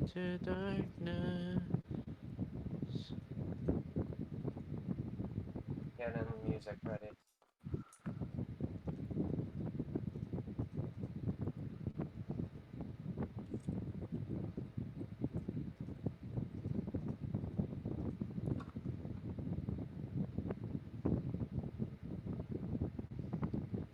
into darkness. Getting music ready.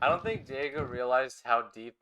I don't think Diego realized how deep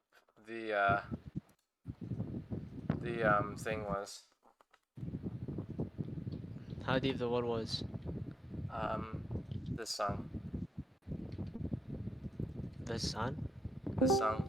the thing was. How deep the one was. Um, this song. The sun? This song.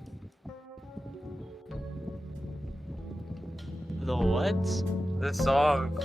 The what? This song.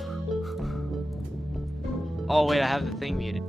Oh wait, I have the thing muted.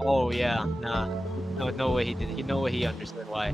Oh yeah, nah. No way he did. No way he understood why.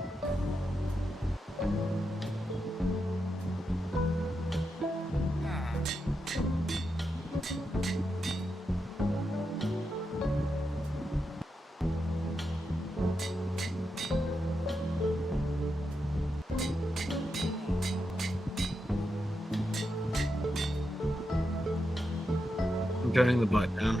I'm joining the bot now.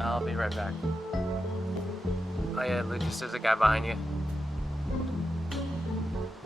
I'll be right back. Oh yeah, Lucas, there's a guy behind you.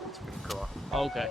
It's pretty cool. Okay.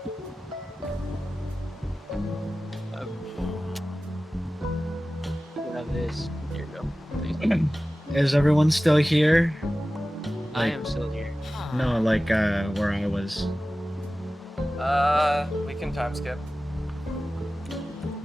You have this. Here you go. Thanks. Is everyone still here? I am still here. No, like where I was. We can time skip.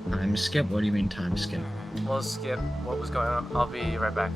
Time skip? What do you mean time skip? We'll skip what was going on. I'll be right back.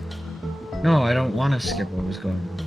No, I don't want to skip what was going on.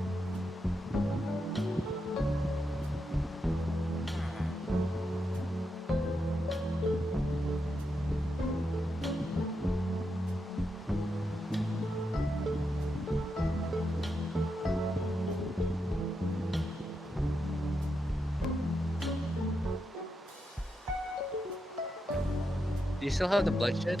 Do you still have the bloodshed?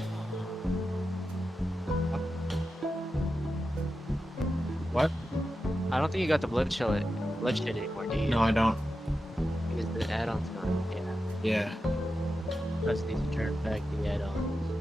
What? I don't think you got the bloodshed anymore, do you? No, I don't. Because the add-ons gone. Yeah. Yeah. Just need to turn back the add-ons.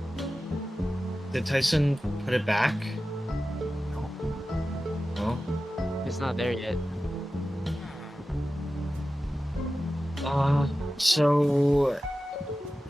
Did Tyson put it back? No. It's not there yet. So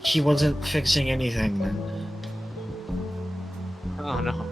he wasn't fixing anything then. Oh no.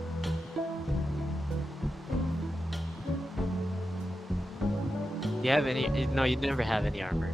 Do you have any? No, you never have any armor.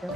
shit.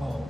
Oh.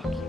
Fuck you.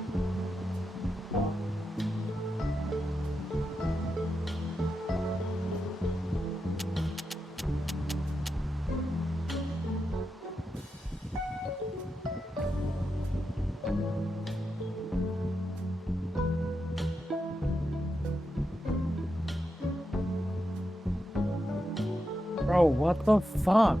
Bro, what the fuck?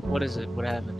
What is it? What happened?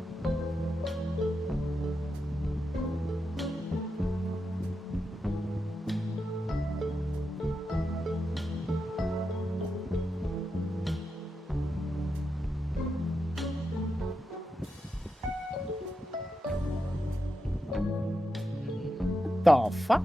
The fuck?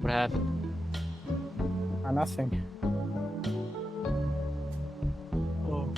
What happened? Nothing. Oh.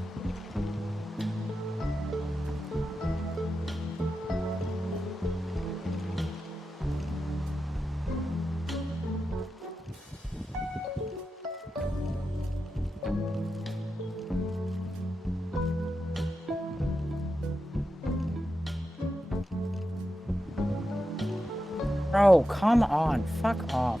Bro, come on. Fuck off.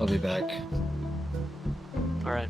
I'll be back. All right.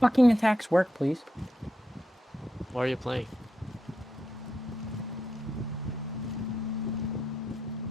Fucking attacks work, please. What are you playing?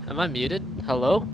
Am I muted? Hello?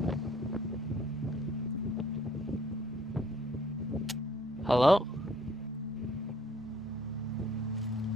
Hello?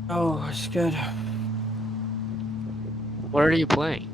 Oh, it's good. What are you playing?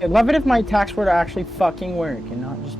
I'd love it if my attacks were to actually fucking work and not just.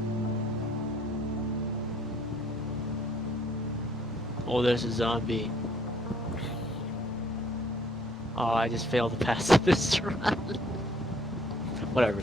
Oh, there's a zombie. Oh, I just failed to pass this run. Whatever.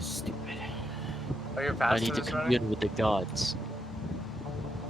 Stupid. Oh, you're I faster need to this running? commune with the gods.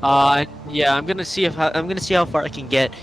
Yeah, I'm gonna see how far I can get.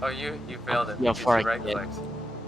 Oh, you failed it. Yeah, because far you I right can get. clicked.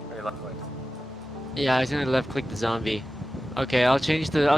Or you left clicked. Yeah, I was gonna left click the zombie. Okay, I'll change the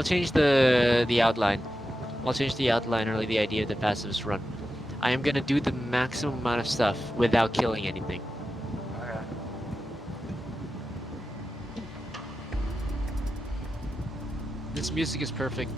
outline. I'll change the outline or like the idea of the passives run. I am gonna do the maximum amount of stuff without killing anything. Okay. This music is perfect.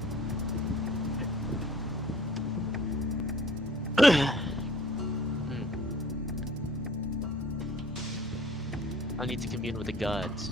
I need to commune with the gods.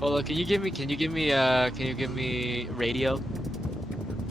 Oh look, can you give me radio?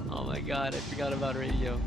Oh my god, I forgot about radio.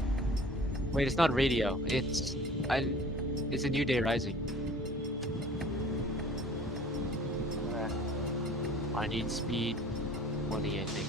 Wait, it's not radio. It's a New Day Rising. Okay. I need speed 20, I think.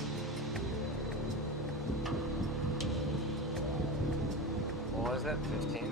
What was it? 15?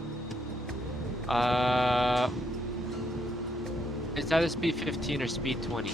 It's either speed 15 or speed 20.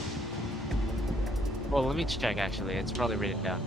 Well, let me check actually. It's probably written down.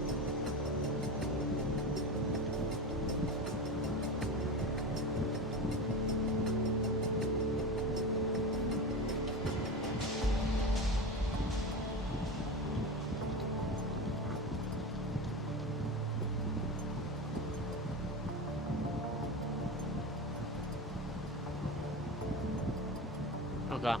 Okay.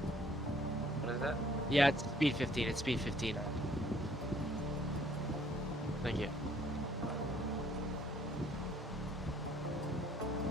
What is it? Yeah, it's speed 15. It's speed 15. Thank you.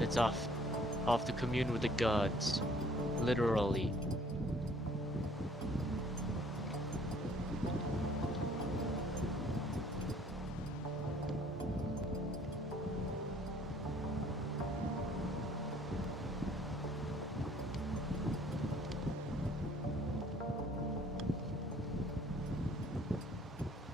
It's off. Off to commune with the gods. Literally.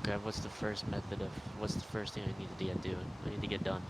Okay, what's the first method of, what's the first thing I need to get done?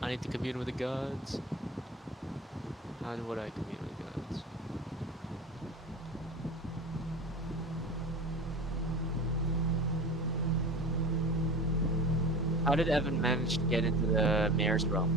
I need to commune with the gods. How would I commune with the gods? How did Evan manage to get into the mayor's realm?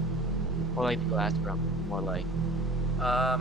Or like the glass realm, more like. I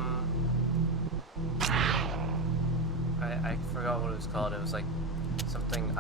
forgot what it was called. It was like something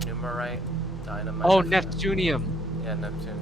numerite, dynamite. Oh, I forgot. Neptunium! Yeah, Neptunium.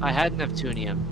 I had Neptunium.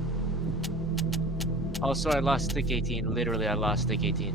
Also, I lost stick 18. Literally, I lost stick 18.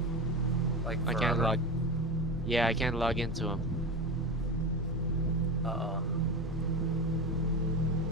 Like I forever. can't log. Yeah, I can't log into him. Uh-oh.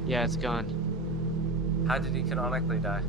Yeah, it's gone. How did he canonically die?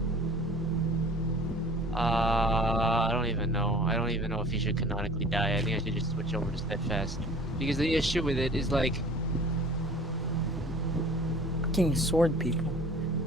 I don't even know. I don't even know if he should canonically die. I think I should just switch over to Steadfast. Because the issue with it is like, Fucking sword people.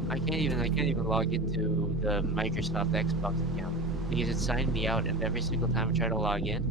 I can't even log into the Microsoft Xbox account because it signed me out, and every single time I try to log in,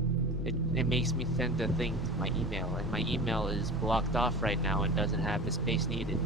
it makes me send the thing to my email, and my email is blocked off right now and doesn't have the space needed.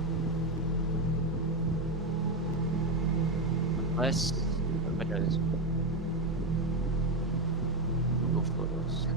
Unless, what are this? Google Photos.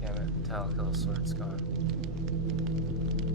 Damn it, Telltale Sword's gone.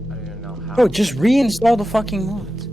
I don't even know how. Bro, just reinstall the fucking mods.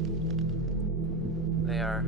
They are.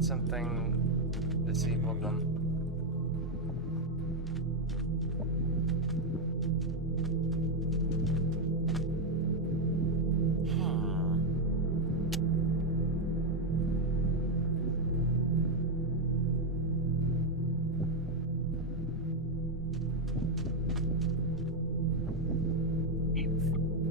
Something disabled them.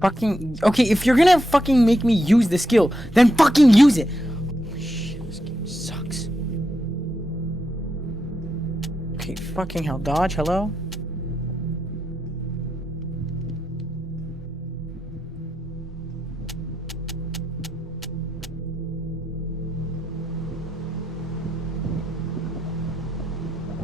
Fucking okay, if you're gonna fucking make me use the skill, then fucking use it. Oh, shit, this game sucks. Okay, fucking hell, dodge, hello?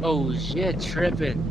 Oh shit, tripping.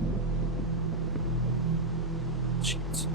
Jeez.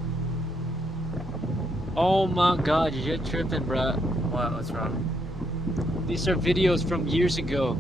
Oh my god, you're tripping, bruh. What? What's wrong? These are videos from years ago.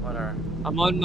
What are? I'm on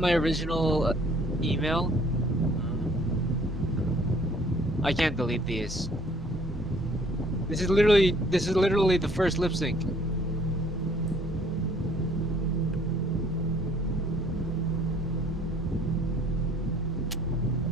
my original email. Hmm? I can't delete these. This is literally the first lip sync.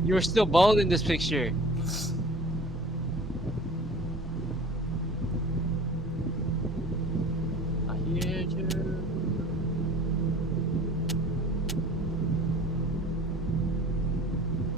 You're still bald in this picture. I hear you.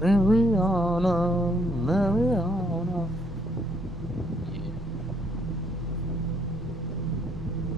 Mariana, Mariana.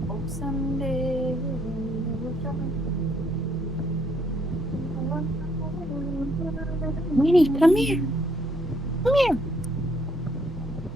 Hope someday. Minnie, come here. Come here.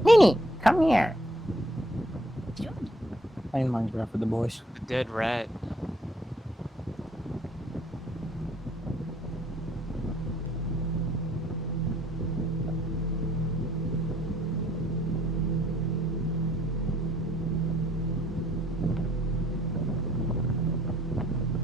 Minnie, come here. Playing Minecraft with the boys. A dead rat.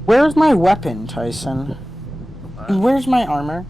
Where's my weapon, Tyson? What? And where's my armor?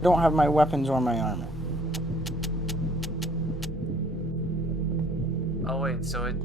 I don't have my weapons or my armor. Oh wait, so it.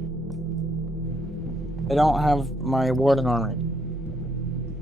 I don't have my warden armor.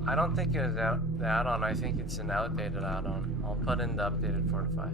I don't think it was out the add-on. I think it's an outdated add-on. I'll put in the updated Fortify.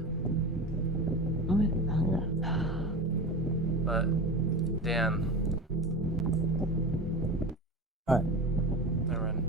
But Dan. What? Never mind.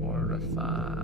Fortify.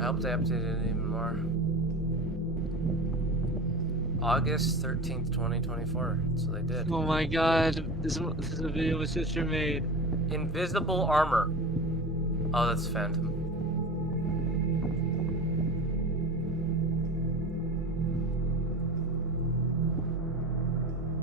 I hope they updated it even more. August 13th, 2024. So they did. Oh my god, this is a video my sister made. Invisible armor. Oh, that's Phantom.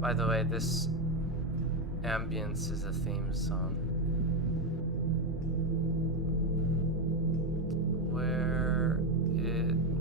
By the way, this ambience is a theme song.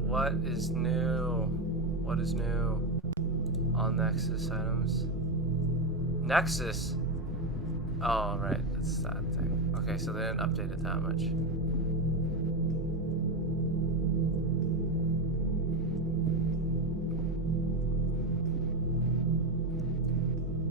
What is new? What is new on Nexus items? Nexus? Oh, right, it's that thing. Okay, so they didn't update it that much.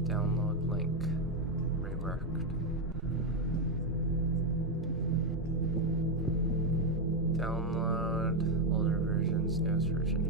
Download link. Reworked. Download older versions, newest version.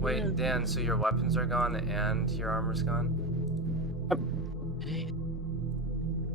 Wait, Dan, so your weapons are gone and your armor's gone?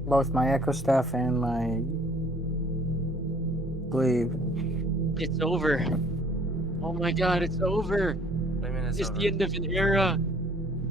Both my echo staff and my glaive. It's over. Oh my god, it's over. What do you mean it's It's over? the end of an era.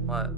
What?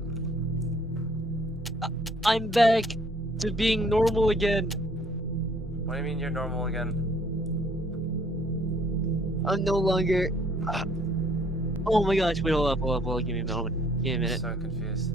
I'm back to being normal again. What do you mean you're normal again? I'm no longer. Oh my gosh! Wait, hold up! Give me a moment. Give me a minute. So confused.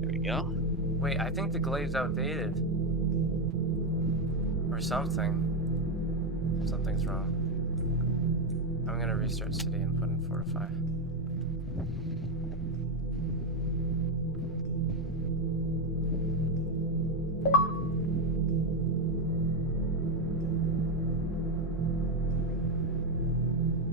There we go. Wait, I think the glaive's outdated. Or something. Something's wrong. I'm gonna restart city and put in Fortify.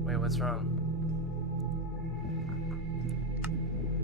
Wait, what's wrong?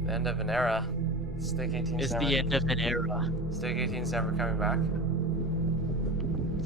The end of an era. Stick 18's It's never, the end of an era. Stick 18's never coming back.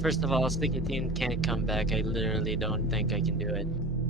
First of all, Stick 18 can't come back. I literally don't think I can do it.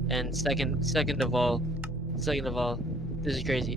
And second of all, this is crazy.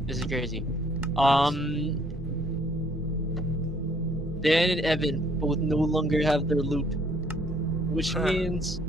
Dan and Evan both no longer have their loot, which means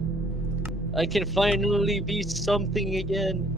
I can finally be something again.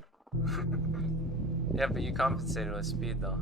Yeah, but you compensated with speed though.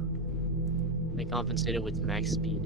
They compensated with max speed,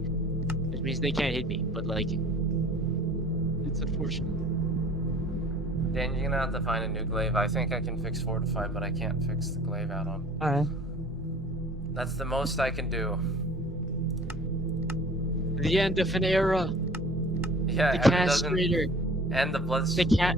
which means they can't hit me. But like, it's unfortunate. Dan, you're gonna have to find a new glaive. I think I can fix Fortify, but I can't fix the glaive add-on. Alright. That's the most I can do. The end of an era. Yeah, The Evan doesn't. castrator. And the blood. The cat.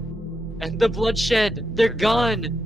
And the bloodshed. They're gone.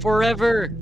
Forever.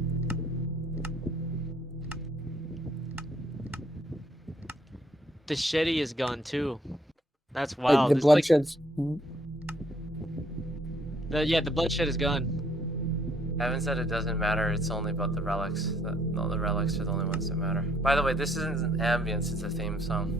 The Shetty is gone too. That's wild. the It's like- bloodshed's. yeah, the bloodshed is gone. Evan said it doesn't matter, it's only about the relics. No, the relics are the only ones that matter. By the way, this isn't an ambience, it's a theme song.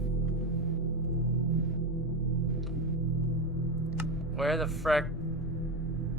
Where the frick?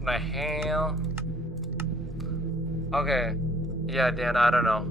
The hell? Okay. Yeah, Dan, I don't know.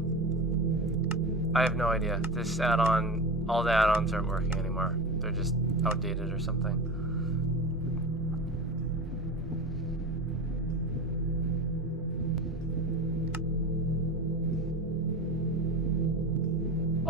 I have no idea. This add-on, all the add-ons aren't working anymore. They're just outdated or something.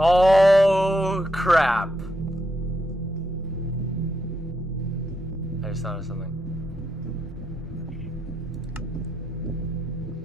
Oh, crap. I just thought of something.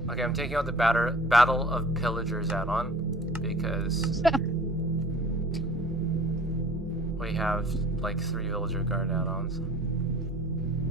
Okay, I'm taking out the Battle of Pillagers add-on because we have like 3 Villager Guard add-ons.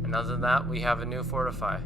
And other than that, we have a new Fortify.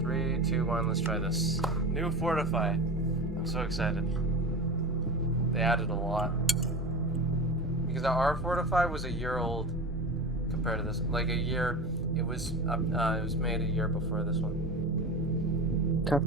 Three, two, one, let's try this. New Fortify. I'm so excited. They added a lot. Because our Fortify was a year old compared to this. Like a year, it was made a year before this one. Okay.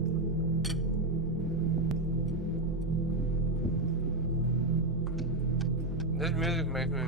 This music makes me...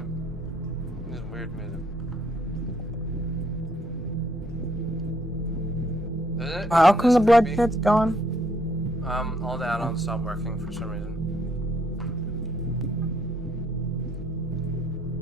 This weird music. Doesn't it? How come the This blood creepy? pit's gone? All the add-ons stopped working for some reason.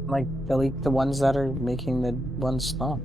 Like, delete the ones that are making the ones stop.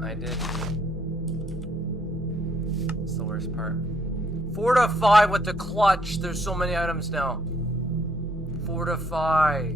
I did. It's the worst part. Fortify with the clutch! There's so many items now. Fortify!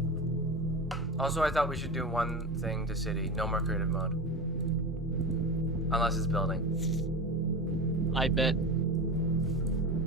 Also, I thought we should do one thing to city. No more creative mode. Unless it's building. I bet.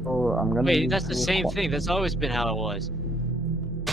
Oh, I'm gonna. Wait, use that's the same recall. thing. That's always been how it was.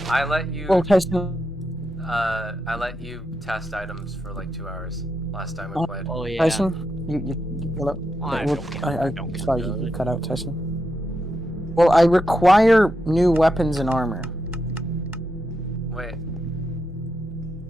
I let you... Well, Tyson. I let you test items for like 2 hours last time we played. Oh yeah. Tyson, you hello. I Well, don't care. I don't care sorry, about you it. cut out, Tyson. Well, I require new weapons and armor. Wait.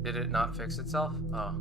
Did it not fix itself? Oh.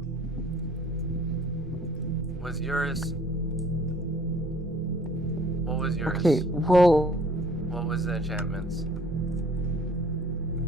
Was yours... What was yours? Okay, well, What was the enchantments?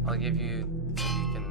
I'll give you so you can...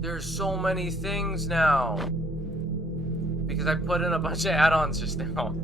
There's so many things now! Because I put in a bunch of add-ons just now.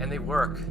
And they work.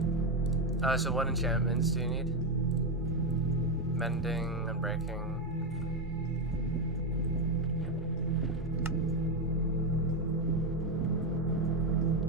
So what enchantments do you need? Mending, unbreaking...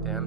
Dan?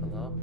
Hello?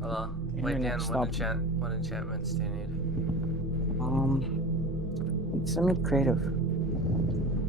Hello? Wait, Dan, Internet what, stopped. what enchantments do you need? send me creative.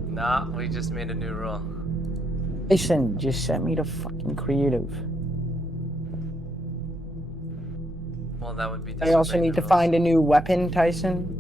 Nah, we just made a new rule. Tyson, just send me the fucking creative. Well, that would be I also need to find a new weapon, Tyson.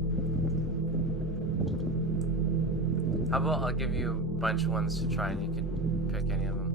How about I'll give you a bunch of ones to try and you can pick any of them.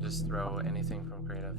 Just throw anything from creative.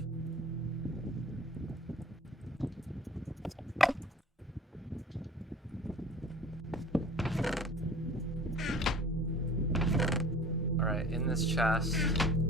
Alright, in this chest,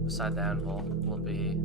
beside the anvil, will be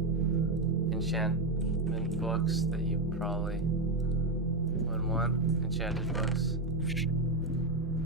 enchantment books that you probably would want. Enchanted books.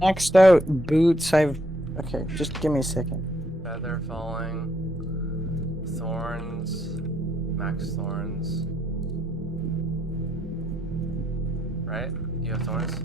Next out, boots. Okay, just give me a second. Feather falling. Thorns. Max thorns. Right? You have thorns?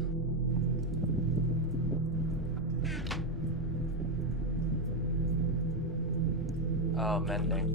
Oh, mending.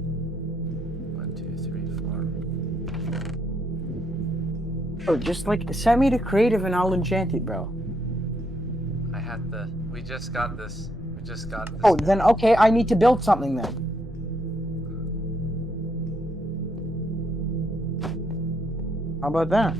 1, 2, 3, 4. Oh, just like send me the creative and I'll enchant it, bro. I had the. We just got this. We just got this. Oh, then okay, I need to build something then. How about that?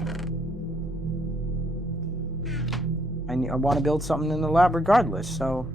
I want to build something in the lab regardless, so.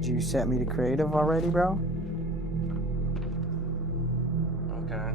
Did you set me to creative already, bro? Okay.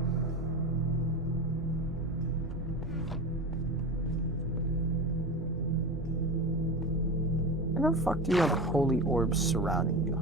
Why the fuck do you have holy orbs surrounding you?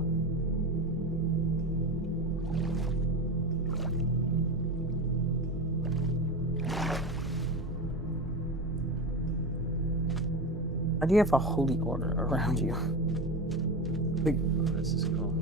Why do you have a holy order around you? Like, This is cool.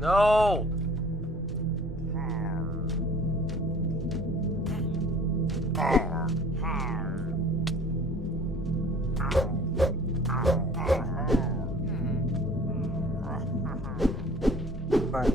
No! but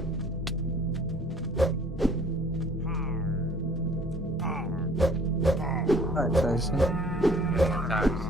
Alright, Tyson. Getting attacked.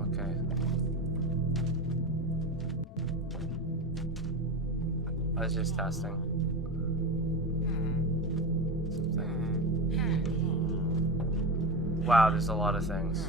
Okay. I was just testing. Something. Wow, there's a lot of things.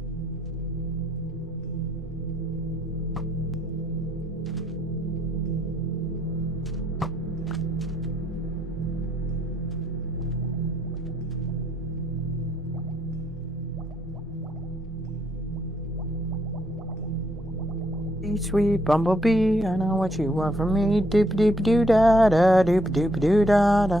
Sweet bumblebee, I know what you want from me. Doop doop doo da da, doop doop doo da da.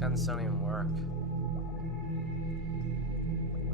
Guns don't even work.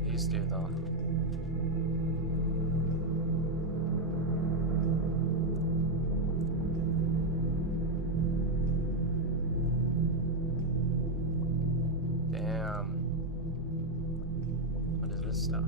These do though. Damn. What is this stuff?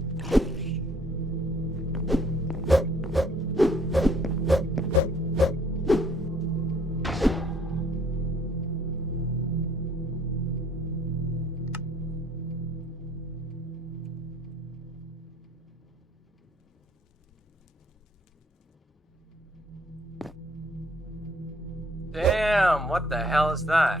Damn, what the hell is that?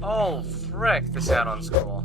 Oh, frick, this add-on's cool.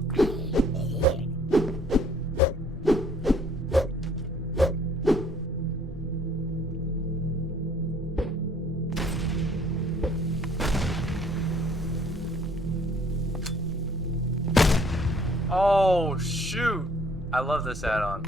Oh, shoot. I love this add-on.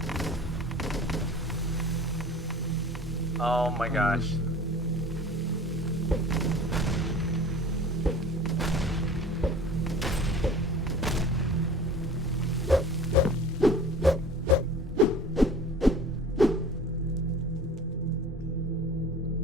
Oh my gosh.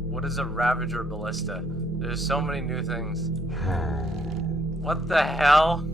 What is a Ravager Ballista? There's so many new things. What the hell?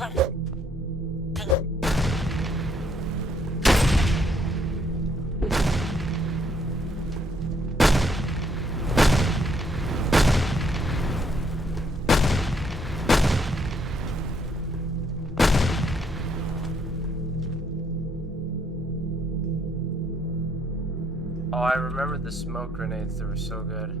Oh, I remember the smoke grenades. They were so good.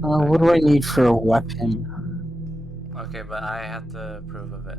What do I need for a weapon? Okay, but I have to approve of it.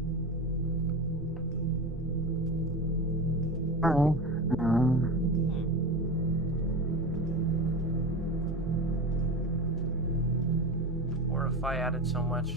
Or if I added so much.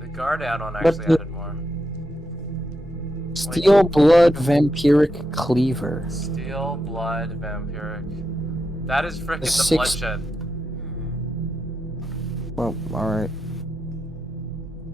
The guard add-on actually the- added more. Steel Blood Vampiric Cleaver. Steel, blood, vampiric. That is frickin' the six- bloodshed. Well, alright.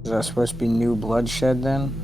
Is that supposed to be new bloodshed then?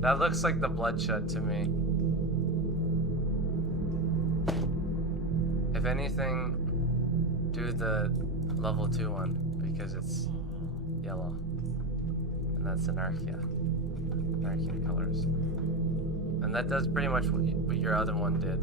That looks like the bloodshed to me. If anything, do the level 2 one because it's yellow. And that's Anarchia. Anarchia colors. And that does pretty much what your other one did.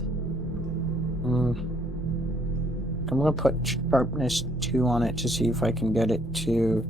I'm gonna put sharpness 2 on it to see if I can get it to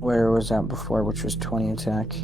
where it was at before, which was 20 attack.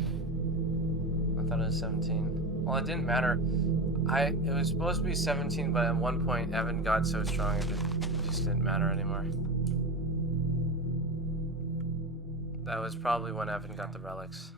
I thought it was 17. Well, it didn't matter. It was supposed to be 17, but at one point Evan got so strong it just didn't matter anymore. That was probably when Evan got the relics.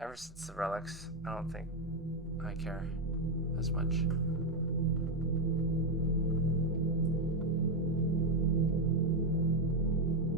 Ever since the relics, I don't think I care as much.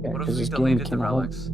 Yeah, What if 'cause we this game deleted the can hold- relics?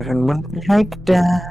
Even wouldn't like that.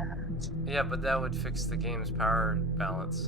Yeah, but that would fix the game's power balance.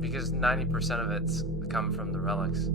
Because 90% of it's come from the relics.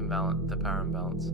The power imbalance.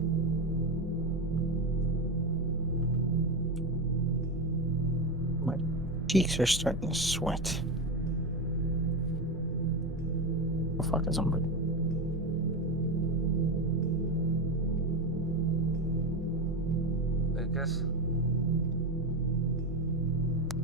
My cheeks are starting to sweat. Oh fuck, is somebody. Lucas?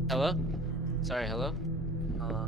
Hello? Sorry, hello? Hello.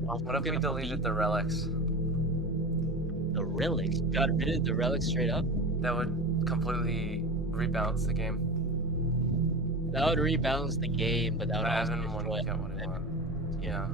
What if we Gonna deleted the relics? The relics? You got rid of the relics straight up? That would completely rebalance the game. That would rebalance the game, but that would But also Evan destroy wouldn't get what he wants. Yeah.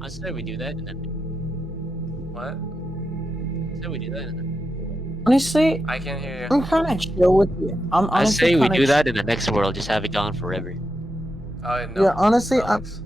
I said we do that, and then What? I said we do that. And then... Honestly, I can't hear you. I'm kind of chill with you. I'm I honestly say we kinda do that in the next world, just have it gone forever. Oh, no. Yeah, honestly, relics.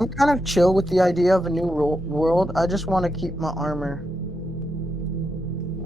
I'm kind of chill with the idea of a new world. I just want to keep my armor.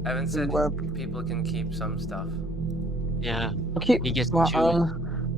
Evan said Well- people can keep some stuff. Yeah, I'll keep he gets to my choose. armor.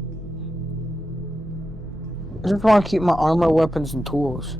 I just want to keep my armor, weapons, and tools.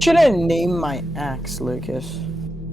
Should I name my axe, Lucas?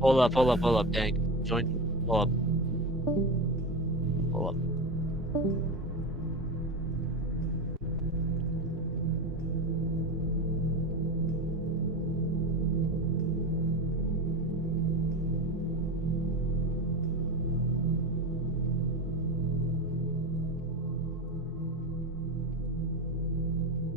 Hold up, dang. Join, pull up. Pull up.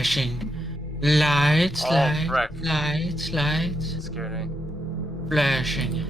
Flashing. Lights, Oh, lights, frick. lights, lights. It scared me. Flashing.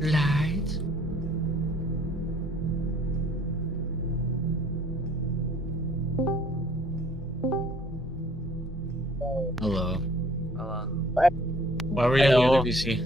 Lights. Hello. Hello. Why were you in the Hello. other VC?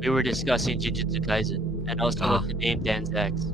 We were discussing Jujutsu Kaisen and also Ah. what to name Dan's ex.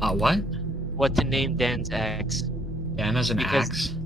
What? What to name Dan's ex. Dan has an Because- axe?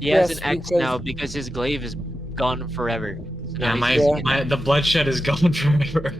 He has Yes, an ex because- now because his glaive is gone forever. So now Yeah, he's my, using it. my the bloodshed is gone forever.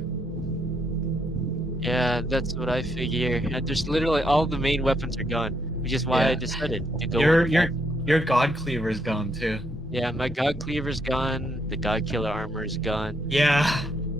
Yeah, that's what I figure. And just literally all the main weapons are gone, which is why I Yeah. decided to go. Your on the your fact- your god cleaver is gone too. Yeah, my God Cleaver's gone. The God Killer armor is gone. Yeah.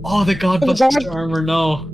Oh, the the Godbuster God- armor, no.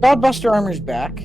Godbuster armor's back.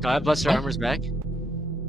God Buster What? armor's back,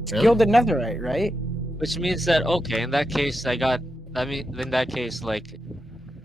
Gilded netherite, right? which means that okay. In that case, I got. I mean, in that case, like,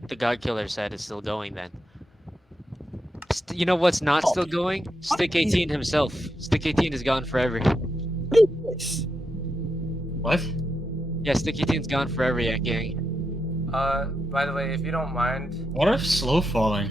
the God Killer set is still going then. You know what's not Oh. still going? Stick 18 himself. Stick 18 is gone forever. Yes. What? Yeah, Stick 18's gone forever, yeah, gang. By the way, if you don't mind, What if slow falling?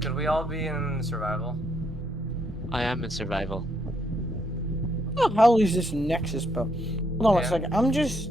could we all be in survival? I am in survival. What the hell is this Nexus spell? Hold on Yeah. a second. I just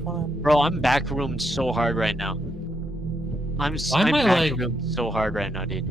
wanna. Bro, I'm backroomed so hard right now. I'm Why am I, like- backroomed so hard right now, dude.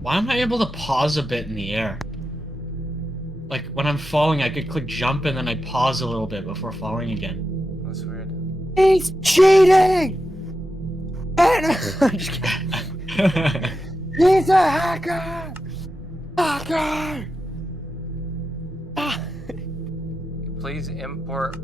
Why am I able to pause a bit in the air? Like when I'm falling, I could click jump and then I pause a little bit before falling again. That's weird. He's cheating! I'm just kidding. He's a hacker! Hacker! Ah. Please import.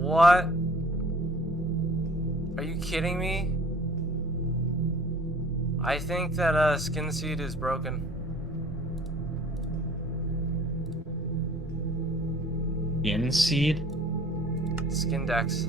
What? Are you kidding me? I think that Skin Seed is broken. In seed? Skin Dex.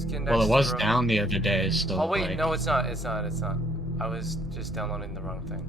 Skin Dex. Well, it is was broken. down the other day, so. Oh wait, like, no, it's not. It's not. It's not. I was just downloading the wrong thing.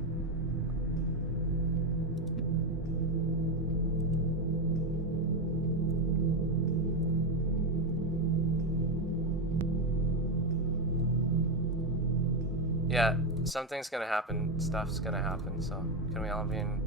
Yeah, something's gonna happen. Stuff's gonna happen. So can we all be in?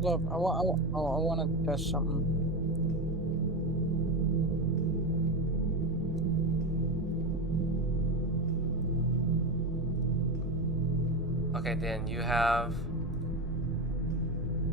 Look, I want to test something. Okay, Dan, you have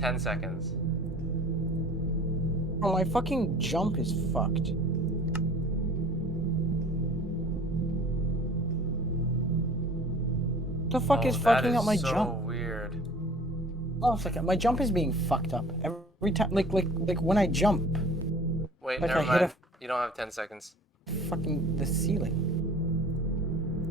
10 seconds. Oh, my fucking jump is fucked. The fuck is that fucking up my so jump? weird. Oh, a second. My jump is being fucked up every time. Like when I jump, Wait, Like never I hit mind. You don't have 10 seconds. fucking the ceiling.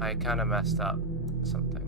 I kind of messed up something.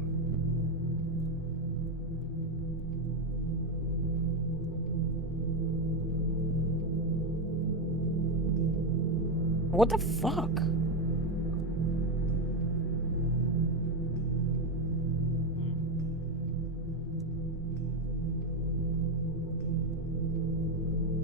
What the fuck?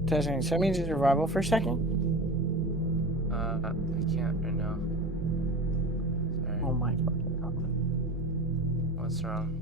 Testing. Send me to survival for a second. I can't right now. Sorry. Oh my fucking god. What's wrong?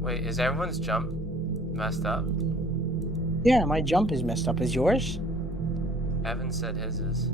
Wait, is everyone's jump messed up? Yeah, my jump is messed up. Is yours? Evan said his is.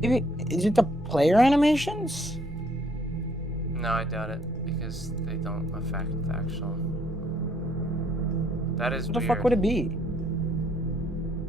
Maybe, is it the player animations? No, I doubt it because they don't affect the actual. That is What the weird. fuck would it be?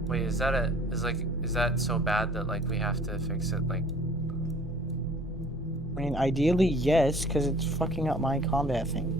Wait, is that so bad that like we have to fix it? Like, I mean, ideally, yes, because it's fucking up my combat thing.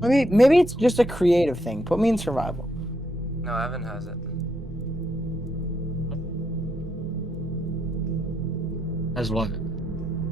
Maybe it's just a creative thing. Put me in survival. no, Evan has it. As what?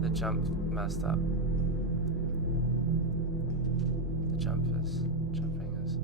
The jump messed up. The jump is jumping is.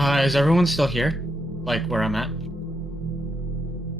Is everyone still here? Like where I'm at?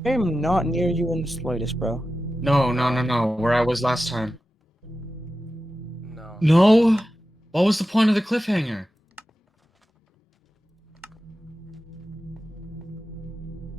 I am not near you in the slightest, bro. No. Where I was last time. No. No? What was the point of the cliffhanger?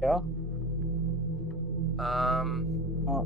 Yeah. Oh.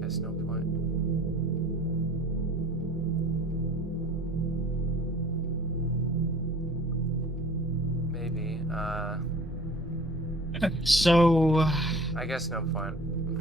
Guess no point. Maybe. So, I guess no point.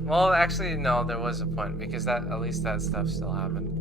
Well, actually, no, there was a point because at least that stuff still happened.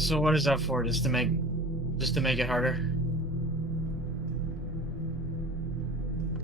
so what is that for? Just to make it harder?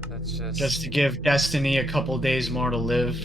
That's Just to give Destiny a couple days more to live?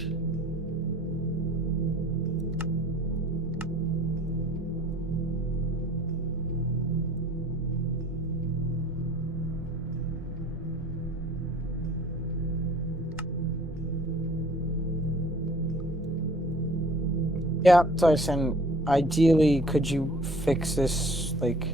Yeah, Tyson. Ideally, could you fix this? Like,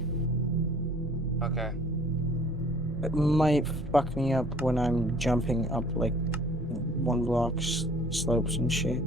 Okay. it might fuck me up when I'm jumping up like one block slopes and shit.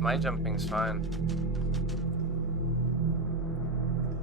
My jumping's fine.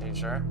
Are you sure?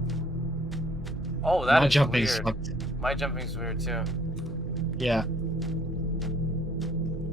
Oh, that My is jumping weird. sucked. My jumping's weird too. Yeah.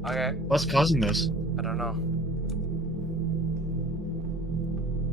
Okay, What's causing this? I don't know.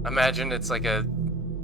Imagine it's like a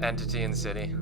entity in the city.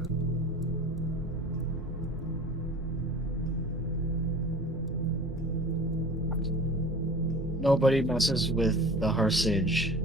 Nobody messes with the Harsage.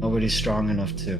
Nobody's strong enough to.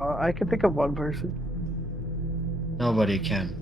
I could think of one person. Nobody can.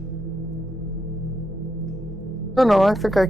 No, I think I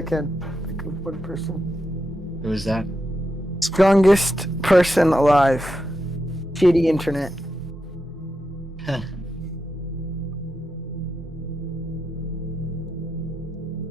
can think of one person. Who is that? Strongest person alive. Shitty internet.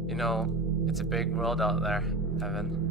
You know, it's a big world out there, Evan.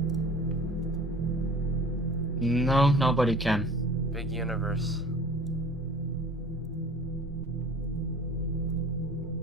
No, nobody can. Big universe.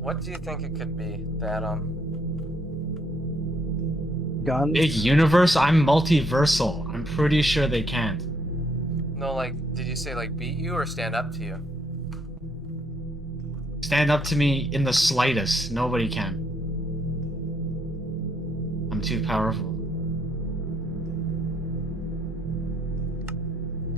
What do you think it could be, the add-on? Guns. Big universe? I'm multiversal. I'm pretty sure they can't. No, like, did you say like beat you or stand up to you? Stand up to me in the slightest. Nobody can. I'm too powerful.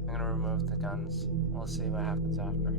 I'm gonna remove the guns. We'll see what happens after.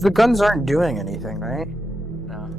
The guns aren't doing anything, right? No.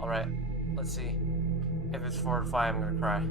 Alright, let's see. If it's fortify, I'm gonna cry.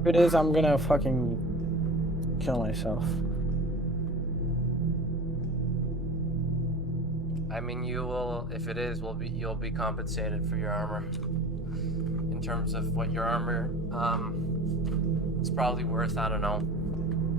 If it is, I'm gonna fucking kill myself. I mean, you will, if it is, you'll be compensated for your armor. In terms of what your armor, it's probably worth, I don't know,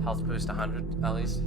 health boost 100 at least.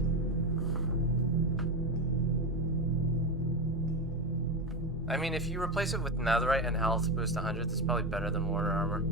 I mean, if you replace it with netherite and health boost 100, that's probably better than water armor.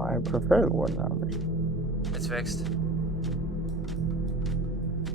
I prefer the one numbers. It's fixed.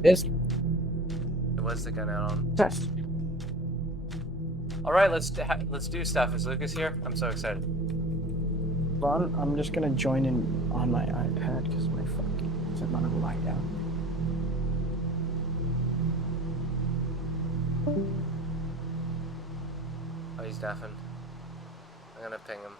It's It was the gun add-on. test. All right, let's do stuff. Is Lucas here? I'm so excited. Ron, I'm just gonna join in on my iPad because my fucking I'm gonna lie down. Oh, he's deafened. I'm gonna ping him.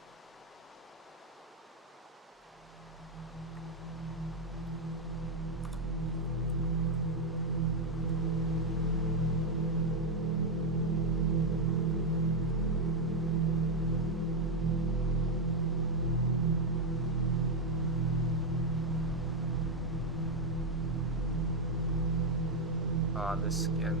Ah, this skin.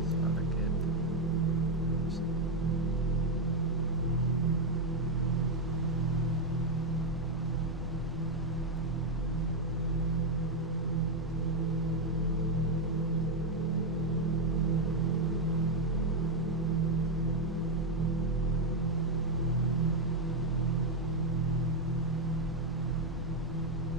It's not a kid.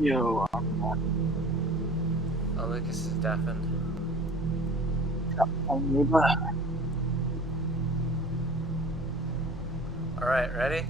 Yo, Oh, Lucas is deafened. Alright, ready?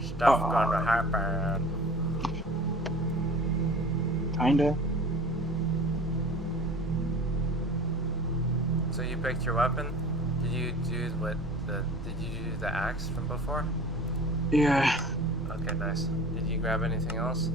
Stuff gonna happen. kinda. So you picked your weapon? Did you do did you do the axe from before? Yeah, Okay, nice. Did you grab anything else?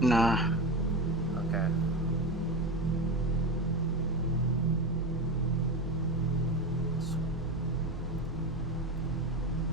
nah. Okay.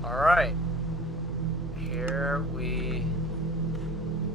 Alright. Here we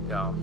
go.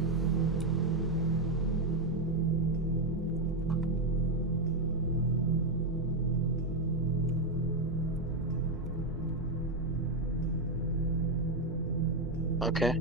Okay.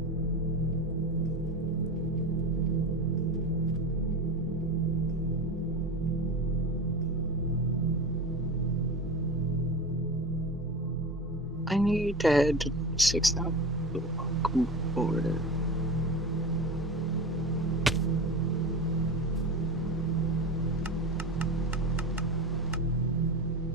I need to head to 6,000 over there.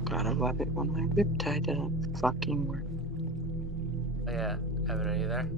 Gotta love it when my riptide doesn't fucking work. Oh yeah, Evan, are you there?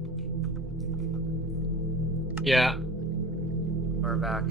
Yeah. We're back.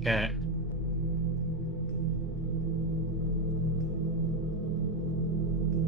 Okay.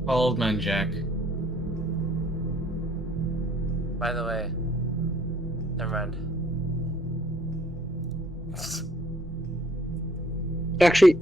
Old man Jack. By the way, never mind. Actually,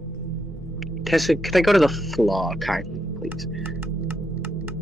Tessa, could I go to the flaw kindly, please?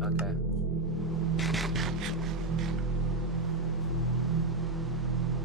Okay.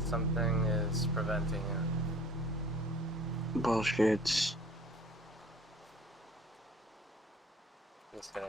Something is preventing it. Bullshit. Just kidding.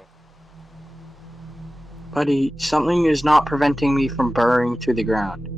Buddy, something is not preventing me from burrowing through the ground.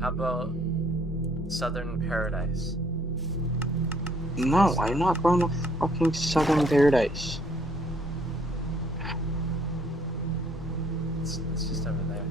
How about Southern Paradise? No, I'm not going to fucking Southern Paradise. It's just over there.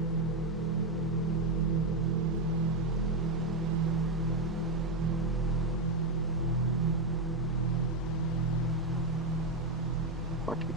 Fucking,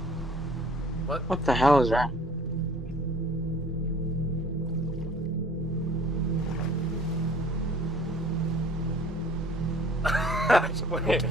What? what the hell is that? Wait.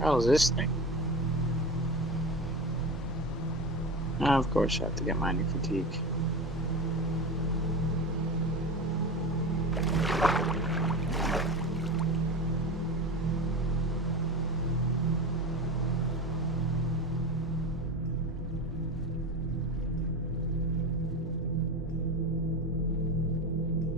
How's this thing? Of course I have to get mining fatigue.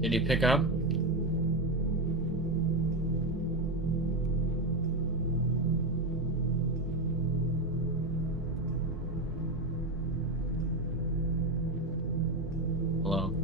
Did he pick up? Hello.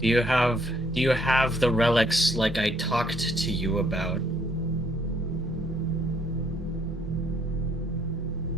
Do you have the relics like I talked to you about?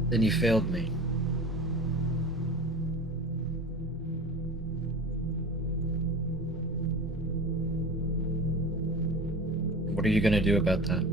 Then you failed me. What are you gonna do about that?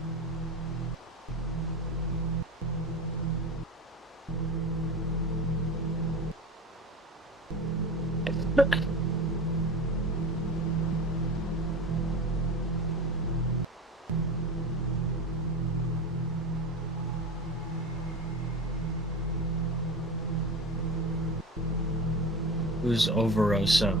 Who's Overosa?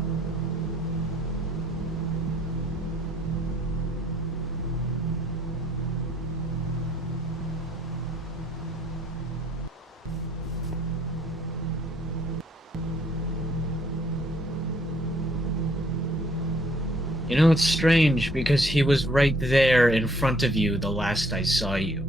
You know, it's strange because he was right there in front of you the last I saw you.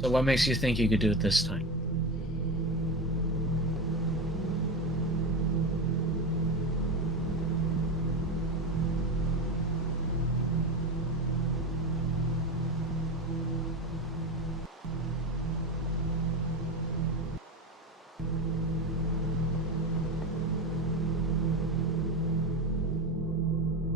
So what makes you think you could do it this time?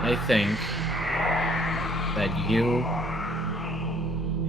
I think that you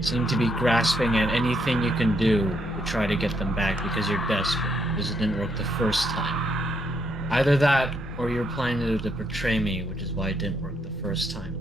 seem to be grasping at anything you can do to try to get them back because you're desperate, because it didn't work the first time. Either that, or you're planning to betray me, which is why it didn't work the first time.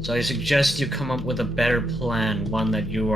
So I suggest you come up with a better plan, one that you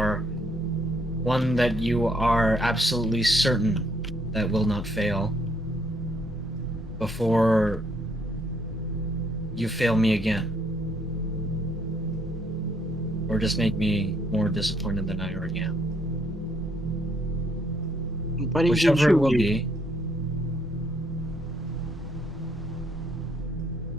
are absolutely certain that will not fail, before you fail me again. Or just make me more disappointed than I already am. But he did Whichever it shoot will you. be.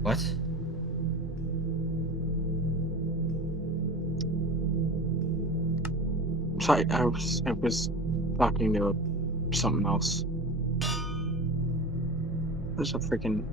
What? Sorry, I was talking to something else. There's a freaking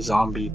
zombie.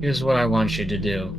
Here's what I want you to do.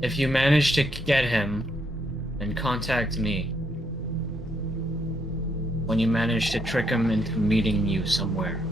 If you manage to get him, then contact me. When you manage to trick him into meeting you somewhere,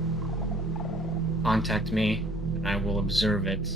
contact me, and I will observe it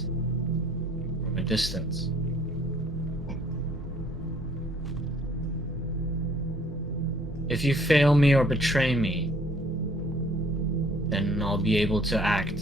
from a distance. If you fail me or betray me, then I'll be able to act.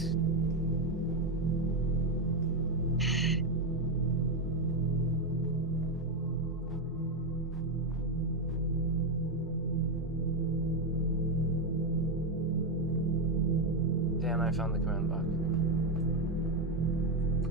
Dan, I found the command book.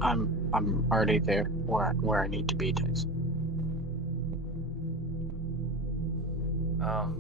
I'm already there where I need to be, Tyson. Oh.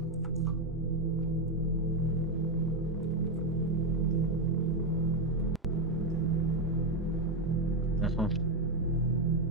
Uh-huh.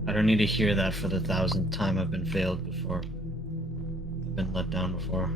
I don't need to hear that for the 1000th time I've been failed before. I've been let down before.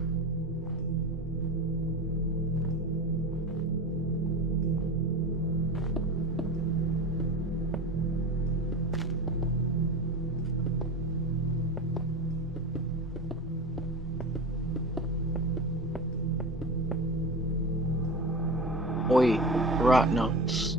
Oi, rat nuts.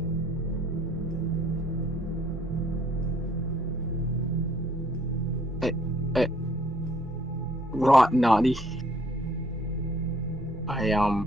I, rot naughty. I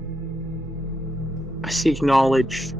seek knowledge.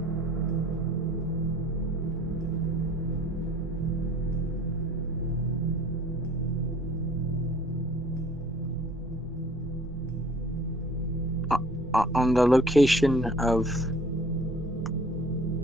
On the location of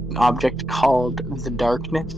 an object called the Darkness.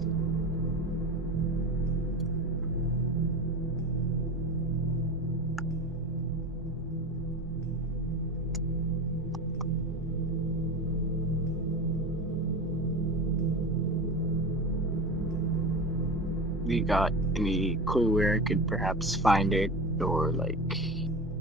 You got any clue where I could perhaps find it, or like,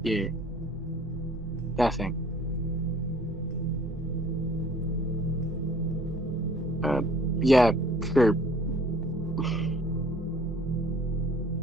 yeah, that thing. Yeah, sure.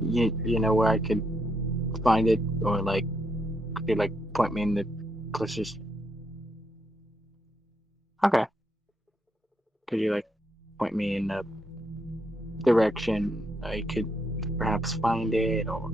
You know where I could find it, or like, could you like point me in the closest? Okay. Could you like point me in the direction I could perhaps find it, or?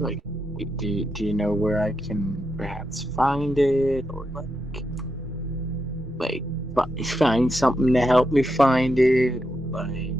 Like, do you know where I can perhaps find it, or like find something to help me find it, like,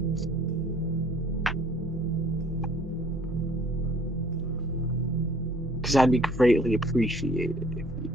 because I'd be greatly appreciated if you.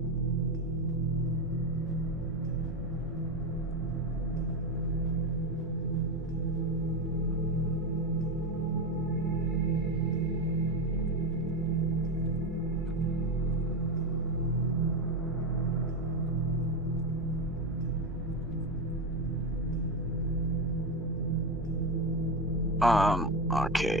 Okay.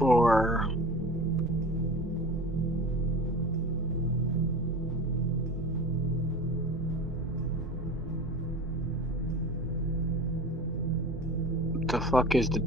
Or the fuck is the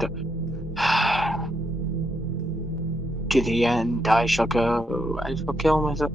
to the end I shall go, I shall kill myself.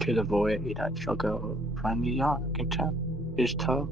To the void I shall go, find the ark and tap his toes.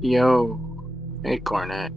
Yo, hey Cornet.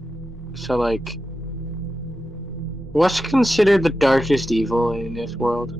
So like, what's considered the darkest evil in this world?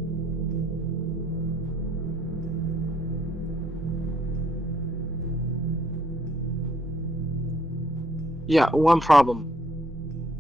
Yeah, one problem.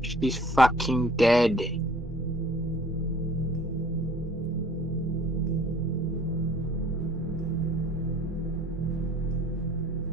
She's fucking dead.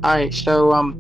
Alright, so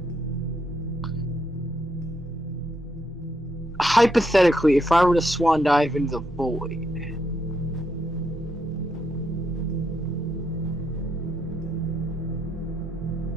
hypothetically, if I were to swan dive into the void,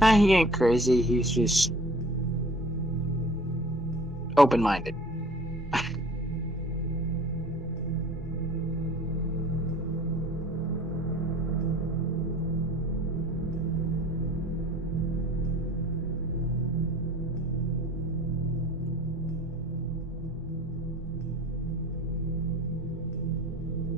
he ain't crazy, he's just open-minded.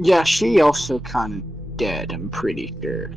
Yeah, she also kind of dead, I'm pretty sure.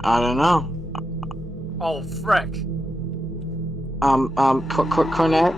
I don't know. Oh, frick. Cornet?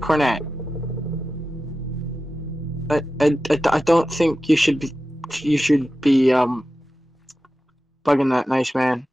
Cornet. I don't think you should be bugging that nice man.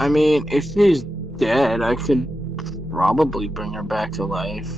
I mean, if she's dead, I could probably bring her back to life.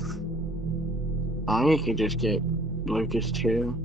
You could just get Lucas too.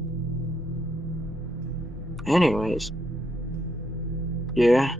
Anyways, yeah.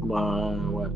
What?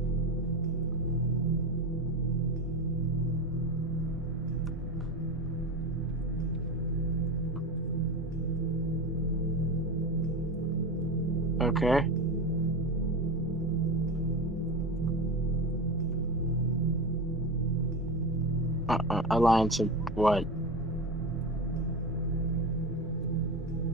Okay. Alliance of what?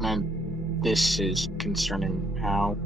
And this is concerning how?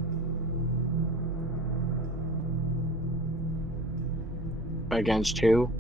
Against who?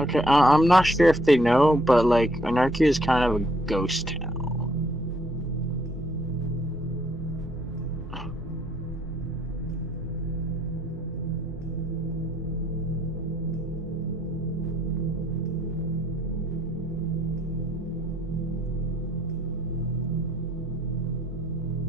Okay, I'm not sure if they know, but like, Anarchy is kind of a ghost town.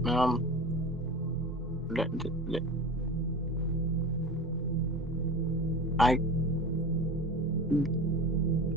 Um,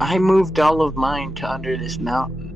I moved all of mine to under this mountain.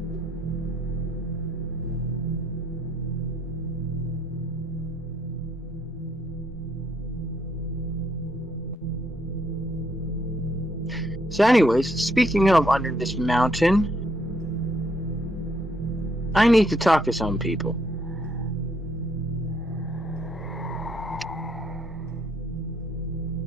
So anyways, speaking of under this mountain, I need to talk to some people.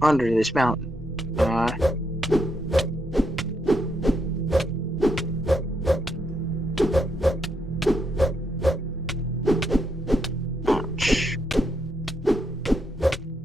Under this mountain. Ouch.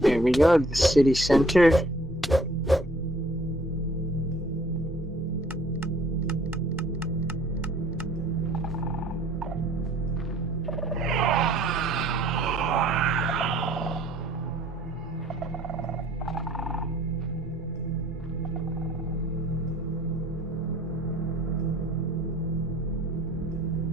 There we go, the city center.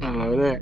Hello there.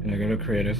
Can I go to creative?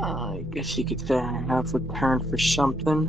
I guess you could have returned for something.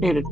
Needed.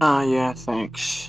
Yeah, thanks.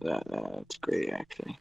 That's great, actually.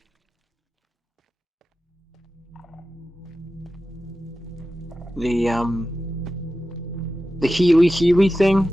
The Healy thing?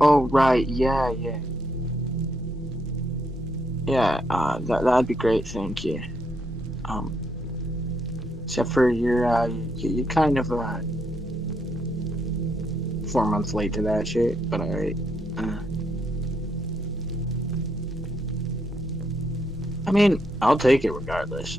Oh, right, yeah. Yeah, that'd be great, thank you. Except for you're kind of, 4 months late to that shit, but alright. I mean, I'll take it regardless.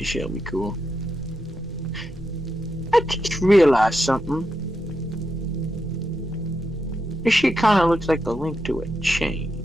She'll be cool. I just realized something. This shit kind of looks like the link to a chain.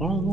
Oh.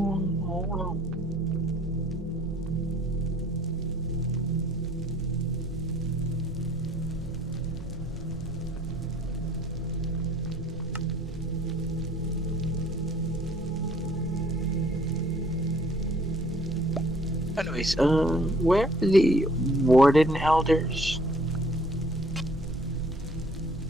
Anyways, where are the Warden Elders?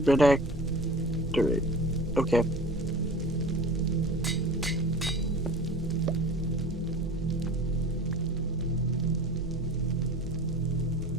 Redactorate. Okay.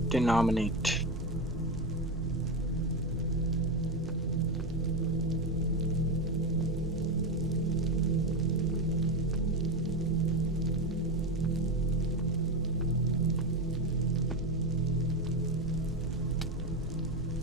Denominate.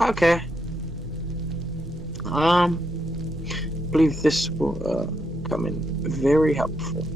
Okay. I believe this will come in very helpful.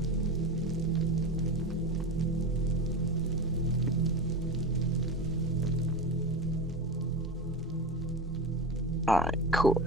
Alright, cool.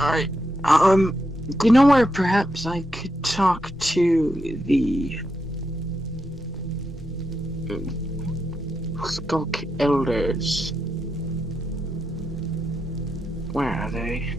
Alright, do you know where perhaps I could talk to the Skulk Elders? Where are they?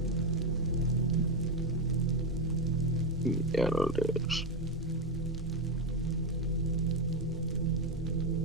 The Elders.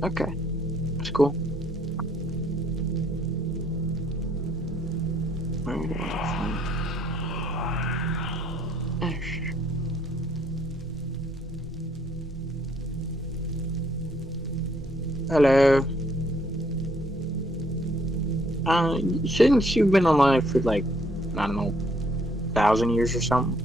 Okay, that's cool. Where do I find Ash? Hello. Since you've been alive for like, I don't know, 1,000 years or something,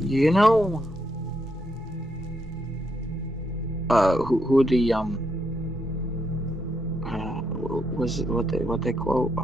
you know, who the, was it what they quote,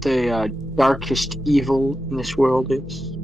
the, darkest evil in this world is?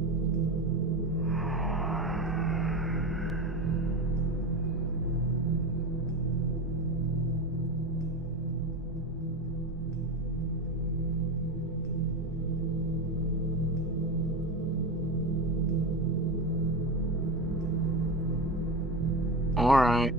Alright.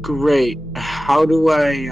Great. How do I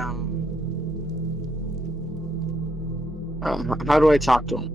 how do I talk to him?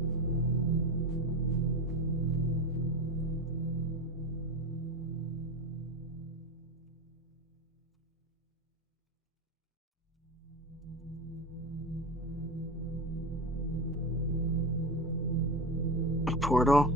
A portal?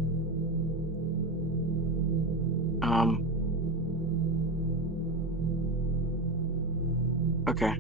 Okay.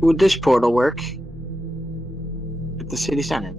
Would this portal work at the city center?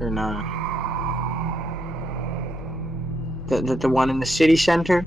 Or not? The one in the city center?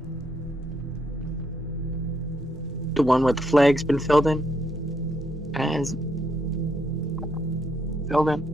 The one where the flag's been filled in? As filled in?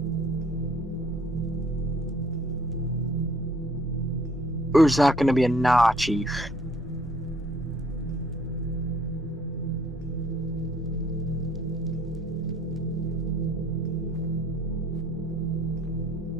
Or is that gonna be a nah, Chief?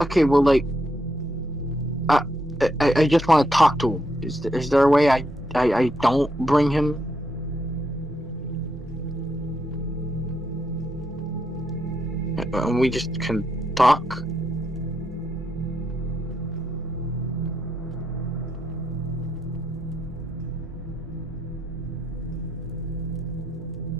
Okay, well, like, I just want to talk to him. Is there a way I don't bring him? And we just can talk?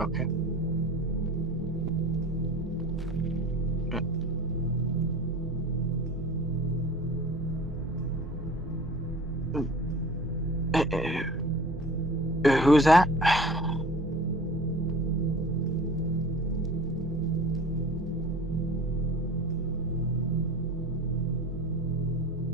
Okay. Who's that?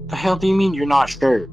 The hell do you mean you're not sure?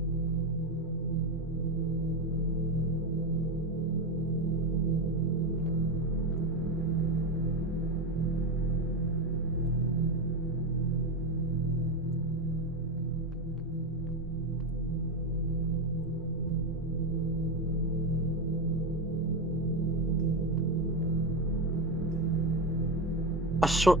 A sort.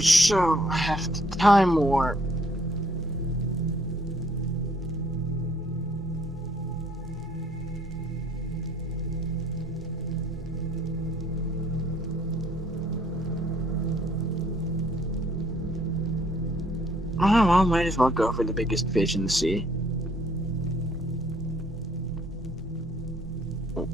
So, have to time warp. Oh, well, might as well go for the biggest fish in the sea.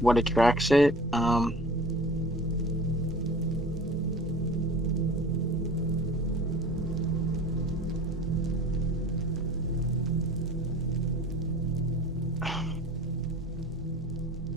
What attracts it?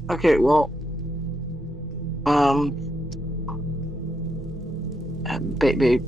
Okay, well,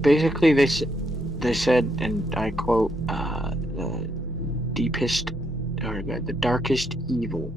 basically they said, and I quote, the deepest or the darkest evil.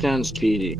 Sounds cheesy.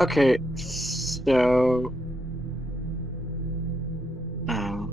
Okay, so um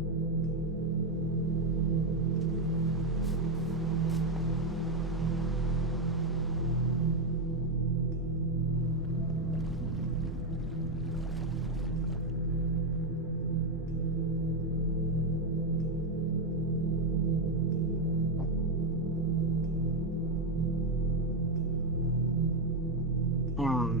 hmm.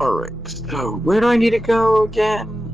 All right. So where do I need to go again?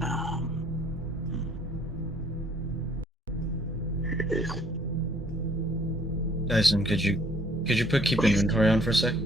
Dyson, could you keep inventory on for a sec? Okay.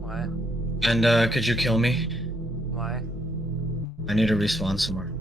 Why? And could you kill me? Why? I need to respawn somewhere.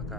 Okay.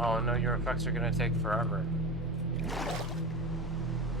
Oh no, your effects are gonna take forever.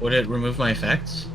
Would it remove my effects?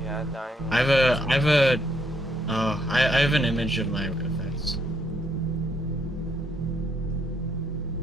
Yeah, dying. I have a Oh, I have an image of my effects.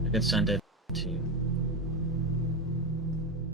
I can send it to you.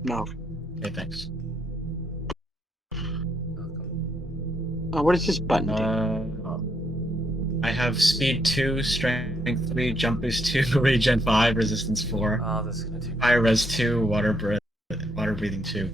No. Okay, thanks. Welcome. Oh, what does this button do? I have speed 2, strength 3, jump boost 2, regen 5, resistance 4, Oh, this is gonna take. fire res 2, water breathing 2.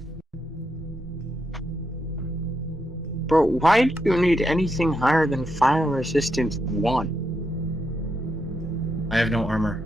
Bro, why do you need anything higher than fire resistance 1? I have no armor,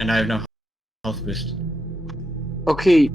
and I have no health boost. Okay,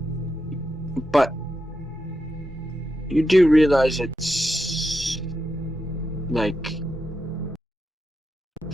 but you do realize it's like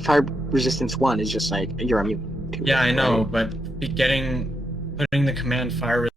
fire resistance 1 is just like you're immune to Yeah, it, I know, right? but putting the command fire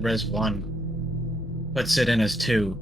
res 1 puts it in as 2.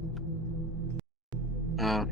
Uh,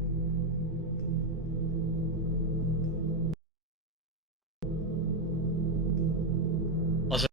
Also,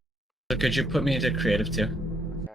could you put me into creative too? Okay.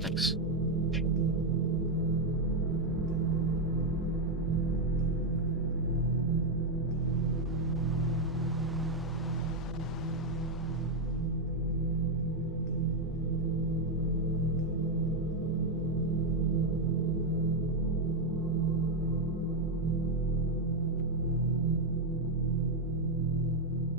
Thanks.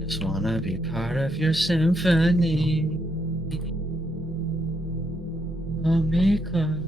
Just wanna be part of your symphony. Omega.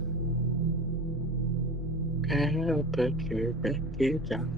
I'll put your record down.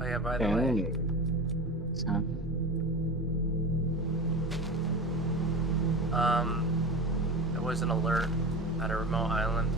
Oh yeah, by the way, Son. there was an alert at a remote island.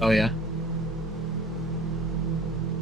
Oh yeah.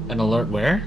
An alert where?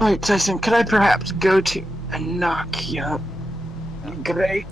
Alright, Tyson, could I perhaps go to and knock you up? Great.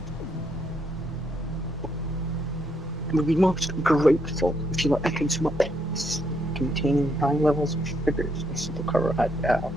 I would be most grateful if you were entering some packs containing high levels of sugars and simple carbohydrates.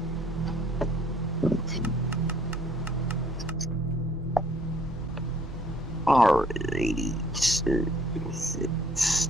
Alrighty, so it's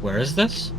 Where is this?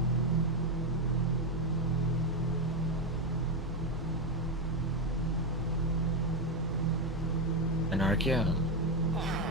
Anarchia?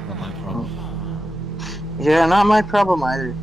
Not my problem. yeah, not my problem either.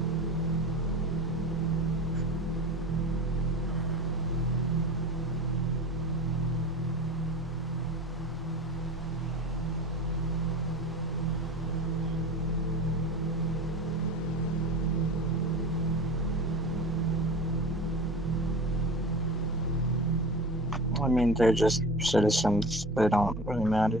I mean, they're just citizens. They don't really matter.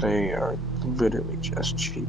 They are literally just cheap.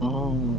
Mm.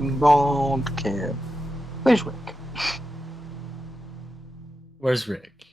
Don't care. Where's Rick? Where's Rick?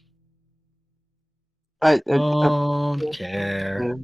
I Don't care.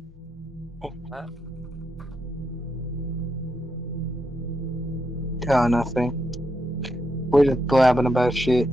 What? oh, nothing. We're just blabbing about shit.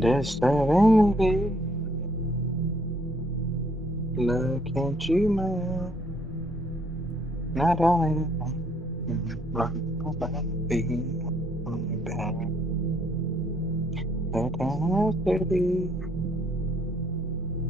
Disturbing me. Look into my eyes. Not only but be on the back. But I have to be.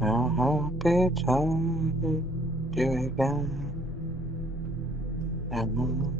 I hope it's hard to again. I'm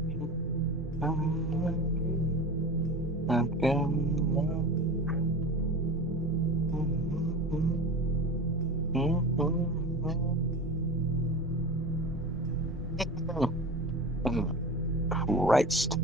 Christ.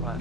What?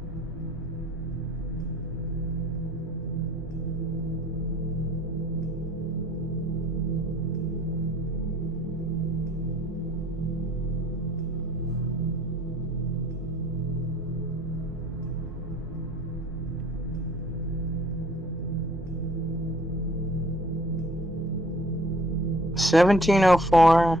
$17.04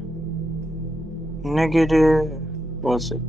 negative. What's it?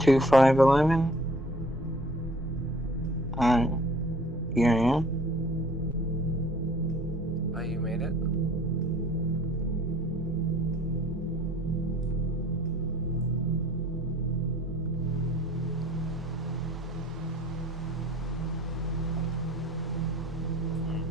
2511. Here I am. Oh, you made it?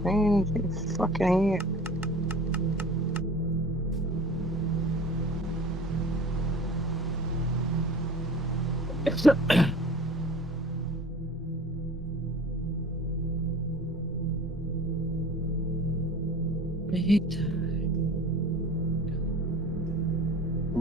Man, it's fucking here.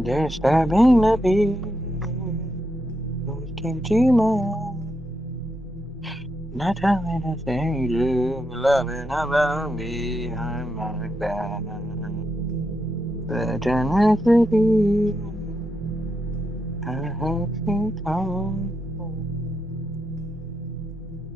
There's having to be. Came to my not telling a thing you loving about me. I'm like that. But I have to be. I hope you come.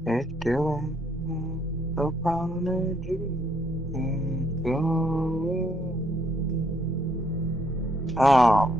It's doing apology. It's going. Oh,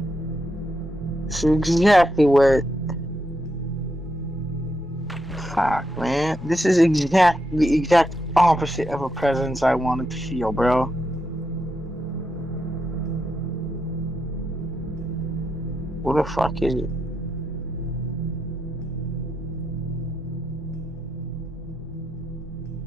it's exactly what. Fuck, man. This is the exact opposite of a presence I wanted to feel, bro. What the fuck is it?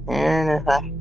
And if I.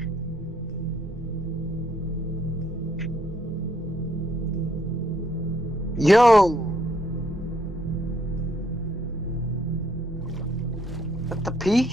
Yo! At the peak?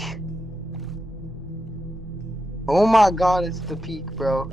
Oh my god, it's the peak, bro.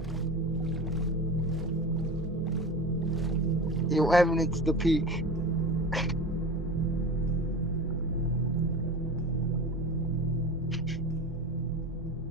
Yo, Evan, it's the peak.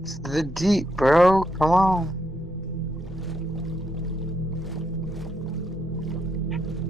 It's the deep, bro. Come on.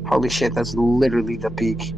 Holy shit, that's literally the peak.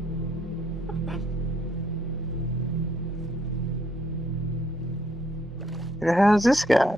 Who the hell is this guy?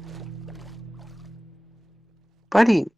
Buddy.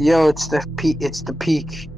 Yo, it's the peak. It's the peak.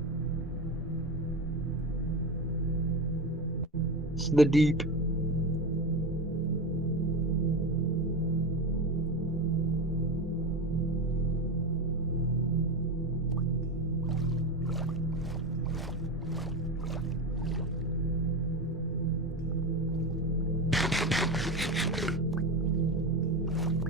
It's the deep.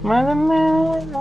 Mother man,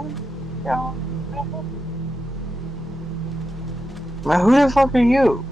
man, who the fuck are you?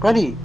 Buddy,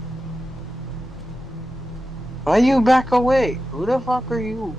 why you back away? Who the fuck are you?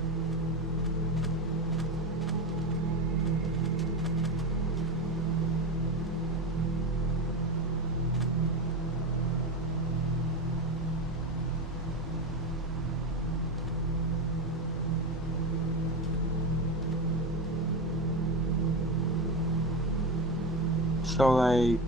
So like,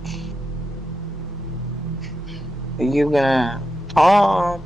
are you gonna talk?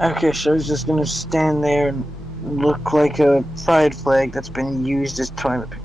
Okay, so he's just gonna stand there and look like a pride flag that's been used as toilet paper.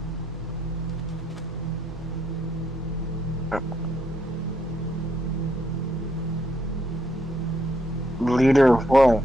Leader of what?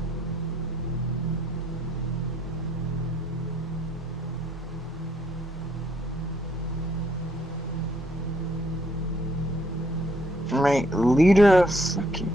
Mate, leader of fucking.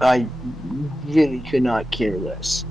I really could not care less.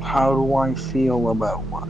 How do I feel about what?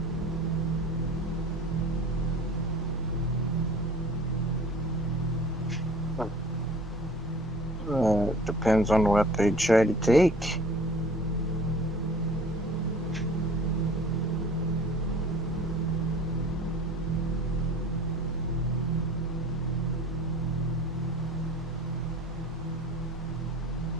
Depends on what they try to take.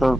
The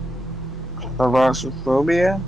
thalassophobia?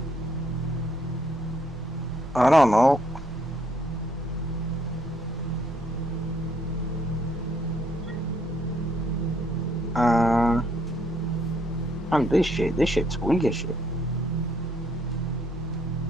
I don't know. Uh, on this shit. This shit's weak as shit.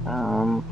Um,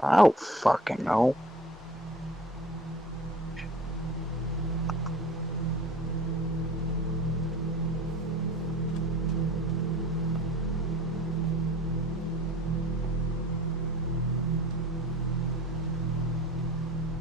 I don't fucking know.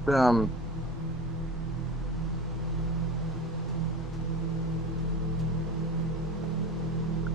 Um,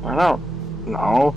I don't know.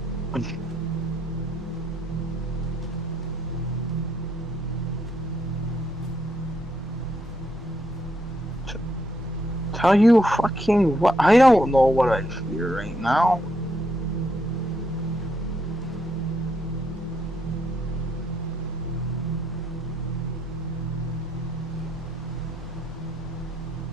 Tell you fucking what? I don't know what I fear right now.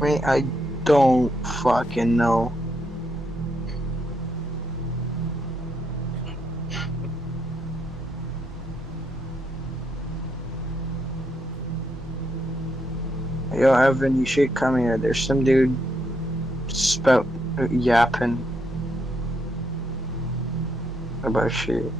Wait, I don't fucking know. Yo, Evan, you should come here. There's some dude spout yapping about shit.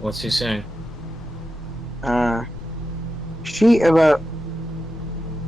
What's he saying? Shit about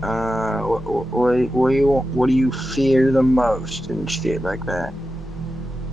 what do you fear the most and shit like that.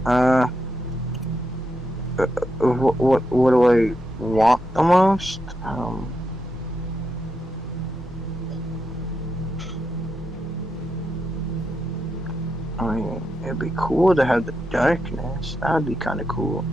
Uh, what do I want the most? I mean, it'd be cool to have the darkness. That'd be kind of cool.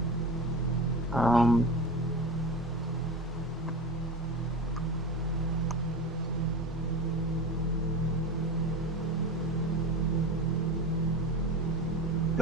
Um,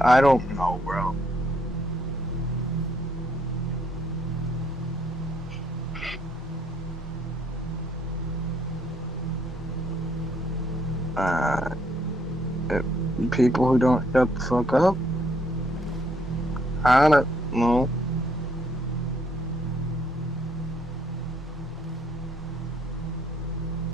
I don't know, bro. Uh, people who don't shut the fuck up. I don't know.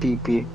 PP.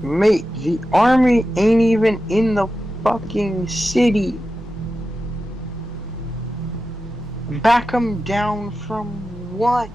Mate, the army ain't even in the fucking city. Back 'em down from what?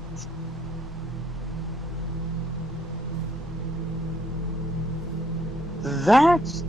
That's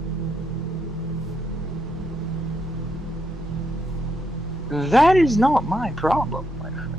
that is not my problem, my friend.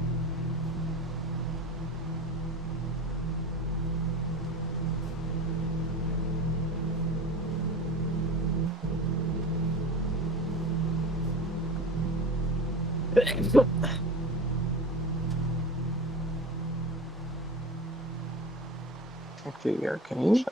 Okay, yeah, can you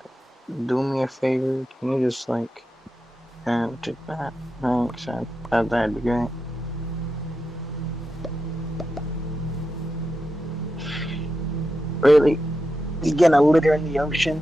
do me a favor? Can you just take that? Thanks, that'd be great. Really? You gonna litter in the ocean?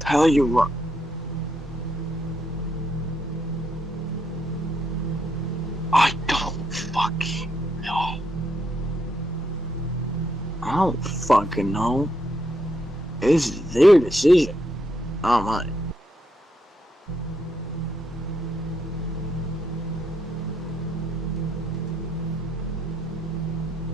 Tell you what. I don't fucking know. I don't fucking know. It's their decision, not mine.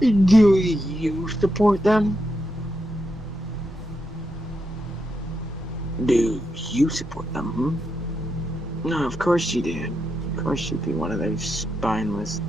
Do you support them? Do you support them, No, of course you do. Of course you'd be one of those spineless,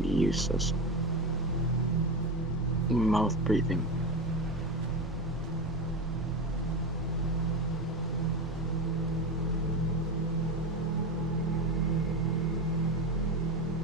useless, mouth-breathing.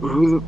Who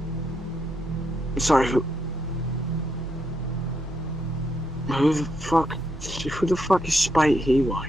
the... Sorry, who the fuck... Who the fuck is Spite Haywire?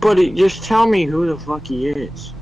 Buddy, just tell me who the fuck he is.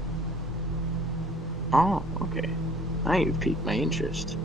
Oh, okay. Now you've piqued my interest.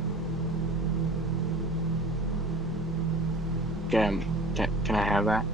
Can I have that?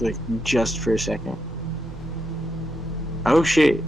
Like, just for a second. Oh shit.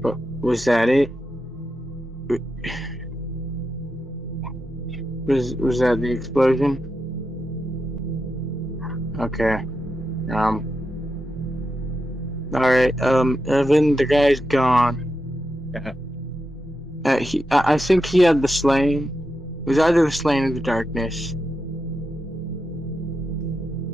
But was that it? Was that the explosion? Okay. All right. Evan, the guy's gone. Yeah. I think he had the slain. It was either the slain or the darkness.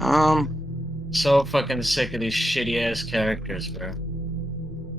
Um, So fucking sick of these shitty ass characters, bro.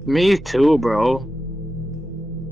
me too, bro.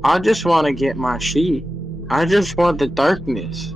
I just want to get my sheet. I just want the darkness.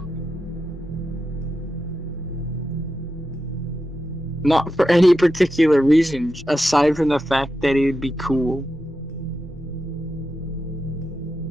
Not for any particular reason, aside from the fact that it'd be cool.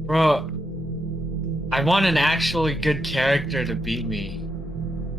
Bro, I want an actually good character to beat me.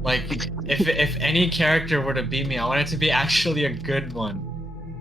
Like, if any character were to beat me, I want it to be actually a good one.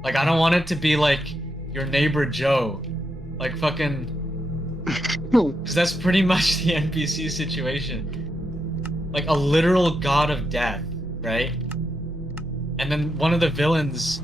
Like, I don't want it to be like your neighbor Joe. Like fucking, because that's pretty much the NPC situation. Like a literal god of death, right? And then one of the villains,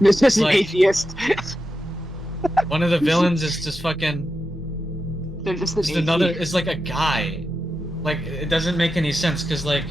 This is an like- atheist. one of the villains is just fucking, They're just an just another, atheist. is like a guy. Like, it doesn't make any sense, because like,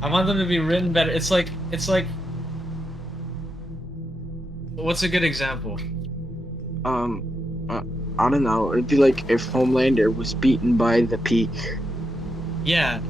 I want them to be written better. It's like, what's a good example? I don't know. It'd be like if Homelander was beaten by the Peak. Yeah,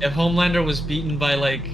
if Homelander was beaten by like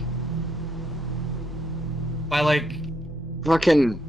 Fucking.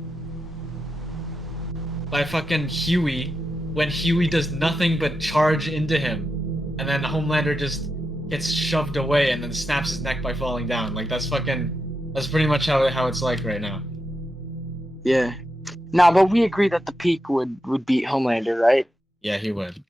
fucking Huey, when Huey does nothing but charge into him, and then Homelander just gets shoved away and then snaps his neck by falling down. Like that's pretty much how it's like right now. Yeah. Nah, but we agree that the Peak would beat Homelander, right? Yeah, he would.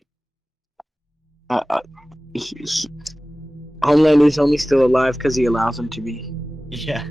Homelander's only still alive because he allows him to be. Yeah.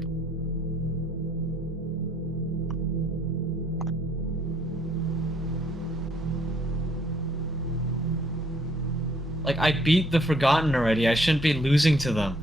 Like, I beat the Forgotten already. I shouldn't be losing to them.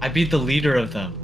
I beat the leader of them.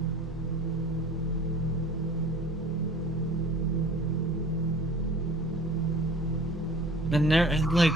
And like,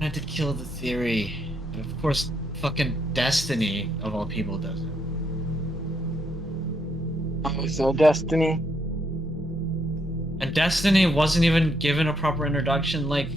I had to kill the Theory. And of course, fucking Destiny, of all people, does it. Oh, so Destiny. And Destiny wasn't even given a proper introduction. Like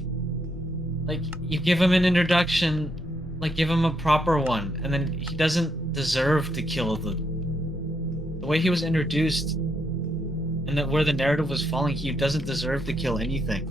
you give him an introduction, like give him a proper one, and then he doesn't deserve to kill the way he was introduced, and that where the narrative was falling. He doesn't deserve to kill anything.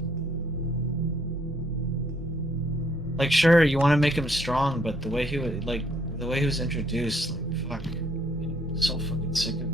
Like, sure, you want to make him strong, but the way he was introduced, like, fuck, I'm so fucking sick of.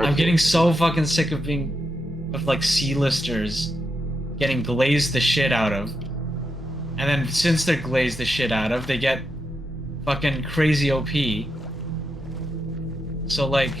I'm getting so fucking sick of like C-listers getting glazed the shit out of. And then since they're glazed the shit out of, they get fucking crazy OP. So like,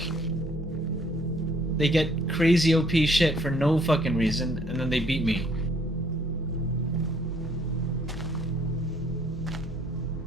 they get crazy OP shit for no fucking reason, and then they beat me.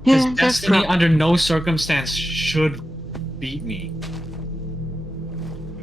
Because Yeah, that's Destiny right. under no circumstance should beat me.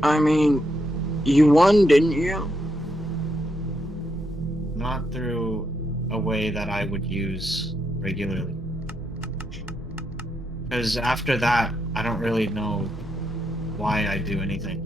I mean, you won, didn't you? Not through a way that I would use regularly. Because after that, I don't really know why I do anything.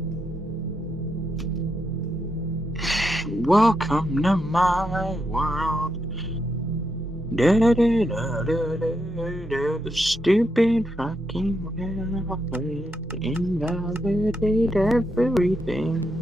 Welcome to my world. Da, da, da, da, da, da, the stupid fucking world. Invalidate everything.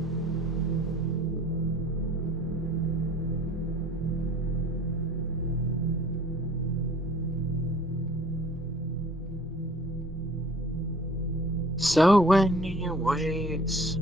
So anyways,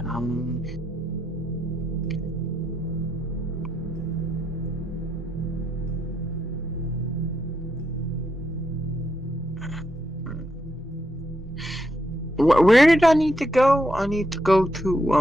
where did I need to go? I need to go to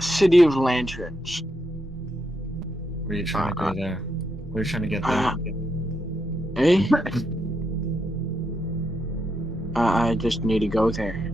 City of Lanterns. What are you trying to do there? We're trying to get Uh, there. eh? I just need to go there.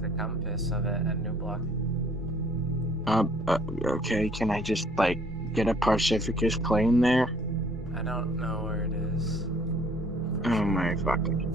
The compass of it at New Block. Okay, can I just, like, get a Pacificus plane there? I don't know where it is. Oh my fucking.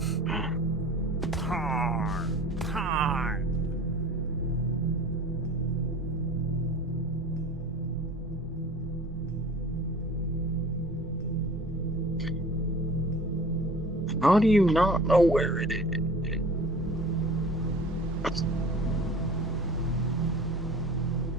How do you not know where it is?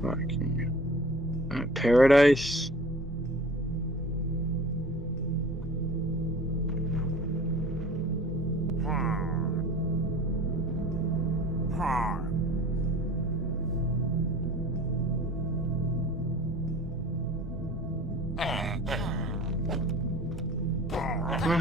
Fucking. Paradise?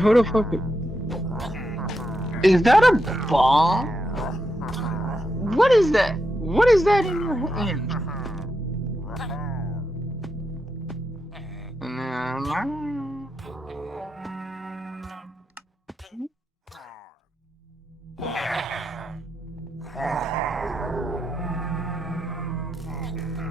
Who the fuck is that? A bomb? What is that? What is that in your hand?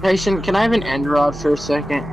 Tyson, can I have an end rod for a second?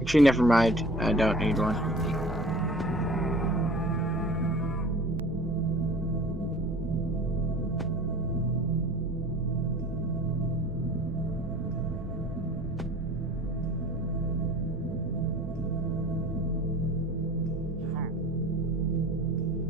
Actually, never mind. I don't need one.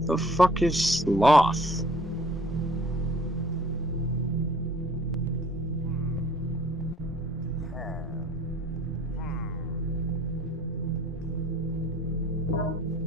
The fuck is sloth?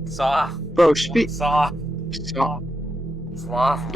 Saw. Bro, Saw. Sloth. Sloth.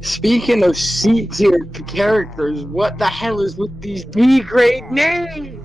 Speaking of C tier characters, what the hell is with these B grade names?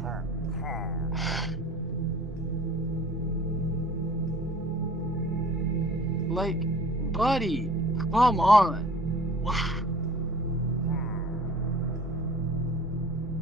Like, buddy, come on.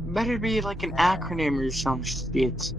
Better be like an acronym or some shit.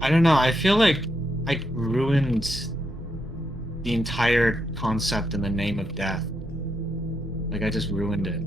I don't know. I feel like I ruined the entire concept in the name of death. Like I just ruined it.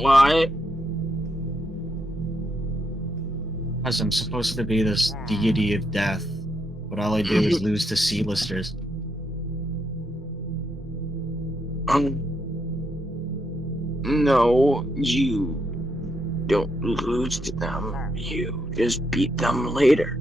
Why? Because I'm supposed to be this deity of death, but all I do is lose to C-listers. No, you don't lose to them. You just beat them later.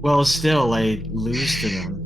Well, still, I lose to them.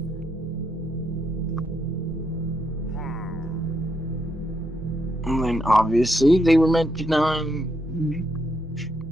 And then obviously they were meant to die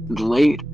later.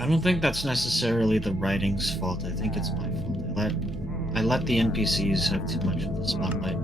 I don't think that's necessarily the writing's fault. I think it's my fault. I let the NPCs have too much of the spotlight.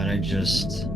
And I just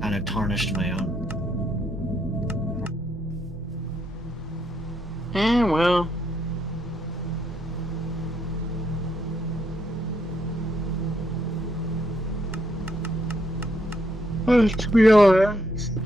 kind of tarnished my own. Well. To be honest.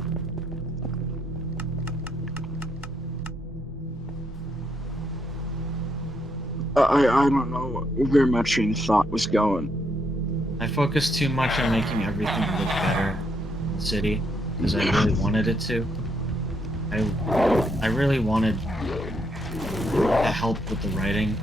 I don't know where my train of thought was going. I focused too much on making everything look better in the city because I really wanted it to. I really wanted to help with the writing,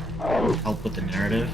help with the narrative.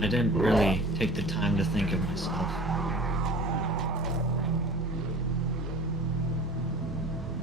I didn't really take the time to think of myself.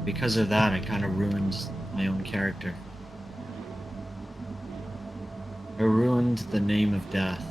Because of that, I kind of ruined my own character. I ruined the name of death.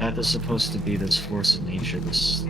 Death is supposed to be this force of nature, this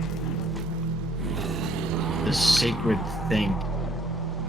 sacred thing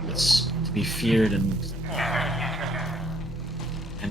that's to be feared and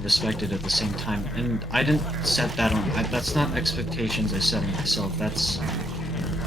respected at the same time. And I didn't set that on. That's not expectations I set on myself. That's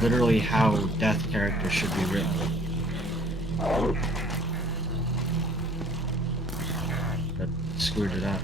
literally how death characters should be written. That screwed it up.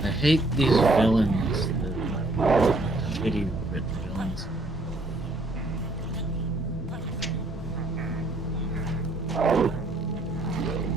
I hate these villains, the shitty written villains.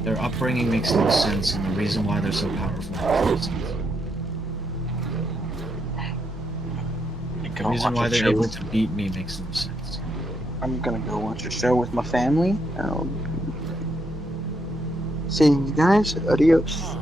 Their upbringing makes no sense, and the reason why they're so powerful makes no sense. The reason why they're able to beat me makes no sense. I'm gonna go watch a show with my family. I'll see you guys. Adios.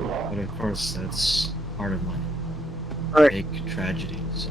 But of course, that's part of my Alright. fake tragedy, so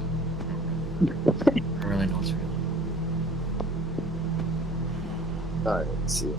I don't really know what's real. Alright, see you.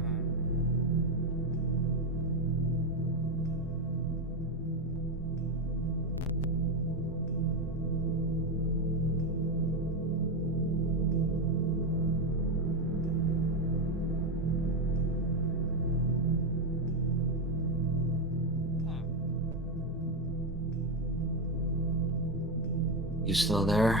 You still there?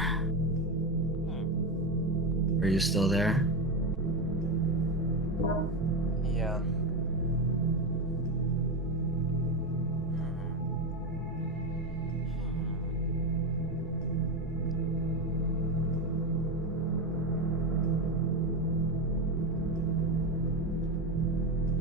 Are you still there? Yeah.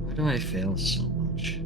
Why do I fail so much?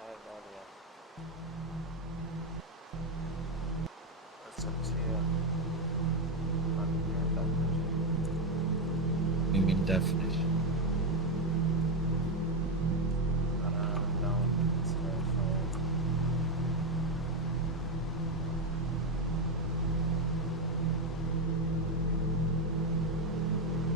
I have no idea. That's up to you. I'm here with that person. You mean definition?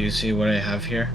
Do you see what I have here?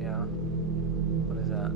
Yeah. What is that?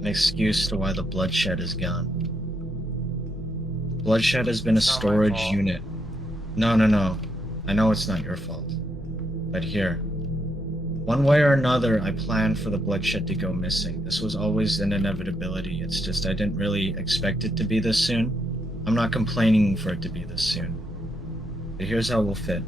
An excuse to why the bloodshed is gone. Bloodshed has been a It's not my storage fault. unit. No. I know it's not your fault. But here. One way or another, I planned for the bloodshed to go missing. This was always an inevitability. It's just I didn't really expect it to be this soon. I'm not complaining for it to be this soon. But here's how we'll fit.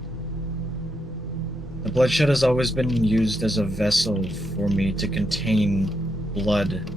The bloodshed has always been used as a vessel for me to contain blood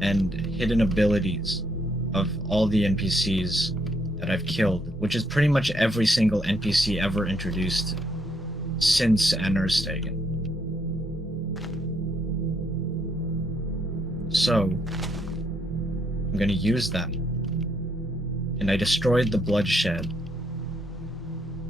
and hidden abilities of all the NPCs that I've killed, which is pretty much every single NPC ever introduced since Anerstagen. So, I'm gonna use that. And I destroyed the bloodshed.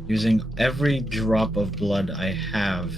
Using every drop of blood I have,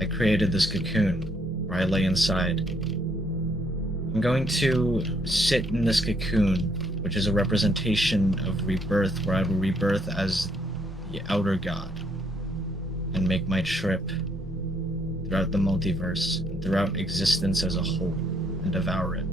I created this cocoon where I lay inside. I'm going to sit in this cocoon, which is a representation of rebirth, where I will rebirth as the Outer God and make my trip throughout the multiverse, and throughout existence as a whole, and devour it.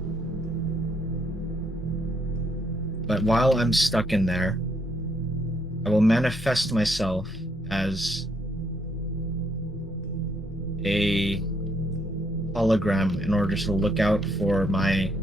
But while I'm stuck in there, I will manifest myself as a hologram in order to look out for my,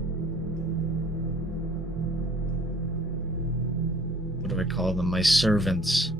what do I call them, my servants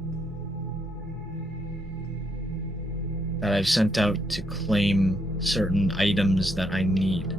that I've sent out to claim certain items that I need.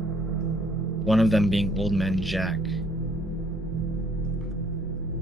One of them being Old Man Jack.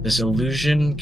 This illusion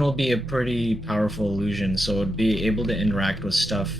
will be a pretty powerful illusion, so it'd be able to interact with stuff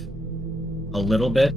a little bit.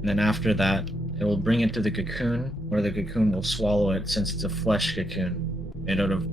And then after that, it will bring it to the cocoon, where the cocoon will swallow it since it's a flesh cocoon made out of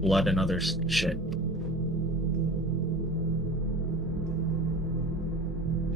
blood and other shit.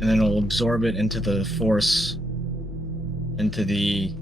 And then it'll absorb it into the force, into the,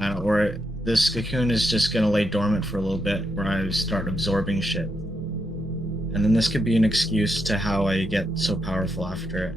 or this cocoon is just gonna lay dormant for a little bit where I start absorbing shit. And then this could be an excuse to how I get so powerful after it.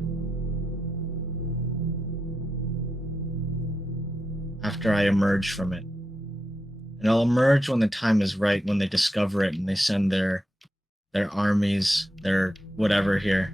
After I emerge from it. And I'll emerge when the time is right, when they discover it and they send their armies, their whatever here.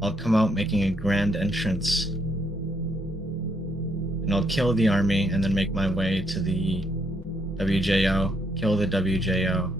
I'll come out making a grand entrance. And I'll kill the army and then make my way to the WJO, kill the WJO.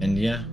And yeah.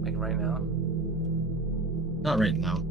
Like right now? Not right now.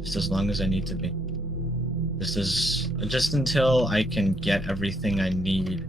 Just as long as I need to be. Just until I can get everything I need.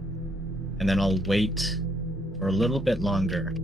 And then I'll wait for a little bit longer.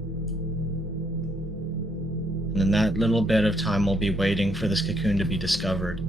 And in that little bit of time, I'll be waiting for this cocoon to be discovered.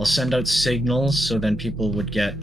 I'll send out signals so then people would get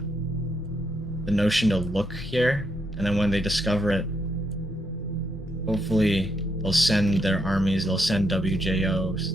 the notion to look here. And then when they discover it, hopefully they'll send their armies, they'll send WJOs,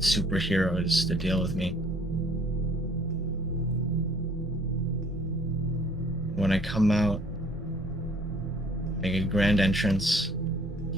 superheroes to deal with me. When I come out, make a grand entrance,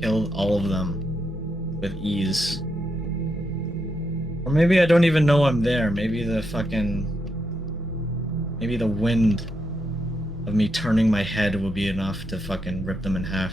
kill all of them with ease. Or maybe I don't even know I'm there. Maybe the wind of me turning my head will be enough to fucking rip them in half.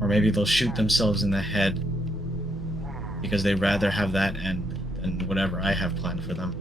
Or maybe they'll shoot themselves in the head because they'd rather have that end than whatever I have planned for them.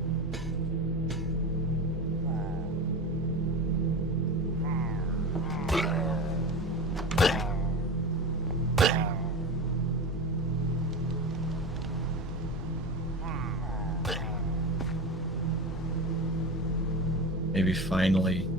Maybe finally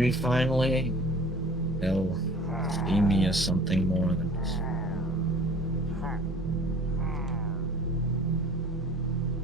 maybe finally they'll see me as something more than just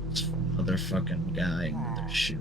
this motherfucking guy in their shoe.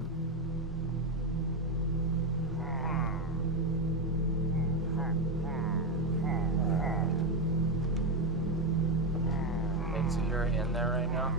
Wait, so you're in there right now?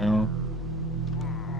No,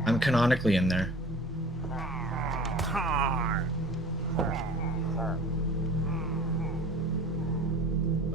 I'm canonically in there.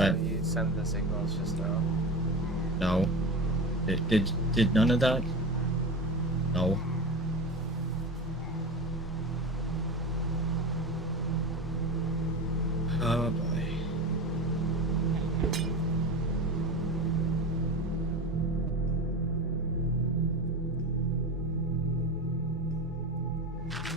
But So you send the signals just now. no, did none of that? No. Oh boy.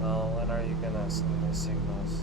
Well, when are you gonna send the signals?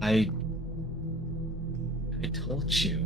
I told you.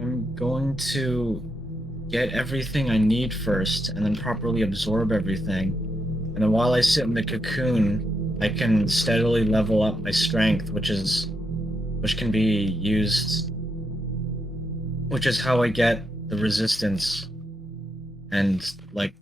I'm going to get everything I need first and then properly absorb everything. And then while I sit in the cocoon, I can steadily level up my strength, which can be used, which is how I get the resistance and like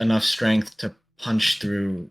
enough strength to punch through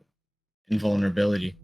invulnerability.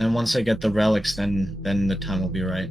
And once I get the relics, then the time will be right.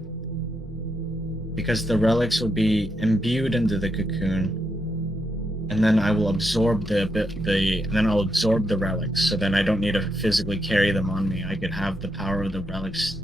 Because the relics will be imbued into the cocoon, and then I will absorb I'll absorb the relics. So then I don't need to physically carry them on me. I could have the power of the relics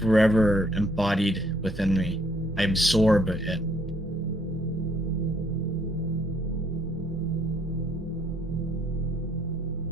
forever embodied within me. I absorb it.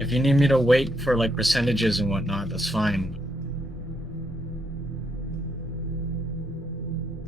If you need me to wait for like percentages and whatnot, that's fine.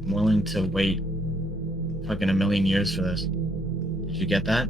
I'm willing to wait fucking a million years for this. Did you get that?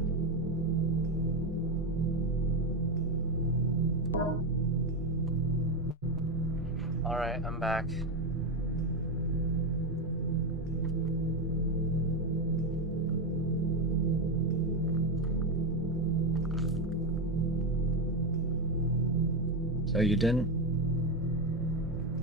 Alright, I'm back. So you didn't?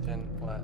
Didn't what?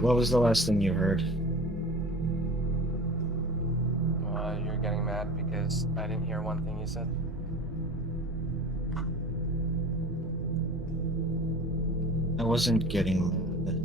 What was the last thing you heard? You're getting mad because I didn't hear one thing you said. I wasn't getting mad.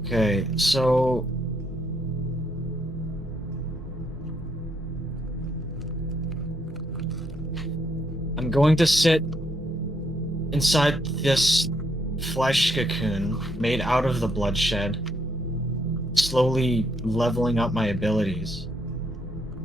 Okay, so I'm going to sit inside this flesh cocoon made out of the bloodshed, slowly leveling up my abilities.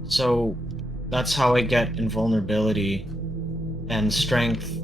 So that's how I get invulnerability and strength,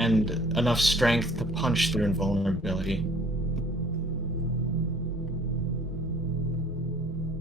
and enough strength to punch through invulnerability.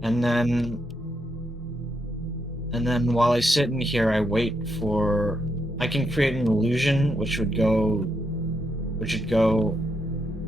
And then while I sit in here, I wait for... I can create an illusion which would go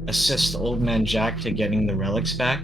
assist Old Man Jack to getting the relics back.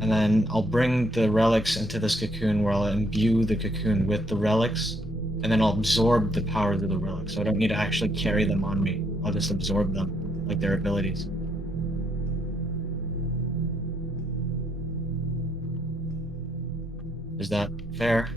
And then I'll bring the relics into this cocoon where I'll imbue the cocoon with the relics, and then I'll absorb the power of the relics. So I don't need to actually carry them on me. I'll just absorb them, like their abilities. Is that fair?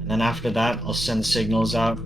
And then after that, I'll send signals out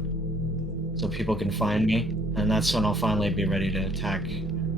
so people can find me, and that's when I'll finally be ready to attack.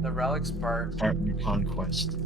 The relics part, Start my conquest.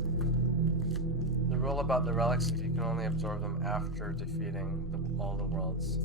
the rule about the relics is you can only absorb them after defeating all the worlds.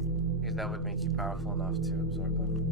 Because that would make you powerful enough to absorb them.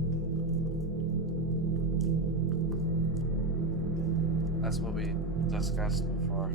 That's what we discussed before.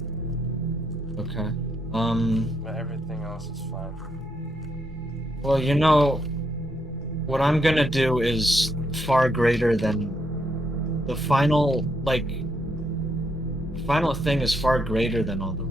Okay. But everything else is fine. Well, you know, what I'm gonna do is far greater than the final, like, the final thing is far greater than all the realm.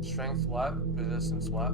Strength what? Resistance what?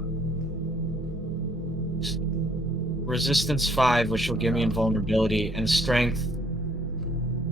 Resistance 5, which will give me invulnerability, and strength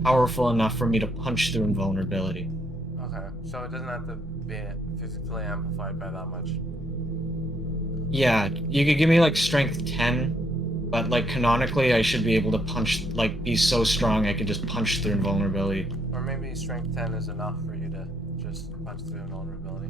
powerful enough for me to punch through invulnerability. Okay, so it doesn't have to be physically amplified by that much. Yeah, you could give me like strength 10, but like canonically I should be able to punch, like be so strong I could just punch through invulnerability. Or maybe strength 10 is enough for you to just punch through invulnerability.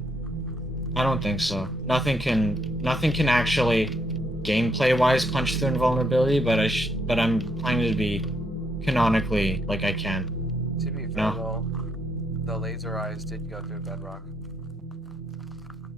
I don't think so. Nothing can actually gameplay wise punch through invulnerability, but I'm planning to be canonically like I can. To be fair No. though, the laser eyes did go through bedrock.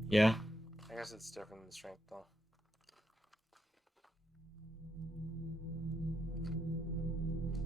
Yeah. I guess it's different than strength though.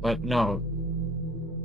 But no.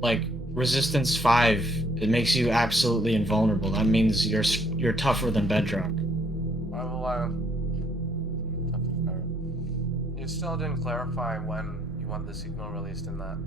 Like resistance 5, it makes you absolutely invulnerable. That means you're tougher than bedrock. Why will I... You still didn't clarify when you want the signal released in that.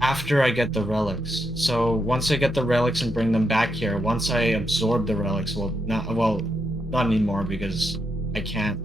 After I get the relics. So once I get the relics and bring them back here, once I absorb the relics, not anymore because I can't.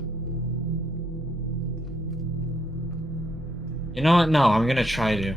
You know what? No, I'm gonna try to.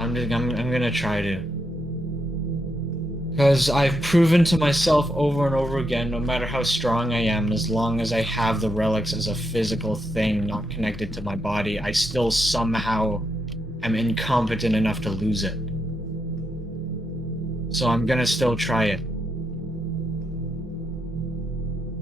I'm gonna try to. Because I've proven to myself over and over again, no matter how strong I am, as long as I have the relics as a physical thing not connected to my body, I still somehow am incompetent enough to lose it. So I'm gonna still try it.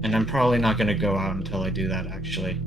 And I'm probably not gonna go out until I do that, actually.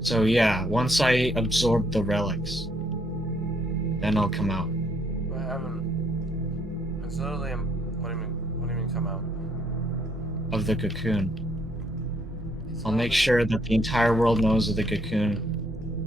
So yeah, once I absorb the relics, then I'll come out. But Evan, it's literally... What do you mean come out? Of the cocoon. It's I'll make literally- sure that the entire world knows of the cocoon.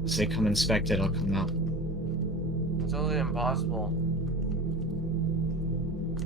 As they come inspect it, I'll come out. It's totally impossible.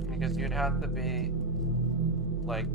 Because you'd have to be... like...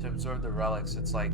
to absorb the relics, it's like...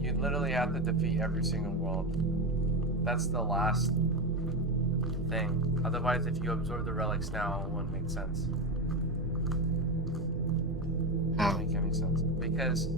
you'd literally have to defeat every single world. That's the last thing. Otherwise, if you absorb the relics now, it wouldn't make sense. How? Doesn't make any sense. Because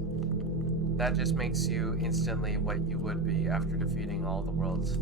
that just makes you instantly what you would be after defeating all the worlds.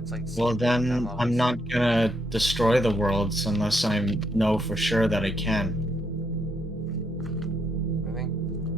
It's like Well skipping 10 then, levels. I'm not gonna destroy the worlds unless I know for sure that I can. I think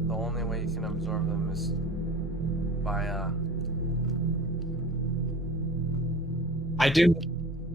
the only way you can absorb them is by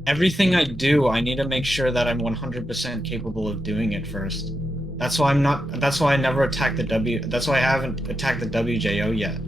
Everything I do, I need to make sure that I'm 100% capable of doing it first. That's why I never attacked the that's why I haven't attacked the WJO yet.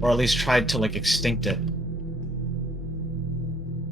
Or at least tried to like extinct it.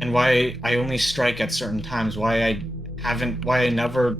And why I only strike at certain times, why I never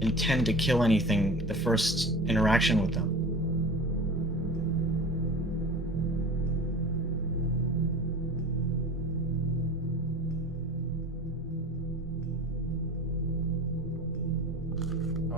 intend to kill anything the first interaction with them.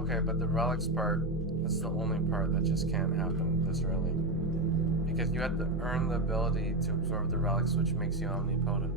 okay, but the relics part is the only part that just can't happen this early. Because you have to earn the ability to absorb the relics, which makes you omnipotent.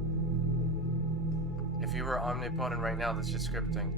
If you were omnipotent right now, that's just scripting.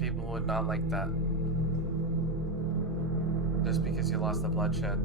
People would not like that. Just because you lost the bloodshed.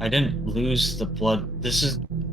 I didn't lose the blood.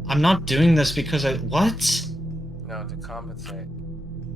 I'm not doing this because what? No, to compensate.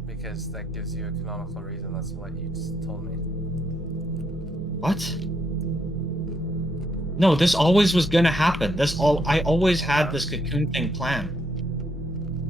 Because that gives you a canonical reason. That's what you just told me. What? No, this always was gonna happen. I always had this cocoon thing planned.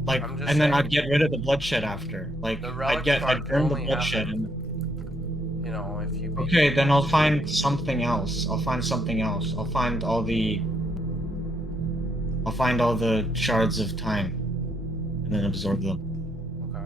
Like, I'm just and then I'd saying, get rid of the bloodshed after. Like, the relics part I'd can burn the only bloodshed. happen, you know, if you beat Okay, the then I'll relics. find something else. I'll find something else. I'll find all the shards of time, and then absorb them. Okay.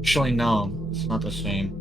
Actually, no, it's not the same.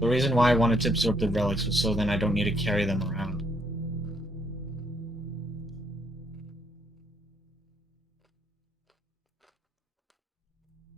The reason why I wanted to absorb the relics was so then I don't need to carry them around.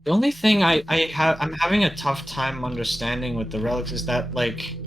The only thing I'm having a tough time understanding with the relics is that, like,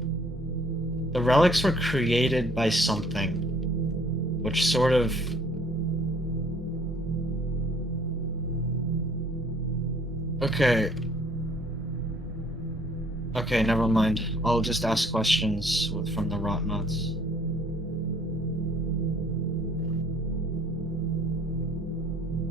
the relics were created by something, which sort of... Okay. Okay, never mind. I'll just ask questions from the Rotnuts.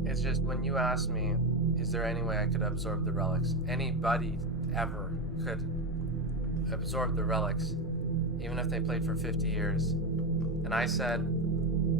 It's just when you asked me, is there any way I could absorb the relics? Anybody ever could absorb the relics, even if they played for 50 years. And I said,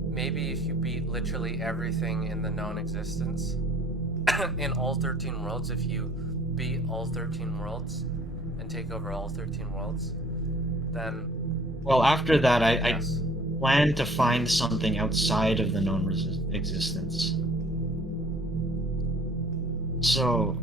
maybe if you beat literally everything in the known existence, in all 13 worlds, if you beat all 13 worlds and take over all 13 worlds, then Well, after that, yes. I plan to find something outside of the known existence. So,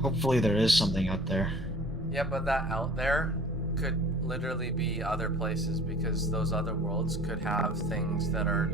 hopefully there is something out there. Yeah, but that out there could literally be other places because those other worlds could have things that are...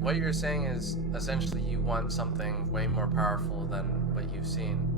What you're saying is essentially you want something way more powerful than what you've seen,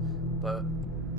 but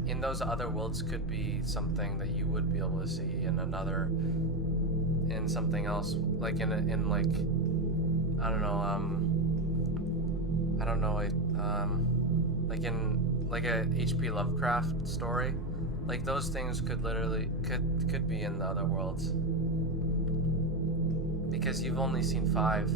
in those other worlds could be something that you would be able to see in another, in something else, like in like, I don't know, like in like a H.P. Lovecraft story, like those things could literally could be in the other worlds because you've only seen 5.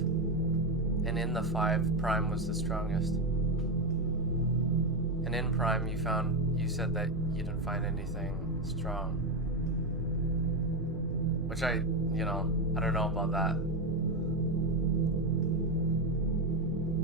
And in the 5, Prime was the strongest. And in Prime, you said that you didn't find anything strong. Which I don't know about that.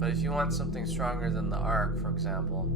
But if you want something stronger than the Ark, for example,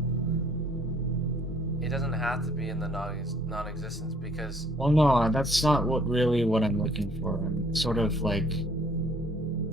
it doesn't have to be in the non-existence because... Well, no, that's not what I'm looking for. I'm sort of like...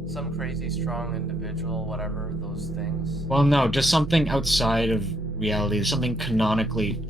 some crazy strong individual, whatever, those things. Well, no, just something outside of reality, something canonically,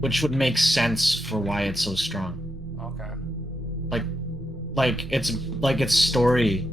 which would make sense for why it's so strong. Okay. Like its story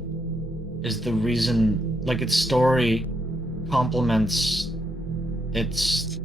is the reason. Like its story complements its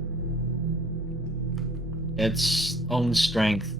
own strength.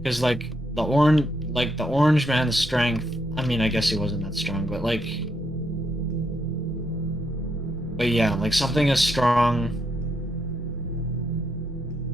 Because like the orange man's strength. I mean, I guess he wasn't that strong, but like. But yeah, like something is strong.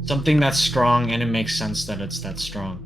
Something that's strong, and it makes sense that it's that strong.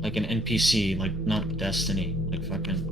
Like an NPC, like not Destiny, like fucking.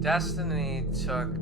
Destiny took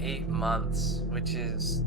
8 months, which is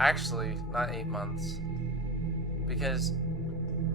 actually not 8 months, because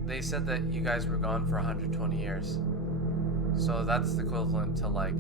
they said that you guys were gone for 120 years. So that's the equivalent to like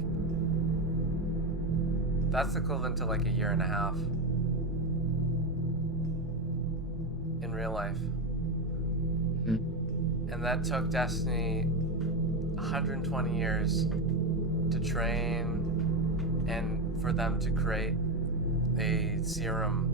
a year and a half in real life. And that took Destiny 120 years to train and for them to create a serum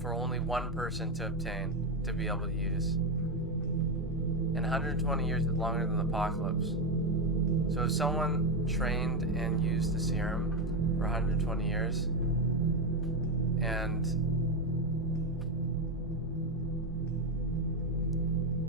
for only one person to obtain, to be able to use. And 120 years is longer than the apocalypse. So if someone trained and used the serum for 120 years, and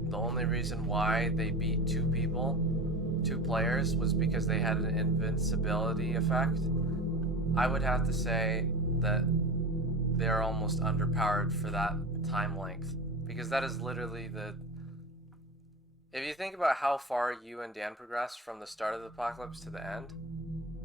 the only reason why they beat 2 players, was because they had an invincibility effect, I would have to say that they're almost underpowered for that time length. Because that is literally if you think about how far you and Dan progressed from the start of the apocalypse to the end,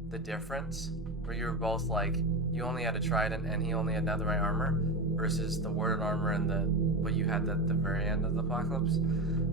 the difference, where you were both like, you only had a trident and he only had netherite armor, versus the worded armor and the what you had at the very end of the Apocalypse.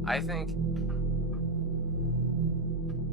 I think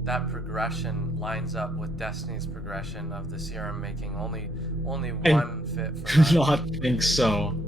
that progression lines up with Destiny's progression of the serum making only one fit for Do that. not think so.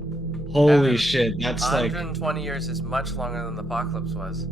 Holy Evan, shit, that's like 120 years is much longer than the Apocalypse was.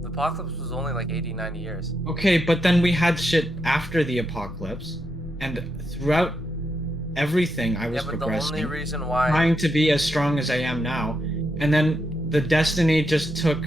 The Apocalypse was only like 80, 90 years. okay, but then we had shit after the apocalypse, and throughout everything I was Yeah, but the only progressing, reason why trying to be as strong as I am now, and then the destiny just took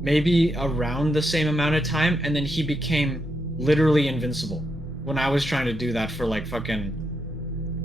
maybe around the same amount of time, and then he became literally invincible when I was trying to do that for like fucking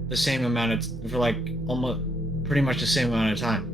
the same amount of for like almost pretty much the same amount of time.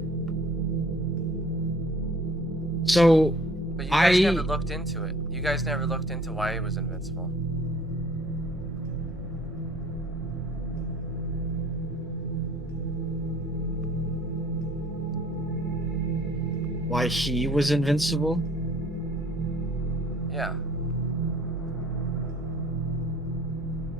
So But you guys never I looked into it. You guys never looked into why he was invincible. why he was invincible? Yeah.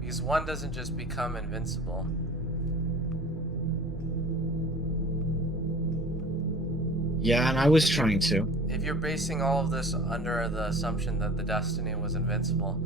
Because one doesn't just become invincible. Yeah, and I was If trying to. If you're basing all of this under the assumption that the Destiny was invincible,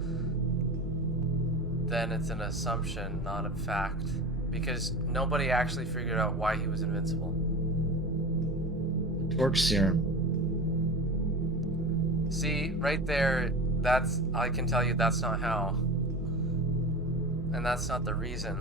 then it's an assumption, not a fact. Because nobody actually figured out why he was invincible. Torch serum. See, right there, I can tell you that's not how. And that's not the reason.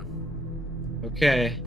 Okay.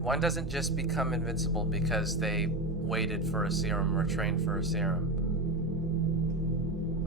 One doesn't just become invincible because they waited for a serum or trained for a serum.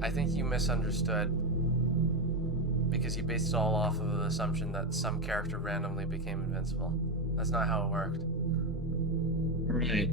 I think you misunderstood because you based it all off of the assumption that some character randomly became invincible. That's not how it worked. Right.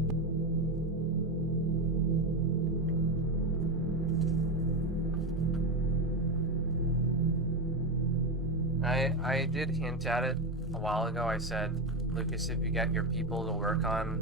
I did hint at it a while ago. I said, Lucas, if you get your people to work on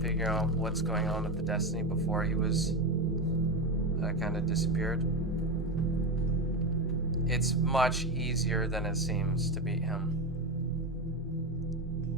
figuring out what's going on with the Destiny before he was kind of disappeared, it's much easier than it seems to beat him.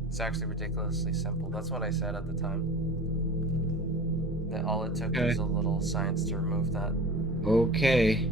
It's actually ridiculously simple. That's what I said at the time. That all it took was a little science to remove that. Okay.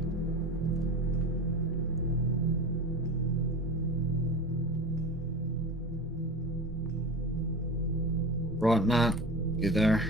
Whatnot, you there?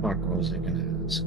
Fuck, what was I gonna ask?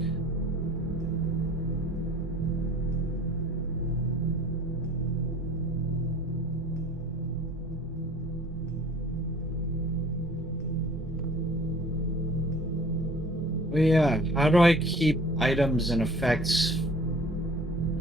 Oh yeah, how do I keep items and effects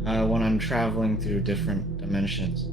when I'm traveling through different dimensions?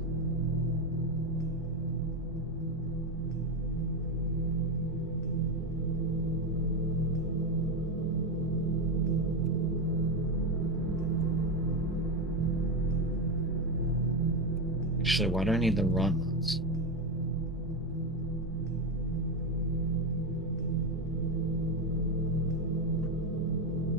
Actually, why do I need the run mods?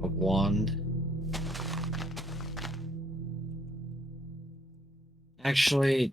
A wand. Actually,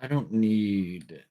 I don't need.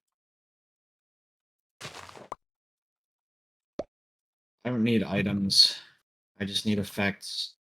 I don't need items. I just need effects.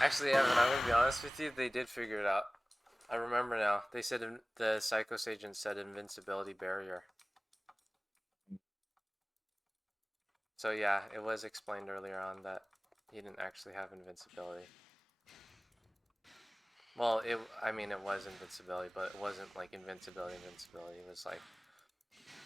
Actually, Evan, I'm gonna be honest with you. They did figure it out. I remember now. They said the Psychos agent said invincibility barrier. So yeah, it was explained earlier on that he didn't actually have invincibility. Well, I mean, it was invincibility, but it wasn't like invincibility. It was like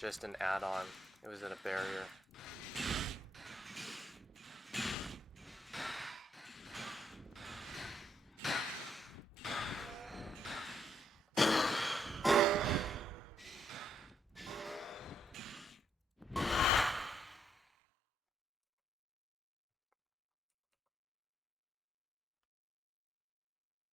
just an add-on. It was at a barrier.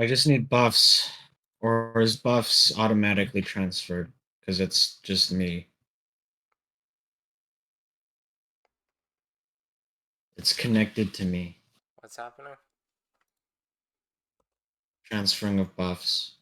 I just need buffs, or is buffs automatically transferred? Because it's just me. It's connected to me. What's happening? Transferring of buffs.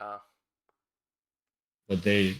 Oh, Would they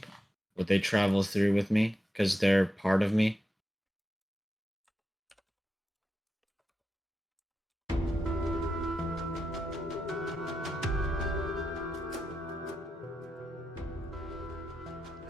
would they travel through with me? Because they're part of me?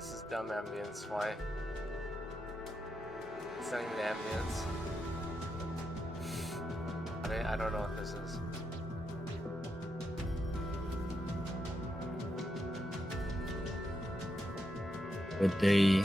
this is dumb ambience. Why? It's not even ambience. I don't know what this is. Would they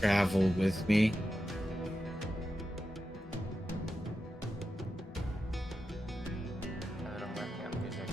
travel with me? And then I'm working on music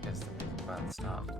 because the music button stopped.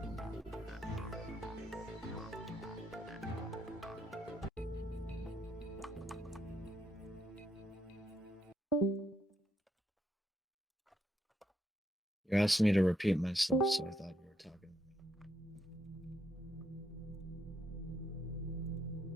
You asked me to repeat myself, so I thought you were talking to me.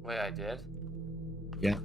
Wait, I did? Yeah.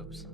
Oops.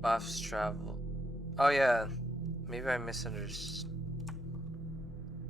Buffs travel. Oh yeah, maybe I misunderstood.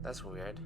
That's weird.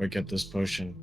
Where do I get this potion?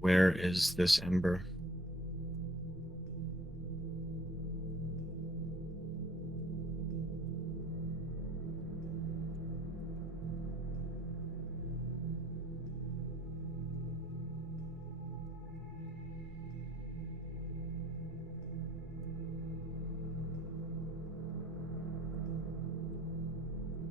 where is this ember?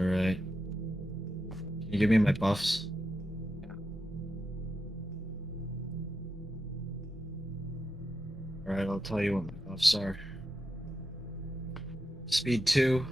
Alright. Can you give me my buffs? Alright, I'll tell you what my buffs are. Speed 2.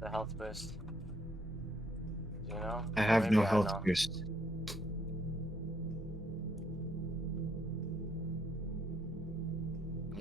The health boost. Do you know? I Or have maybe no I health know. boost.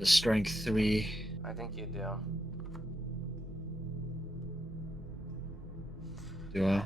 Strength 3. I think you do. Do I?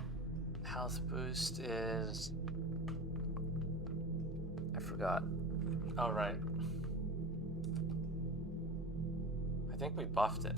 Health boost is. I forgot. Oh, right. I think we buffed it.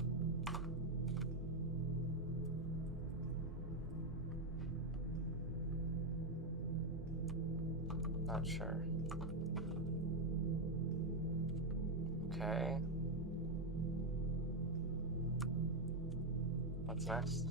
Not sure. Okay. What's next?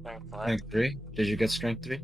Strength what? Strength 3? Did you get strength 3?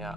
Yeah.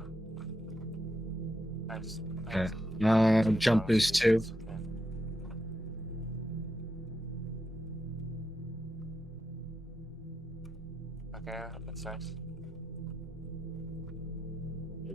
I just. Okay. Too Jump strong boost speed, 2. it's okay. Okay, what's next?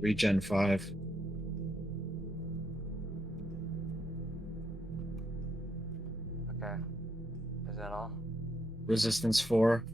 Regen 5. Okay. Is that all? Resistance 4.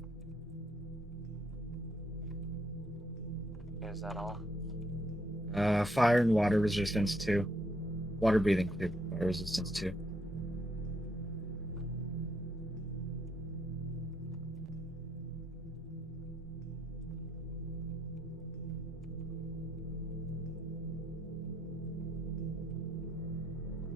Is that all? Fire and water resistance 2. Water breathing 2. Fire resistance 2.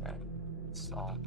Okay. It's all.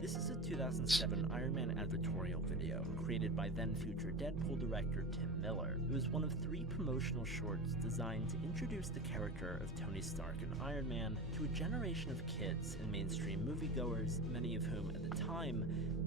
This is a 2007 Iron Man advertorial video created by then future Deadpool director Tim Miller. It was one of 3 promotional shorts designed to introduce the character of Tony Stark and Iron Man to a generation of kids and mainstream moviegoers, many of whom at the time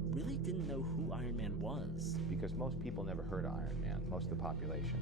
really didn't know who Iron Man was. Because most people never heard of Iron Man, most of the population.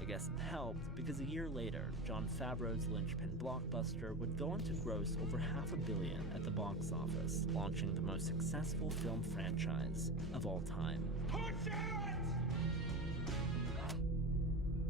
I guess it helped because a year later, Jon Favreau's linchpin blockbuster would go on to gross over $500 million at the box office, launching the most successful film franchise of all time.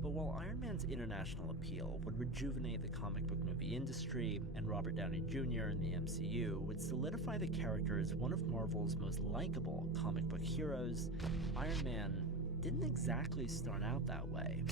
But while Iron Man's international appeal would rejuvenate the comic book movie industry, and Robert Downey Jr. in the MCU would solidify the character as one of Marvel's most likable comic book heroes, Iron Man didn't exactly start out that way.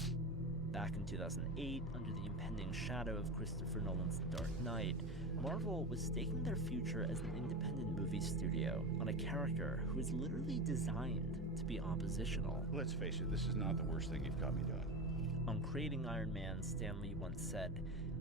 Back in 2008, under the impending shadow of Christopher Nolan's The Dark Knight, Marvel was staking their future as an independent movie studio on a character who is literally designed to be oppositional. Let's face it, this is not the worst thing you've caught me doing. On creating Iron Man, Stan Lee once said,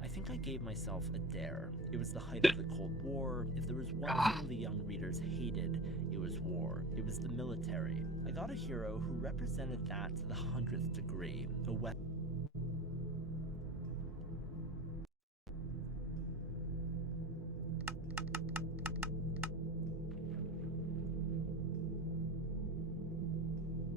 "I think I gave myself a dare. It was the height of the Cold War. If there was one thing the young readers hated, it was war. It was the military. I got a hero who represented that to the 100th degree, a weapon."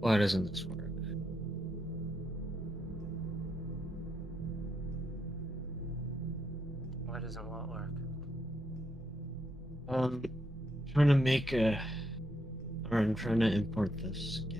Why doesn't this work? Why doesn't what work? Trying to make a, or I'm trying to import this again.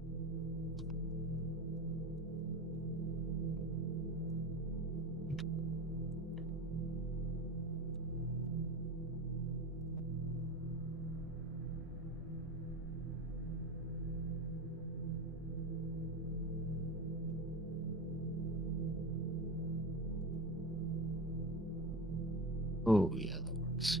Oh yeah, that works.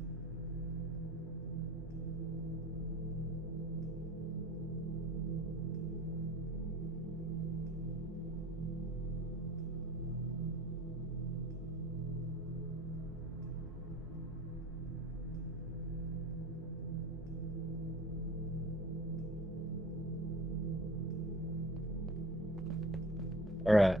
Alright.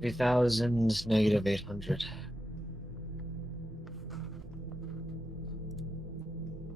3,000 negative 800.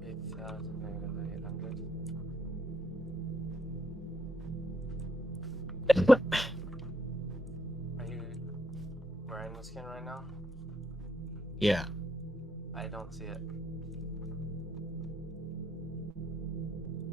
8,000 negative 800. Are you wearing the skin right now? Yeah. I don't see it.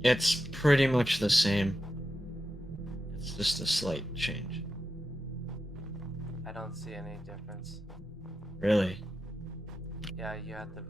It's pretty much the same. It's just a slight change. I don't see any difference. Really? Yeah, you have to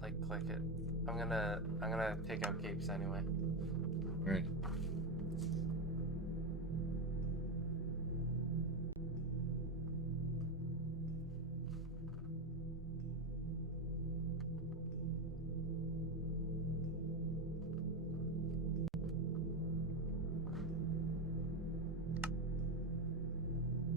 like click it. I'm gonna take out capes anyway. Alright.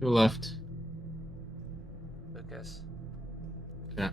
Who left? Lucas. Yeah.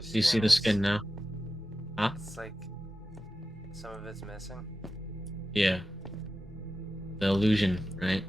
Your Do you see the skin skin now? Huh? It's like some of it's missing. Yeah. The illusion, right?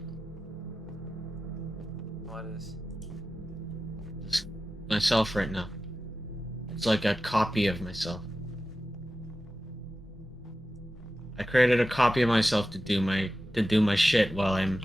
What is? Just myself right now. It's like a copy of myself. I created a copy of myself to do my shit while I'm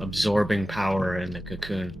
absorbing power in the cocoon.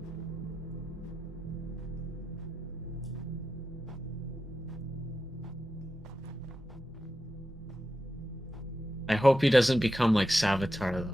I hope he doesn't become like Savitar though.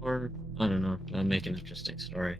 Or I don't know. That'll make an interesting story.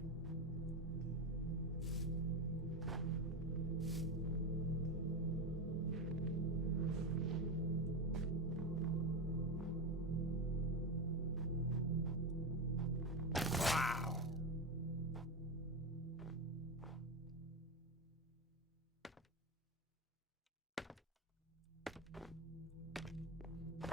Wow.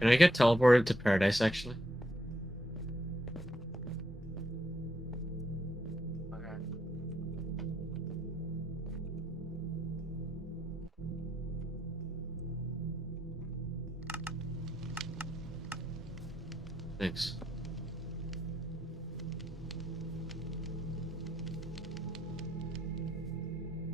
Can I get teleported to paradise actually? Okay. Thanks.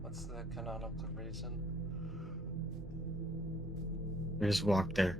What's the canonical reason? I just walked there.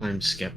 Time skip.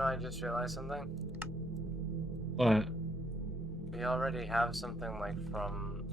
know, I just realized something. What? We already have something like from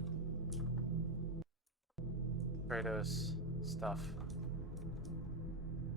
Kratos stuff.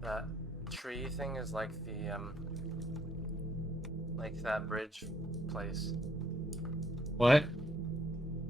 That tree thing is like the like that bridge place. What?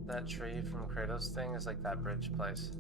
That tree from Kratos thing is like that bridge place.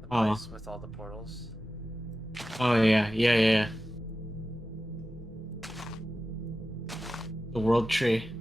The Oh. place with all the portals. Oh yeah. The world tree.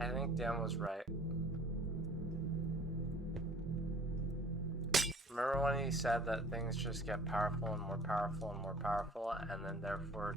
I think Dan was right. Remember when he said that things just get powerful and more powerful and more powerful, and then therefore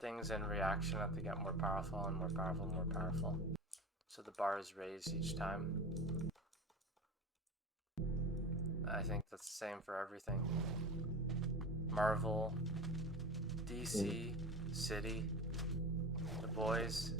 things in reaction have to get more powerful and more powerful and more powerful. So the bar is raised each time. I think that's the same for everything. Marvel, DC, City, The Boys.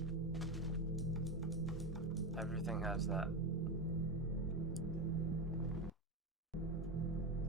Everything has that.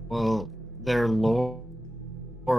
Well, their lore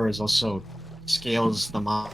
is also scales them up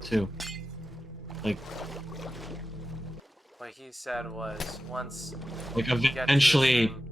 too. Like What he said was once like you get to a eventually certain-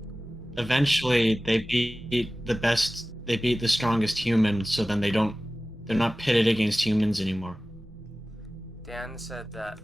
eventually they beat the best, they beat the strongest human, so then they're not pitted against humans anymore. Dan said that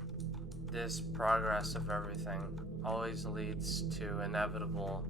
this progress of everything always leads to inevitable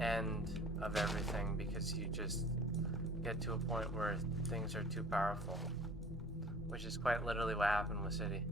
end of everything because you just get to a point where things are too powerful, which is quite literally what happened with City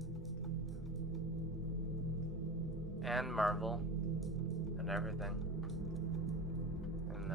and Marvel and everything in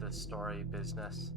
the story business,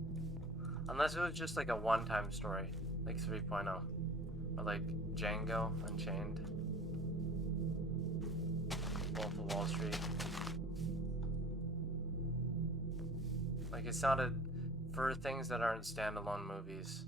unless it was just like a one-time story like 3.0 or like Django Unchained, Wolf of Wall Street. Like it sounded, for things that aren't standalone movies,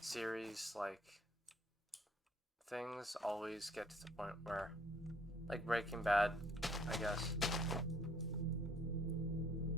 series, like things always get to the point where, like Breaking Bad, I guess.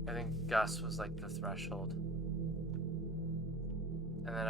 I think Gus was like the threshold. And then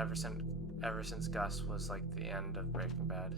ever since Gus was like the end of Breaking Bad.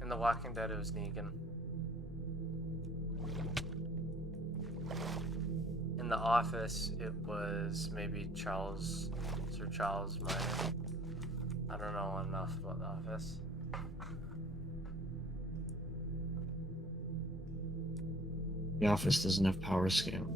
In The Walking Dead, it was Negan. In The Office, it was maybe Sir Charles Minor. I don't know enough about The Office. The Office doesn't have power scale.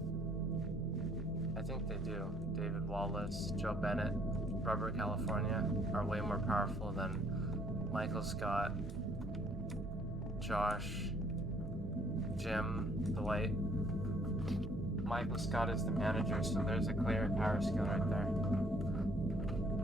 I think they do. David Wallace, Joe Bennett, Robert California are way more powerful than Michael Scott, Josh, Jim, Dwight. Michael Scott is the manager, so there's a clear power scale right there.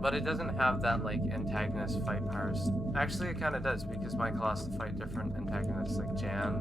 But it doesn't have that like antagonist fight powers. Actually, it kind of does because Michael has to fight different antagonists like Jan,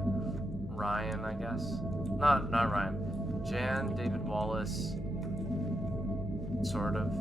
Ryan, I guess. Not Ryan. Jan, David Wallace, sort of,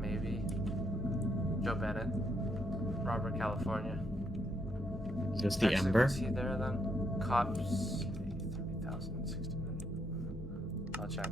maybe. Joe Bennett, Robert California. Is this the Actually, Ember? was he there then? Cops 3069. I'll check.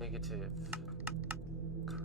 Negative. Crap.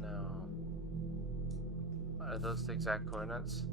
No. Are those the exact coordinates?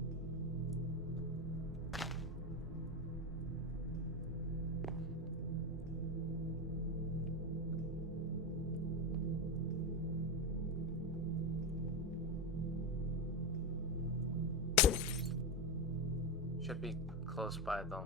Should be close by though.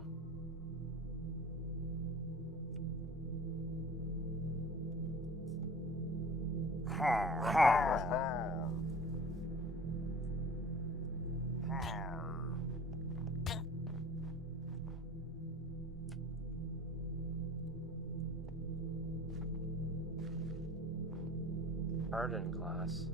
Arden glass.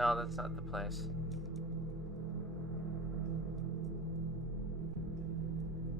No, that's not the place.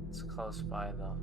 It's close by though.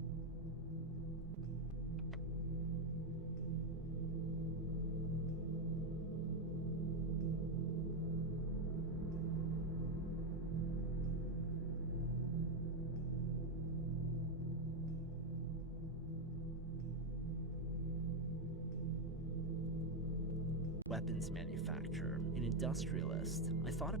Weapons manufacturer, an industrialist, I thought of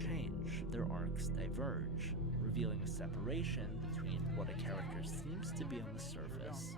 change. Their arcs diverge, revealing a separation between what a character seems to be on the surface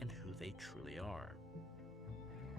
and who they truly are.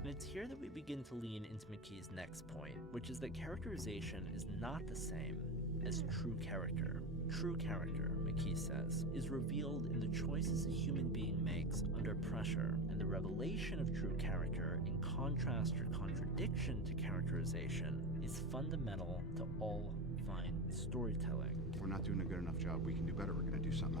And it's here that we begin to lean into McKee's next point, which is that characterization is not the same as true character. True character, McKee says, is revealed in the choices a human being makes under pressure, and the revelation of true character, in contrast or contradiction to characterization, is fundamental to all fine storytelling. We're not doing a good enough job. We can do better. We're gonna do something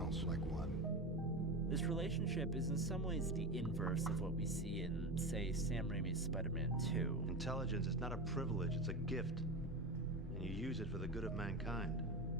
else. Like what? This relationship is in some ways the inverse of what we see in, say, Sam Raimi's Spider-Man 2. Intelligence is not a privilege, it's a gift. And you use it for the good of mankind.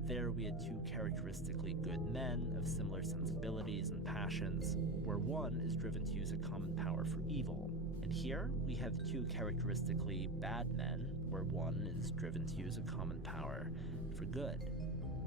There we had two characteristically good men of similar sensibilities and passions, where one is driven to use a common power for evil. And here we have two characteristically bad men, where one is driven to use a common power for good.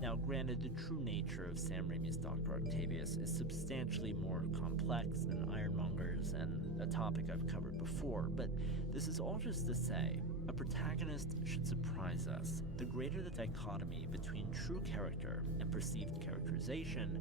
Now, granted, the true nature of Sam Raimi's Dr. Octavius is substantially more complex than Ironmonger's, and a topic I've covered before, but this is all just to say, a protagonist should surprise us. The greater the dichotomy between true character and perceived characterization,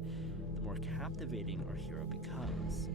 the more captivating our hero becomes.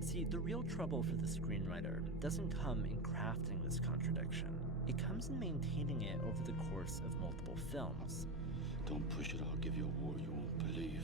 See, the real trouble for the screenwriter doesn't come in crafting this contradiction. It comes in maintaining it over the course of multiple films. Don't push it, I'll give you a war you won't believe.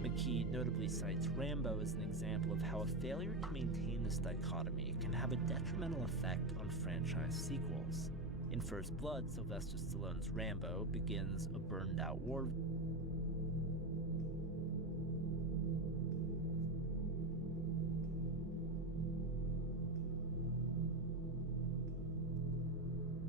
McKee notably cites Rambo as an example of how a failure to maintain this dichotomy can have a detrimental effect on franchise sequels. In First Blood, Sylvester Stallone's Rambo begins a burned-out war.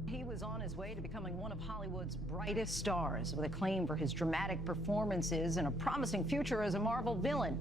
He was on his way to becoming one of Hollywood's brightest stars, with acclaim for his dramatic performances and a promising future as a Marvel villain.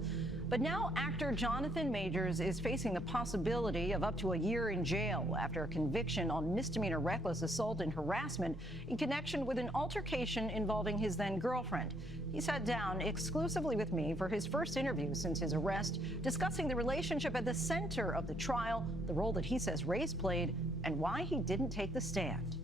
But now actor Jonathan Majors is facing the possibility of up to a year in jail after a conviction on misdemeanor reckless assault and harassment in connection with an altercation involving his then-girlfriend. He sat down exclusively with me for his first interview since his arrest, discussing the relationship at the center of the trial, the role that he says race played, and why he didn't take the stand.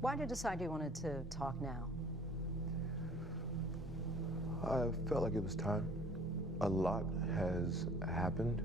Why did you decide you wanted to talk now? I felt like it was time. A lot has happened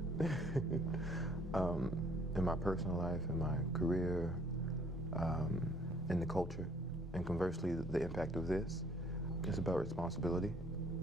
in my personal life, in my career, in the culture, and conversely, the impact of this. It's about responsibility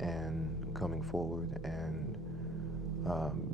and coming forward and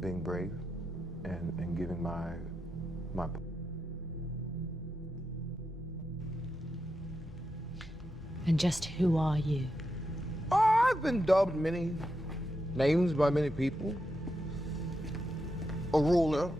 being brave and giving my And just who are you? I've been dubbed many names by many people. a ruler,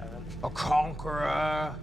Evan? a conqueror.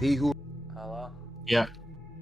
He who Hello? Yeah.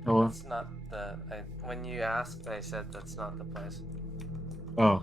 Hello. That's not the... when you asked, I said that's not the place. Oh.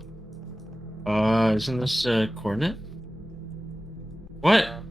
Isn't this a coordinate? What? No,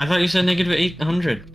I thought you said negative 800.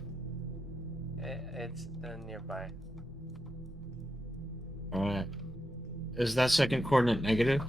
it's nearby. Alright. Is that second coordinate negative?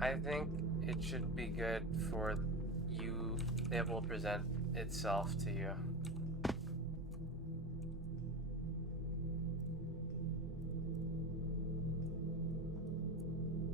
I think it should be good for you. It will present itself to you.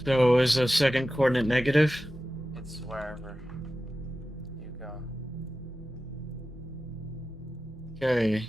So is the second coordinate negative? It's wherever you go. Okay.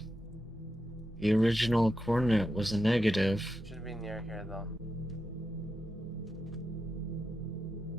The original coordinate was a negative. Should be near here though.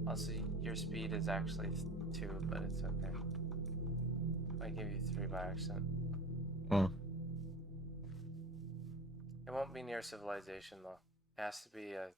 Also, your speed is actually 2, but it's okay. I give you 3 by accident. Oh. It won't be near civilization though. It has to be a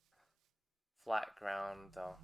flat ground though.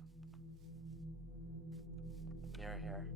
Near here.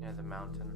Near the mountain.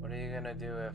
What are you gonna do if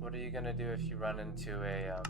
what are you gonna do if you run into a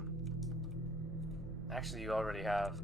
actually you already have.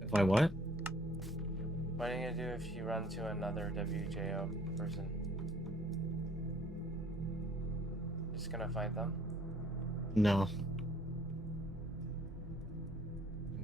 If I what? What are you gonna do if you run to another WJO person? Just gonna fight them? No.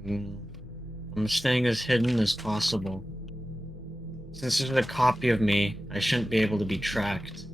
I'm staying as hidden as possible. Since there's a copy of me, I shouldn't be able to be tracked.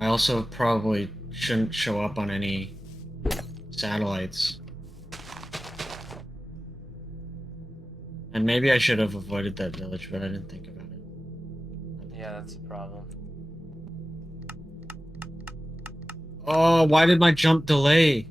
I also probably shouldn't show up on any satellites. And maybe I should have avoided that village, but I didn't think about it. Yeah, that's a problem. Oh, why did my jump delay?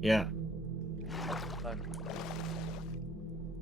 Yeah. Look.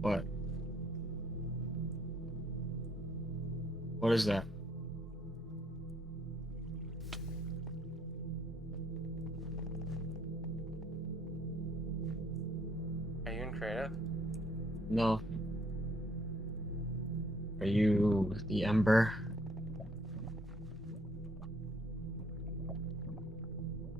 What? What is that? Are you in creative? No. Are you the Ember?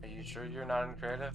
Are you sure you're not in creative?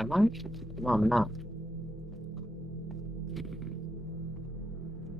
Am I? No, I'm not.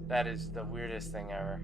That is the weirdest thing ever.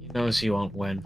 He knows he won't win.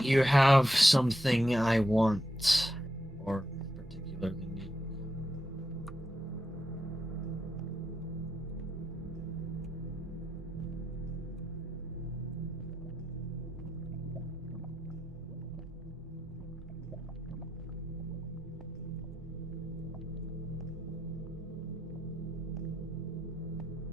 You have something I want, or particularly need.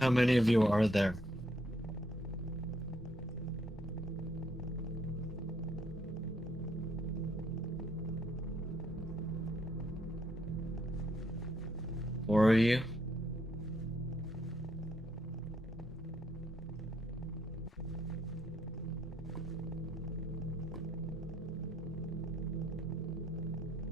How many of you are there? 4 of you.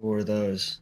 Who are those?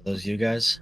Are those you guys?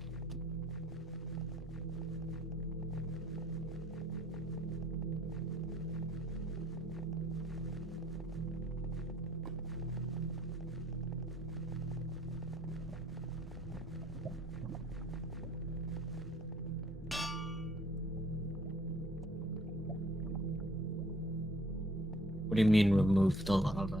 What do you mean remove the lava?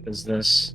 What is this?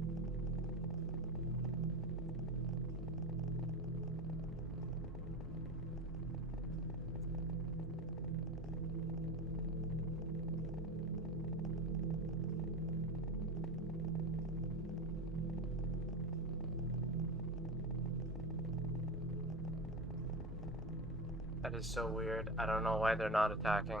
That is so weird. I don't know why they're not attacking.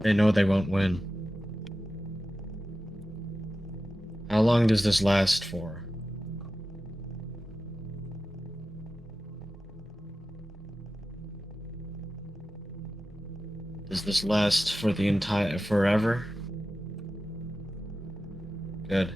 They know they won't win. How long does this last for? Does this last for the entire forever? Good.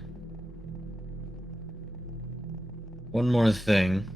One more thing.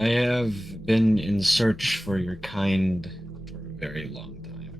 I have been in search for your kind for a very long time.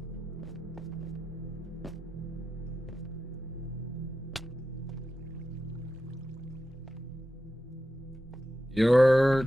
Your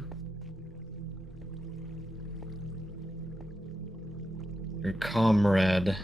comrade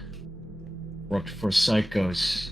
worked for Psychos,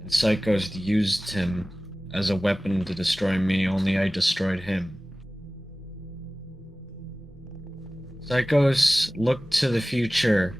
and Psychos used him as a weapon to destroy me, only I destroyed him. Psychos looked to the future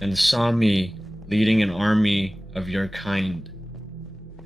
and saw me leading an army of your kind,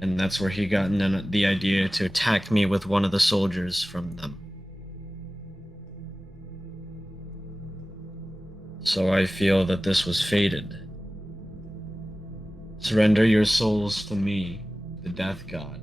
and that's where he got the idea to attack me with one of the soldiers from them. So I feel that this was fated. Surrender your souls to me, the Death God,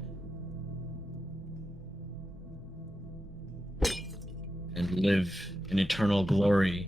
and live in eternal glory,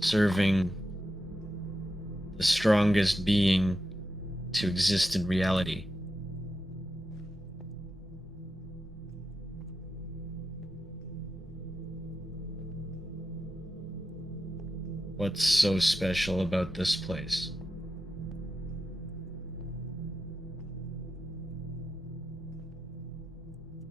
serving the strongest being to exist in reality. What's so special about this place?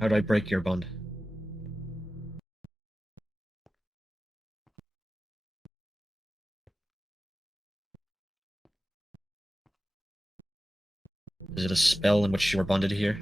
How'd I break your bond? Is it a spell in which you are bonded here?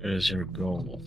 What is your goal?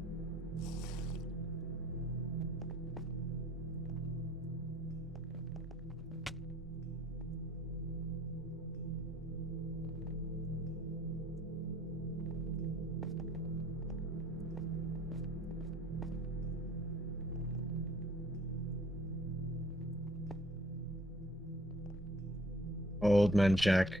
Old man Jack.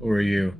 Who are you?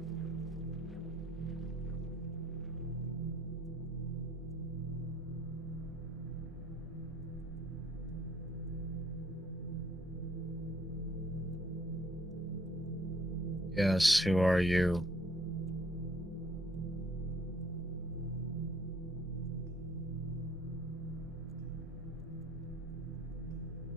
Yes, who are you?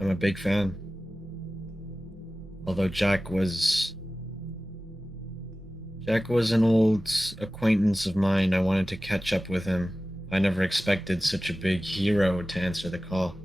I'm a big fan. Although Jack was an old acquaintance of mine, I wanted to catch up with him. I never expected such a big hero to answer the call.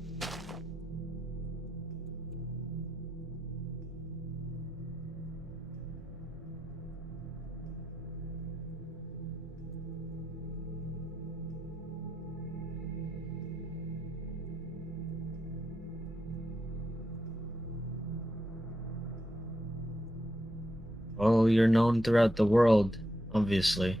Well, you're known throughout the world, obviously.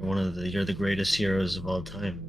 You're the greatest heroes of all time.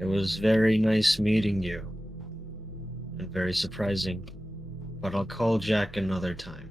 It was very nice meeting you. And very surprising. But I'll call Jack another time.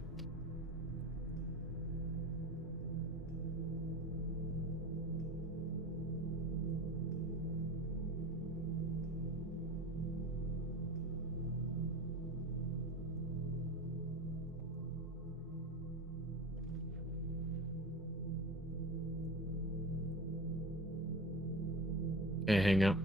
Okay, hang up.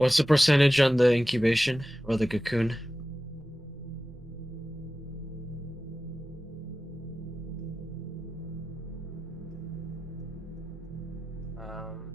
What's the percentage on the incubation or the cocoon? Um,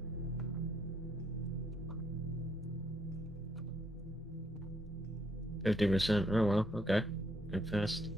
50%. Oh well, okay. Good fast.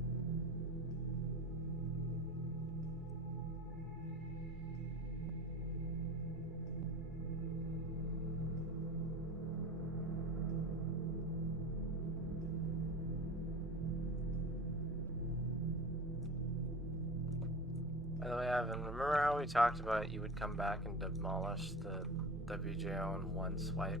by the way, Evan, remember how we talked about you would come back and demolish the WJO in one swipe?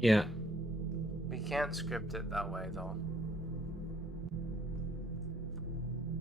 Yeah. We can't script it that way, though.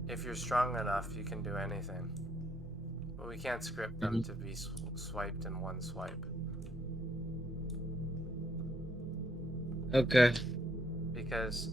If you're strong enough, you can do anything. But we can't script them to be swiped in one swipe. Okay. Because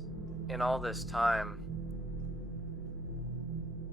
in all this time,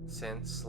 since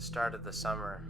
the start of the summer,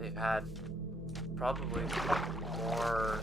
they've had probably more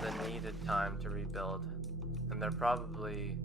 than needed time to rebuild, and they're probably...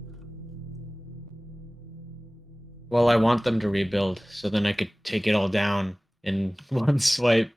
Well, I want them to rebuild, so then I could take it all down in one swipe.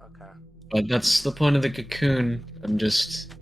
Okay. But that's the point of the cocoon. I'm just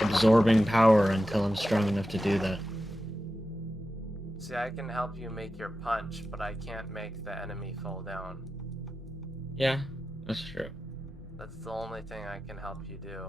absorbing power until I'm strong enough to do that. See, I can help you make your punch, but I can't make the enemy fall down. Yeah, that's true. That's the only thing I can help you do,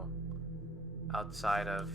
outside of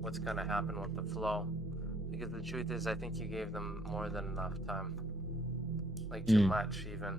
what's gonna happen with the flow. Because the truth is, I think you gave them more than enough time. Like, too much, even.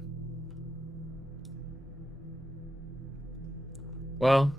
Well,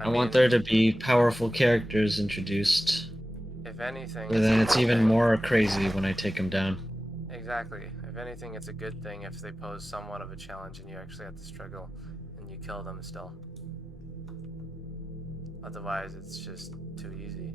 I want there to be powerful characters introduced. If anything, But then it's even more crazy when I take them down. Exactly. If anything, it's a good thing if they pose somewhat of a challenge and you actually have to struggle and you kill them still. Otherwise, it's just too easy.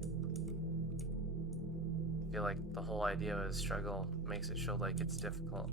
I feel like the whole idea of struggle makes it show like it's difficult.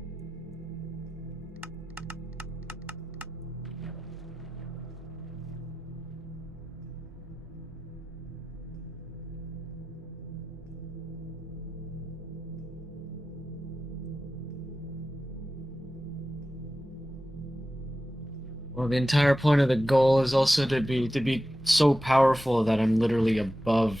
Well, the entire point of the goal is also to be so powerful that I'm literally above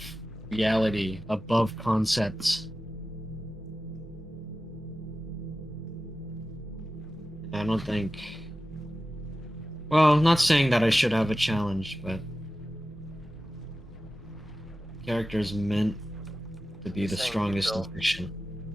reality, above concepts. I don't think... Well, I'm not saying that I should have a challenge, but... Character's meant to be the strongest in fiction.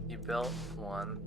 You built one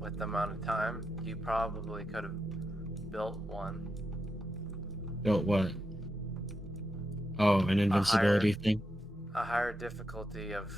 with the amount of time. You probably could have built one. Built what? Oh, an invincibility thing? a higher difficulty of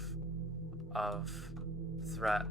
threat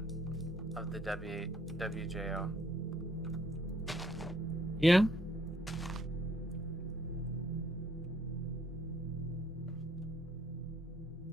of the WJO. Yeah.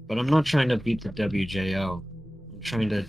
But I'm not trying to beat the WJO. I'm trying to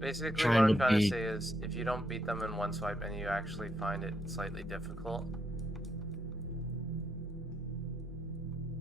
Basically, trying what to I'm trying to be- say is, if you don't beat them in one swipe and you actually find it slightly difficult,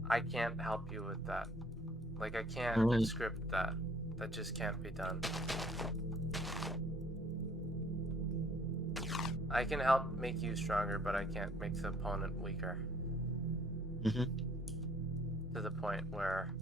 I can't help you with that. Like, I can't Alright. script that. That just can't be done. I can help make you stronger, but I can't make the opponent weaker. Mhm. To the point where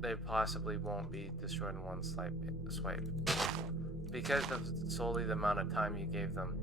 they possibly won't be destroyed in one swipe. Because of solely the amount of time you gave them.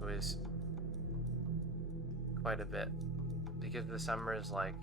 It was quite a bit. Because the summer is like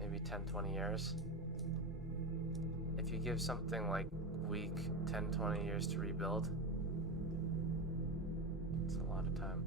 maybe 10-20 years. If you give something like weak 10-20 years to rebuild, it's a lot of time.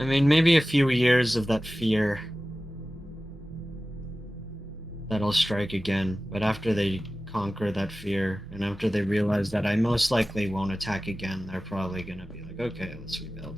I mean, maybe a few years of that fear that'll strike again, but after they conquer that fear and after they realize that I most likely won't attack again, they're probably gonna be like, okay, let's rebuild.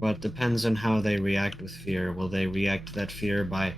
But depends on how they react with fear. Will they react to that fear by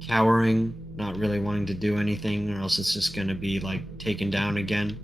cowering, not really wanting to do anything, or else it's just gonna be like taken down again?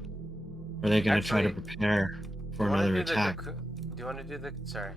Or are they gonna try to Actually, prepare for do you wanna another do attack? do you want to do the... Sorry.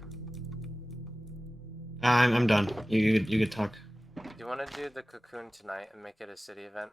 I'm done. You could talk. Do you want to do the cocoon tonight and make it a city event?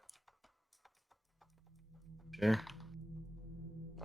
Sure.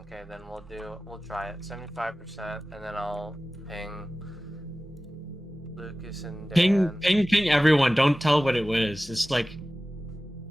Okay, then we'll try it. 75%, and then I'll ping Lucas and Dan. Ping everyone. Don't tell what it was. It's like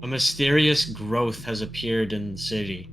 a mysterious growth has appeared in the city,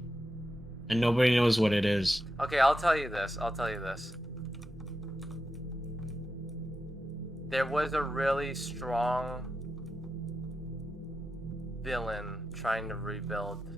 and nobody knows what it is. Okay, I'll tell you this. There was a really strong villain trying to rebuild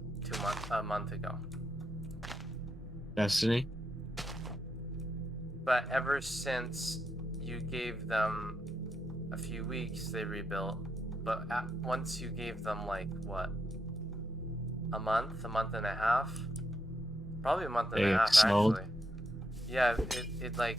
a month ago. Destiny? But ever since you gave them a few weeks, they rebuilt. But once you gave them, like, what? A month and a half? Probably a month and a half, excelled. actually. Yeah, it like...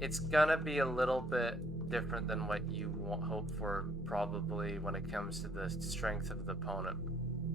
It's gonna be a little bit different than what you hope for, probably, when it comes to the strength of the opponent.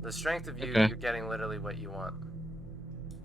The strength of you, Okay. you're getting literally what you want.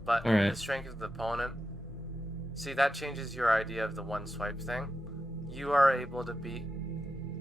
But Alright. the strength of the opponent... See, that changes your idea of the one swipe thing. You are able to beat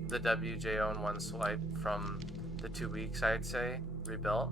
the WJO in one swipe from the 2 weeks, I'd say, rebuilt.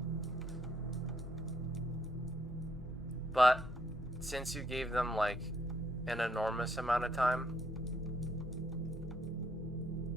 But since you gave them, like, an enormous amount of time,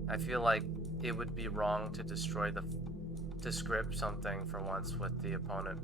I feel like it would be wrong to to script something for once with the opponent,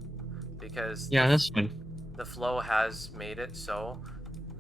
because Yeah, that's fine. the flow has made it so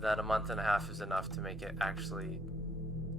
that a month and a half is enough to make it actually,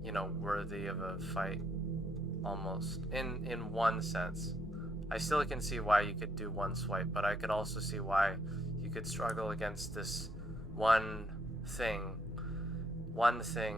you know, worthy of a fight, almost, in one sense. I still can see why you could do one swipe, but I could also see why you could struggle against this one thing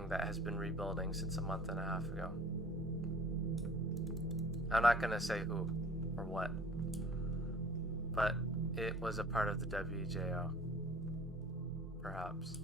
that has been rebuilding since a month and a half ago. I'm not gonna say who or what, but it was a part of the WJO, perhaps.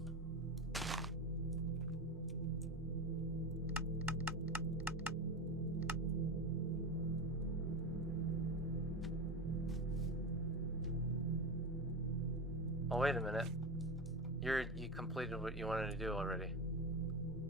Oh, wait a minute. You completed what you wanted to do already.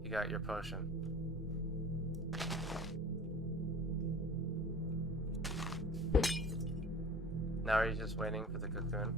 You got your potion. Now are you just waiting for the cocoon?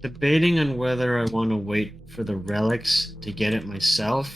Debating on whether I want to wait for the relics to get it myself,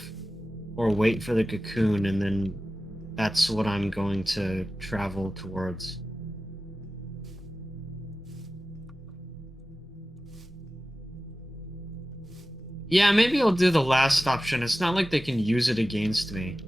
or wait for the cocoon and then that's what I'm going to travel towards. Yeah, maybe I'll do the last option. It's not like they can use it against me.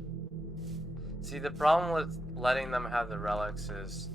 See, the problem with letting them have the relics is,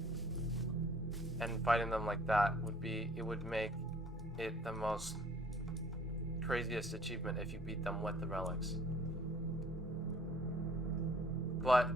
and fighting them like that would be, it would make it the most craziest achievement if you beat them with the relics. But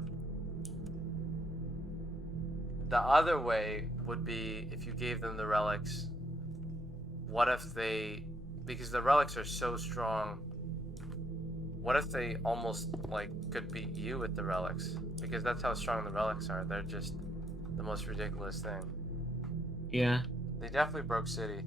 the other way would be if you gave them the relics. What if they, because the relics are so strong, what if they almost like could beat you with the relics? Because that's how strong the relics are. They're just the most ridiculous thing. Yeah. They definitely broke City.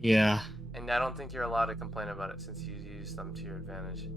Yeah. And I don't think you're allowed to complain about it since you used them to your advantage.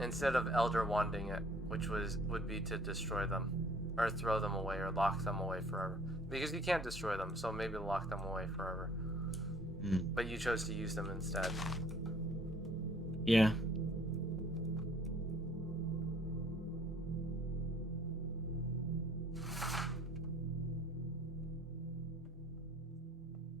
Instead of Elder Wanding it, which would be to destroy them, or throw them away, or lock them away forever. Because you can't destroy them, so maybe lock them away forever. But you chose to use them instead. Yeah.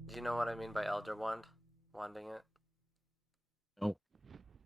Do you know what I mean by Elder Wanding it? Nope.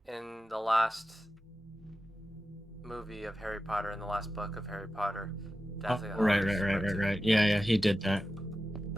In the last movie of Harry Potter, in the last book of Harry Potter, Deathly Hallows, Right. Yeah, he did that.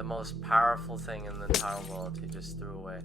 the most powerful thing in the entire world he just threw away.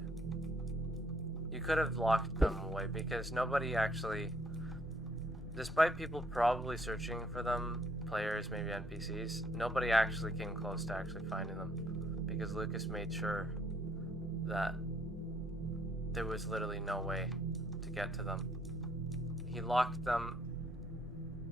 You could have locked them away because nobody actually, despite people probably searching for them, players, maybe NPCs, nobody actually came close to actually finding them because Lucas made sure that there was literally no way to get to them. He locked them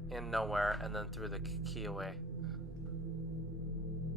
in nowhere and then threw the key away.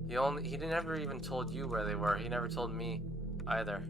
He never even told you where they were. He never told me either.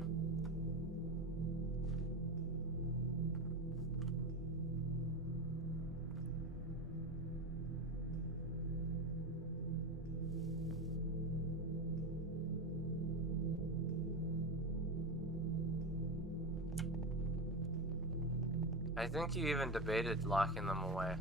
I think you even debated locking them away.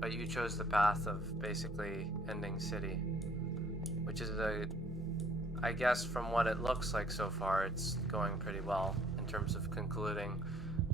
But you chose the path of basically ending City, which is I guess from what it looks like so far, it's going pretty well in terms of concluding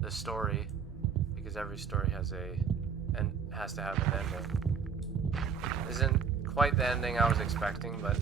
the story, because every story has to have an ending. Isn't quite the ending I was expecting, but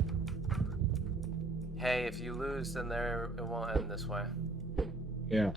hey, if you lose, then it won't end this way. Yeah.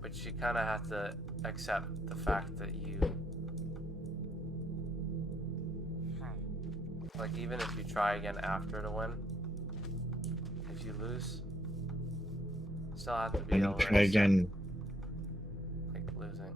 But you kind of have to accept the fact that you, like, even if you try again after to win, if you lose, you still have to be able to try again. like losing.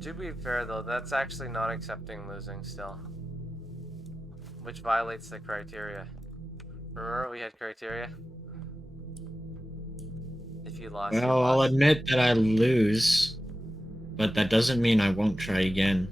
To be fair though, that's actually not accepting losing still, which violates the criteria. Remember we had criteria? If you lost, Well, you lost. I'll admit that I lose, but that doesn't mean I won't try again.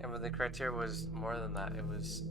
Yeah, but the criteria was more than that. It was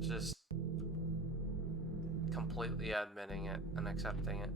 just completely admitting it and accepting it.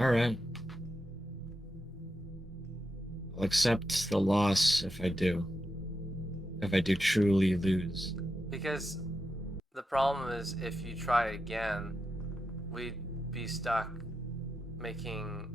Alright. I'll accept the loss if I do. If I do truly lose. Because the problem is, if you try again, we'd be stuck making,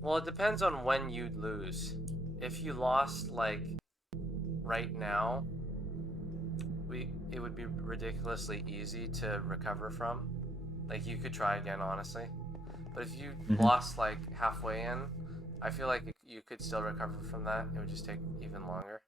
well, it depends on when you'd lose. If you lost, like, right now, it would be ridiculously easy to recover from. Like, you could try again, honestly. But if you lost, like, halfway in, I feel like you could still recover from that. It would just take even longer.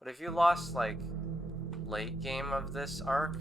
But if you lost, like, late game of this arc,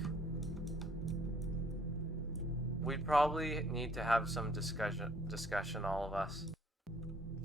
we'd probably need to have some discussion, all of us.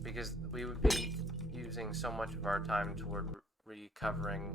Because we would be using so much of our time toward recovering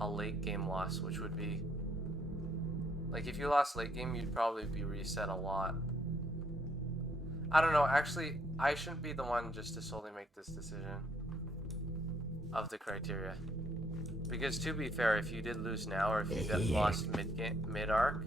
a late game loss, which would be, like, if you lost late game, you'd probably be reset a lot. I don't know. Actually, I shouldn't be the one just to solely make this decision of the criteria. Because to be fair, if you did lose now or if you lost mid-arc,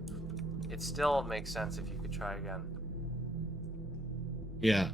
it still makes sense if you could try again. Yeah.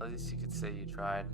At least you could say you tried.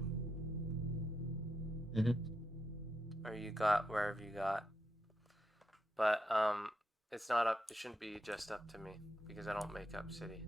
Mm-hmm. Or you got wherever you got. But it's not up, it shouldn't be just up to me because I don't make up city.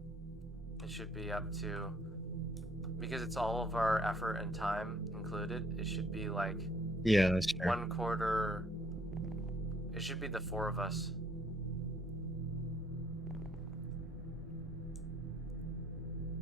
It should be up to, because it's all of our effort and time included, it should be like Yeah, that's true. 1/4, it should be the 4 of us.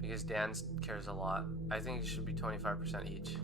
Because Dan cares a lot. I think it should be 25% each.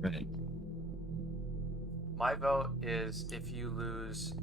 Right. My vote is if you lose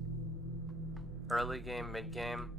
early game, mid game,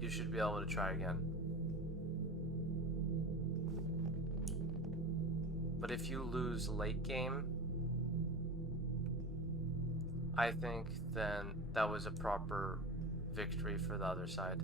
you should be able to try again. But if you lose late game, I think then that was a proper victory for the other side.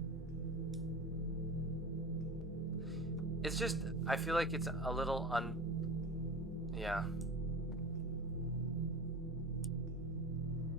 It's just, I feel like it's a little yeah.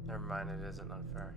Never mind, it isn't unfair.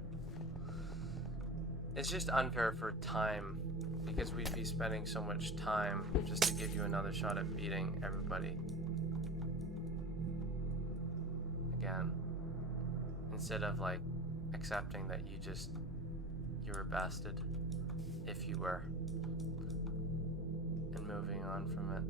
It's just unfair for time, because we'd be spending so much time just to give you another shot at beating everybody. Again. Instead of like accepting that you were bested, if you were. And moving on from it.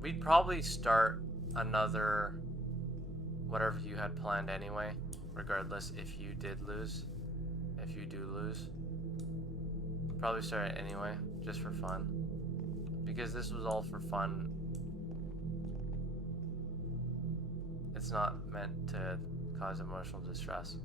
We'd probably start another whatever you had planned anyway, regardless if you did lose. If you do lose. Probably start it anyway, just for fun. Because this was all for fun. It's not meant to cause emotional distress,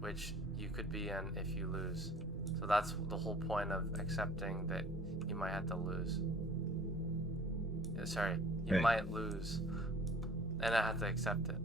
which you could be in if you lose. So that's the whole point of accepting that you might have to lose. Sorry, you might lose, and I have to accept it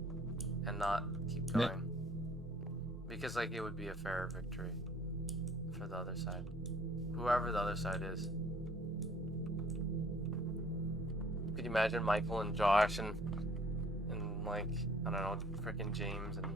and not keep going. Because like it would be a fair victory for the other side, whoever the other side is. Could you imagine Michael and Josh and like, I don't know, frickin' James and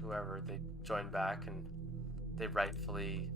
whoever, they join back and they rightfully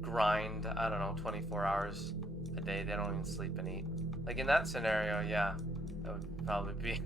grind, I don't know, 24 hours a day. They don't even sleep and eat. Like in that scenario, yeah, that would probably be,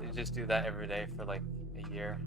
they just do that every day for like a year.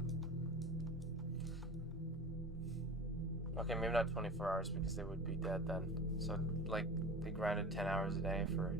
Okay, maybe not 24 hours because they would be dead then. So like they grinded 10 hours a day for,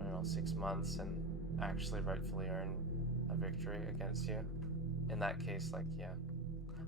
I don't know, 6 months and actually rightfully earn a victory against you. In that case, like, yeah.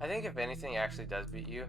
I think if anything actually does beat you,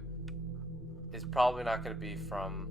it's probably not going to be from,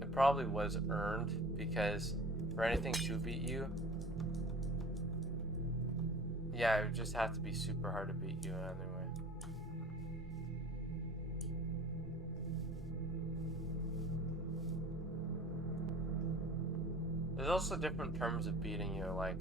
it probably was earned, because for anything to beat you, yeah, it would just have to be super hard to beat you anyway. There's also different terms of beating you, like,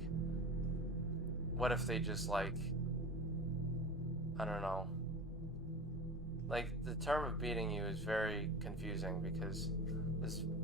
what if they just, like, I don't know. Like, the term of beating you is very confusing because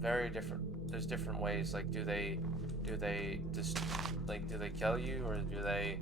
there's different ways. Like, do they just, like, do they kill you, or do they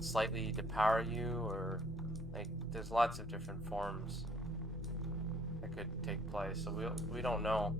slightly depower you, or, like, there's lots of different forms that could take place. So we don't know.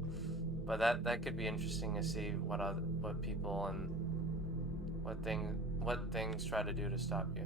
But that could be interesting to see what people and what things try to do to stop you.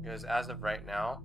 Because as of right now,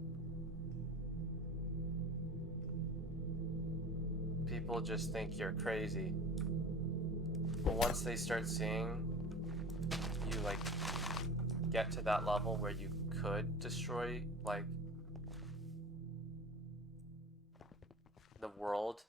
people just think you're crazy. But once they start seeing you like get to that level where you could destroy like the world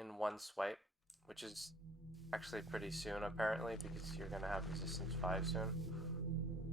in one swipe, which is actually pretty soon apparently, because you're gonna have Resistance 5 soon.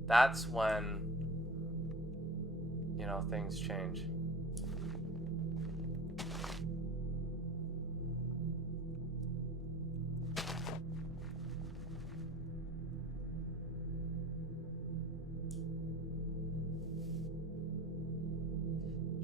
That's when, you know, things change.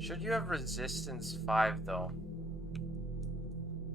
Should you have resistance 5 though?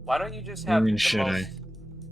Why don't you just have I mean, the should most? I?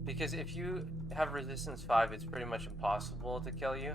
Because if you have resistance 5, it's pretty much impossible to kill you.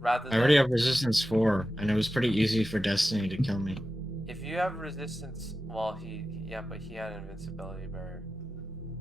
Rather I than already have resistance 4, and it was pretty easy for Destiny to kill me. if you have resistance, well, yeah, but he had an invincibility barrier.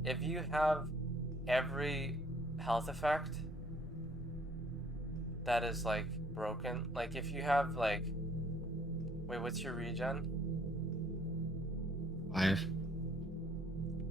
If you have every health effect that is like broken, like if you have like, wait, what's your regen? 5.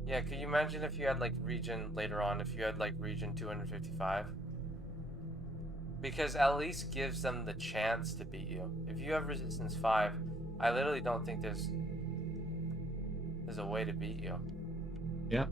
Yeah, could you imagine if you had like regen later on, if you had like regen 255? Because at least gives them the chance to beat you. If you have resistance 5, I literally don't think there's a way to beat you. Yeah.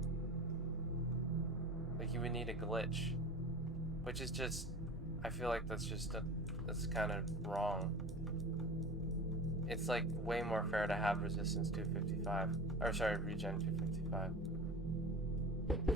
Like you would need a glitch, which is just, I feel like that's kind of wrong. It's like way more fair to have resistance 255, or sorry, regen 255.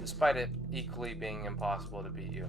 Despite it equally being impossible to beat you.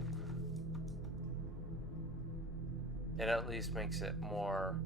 It at least makes it more...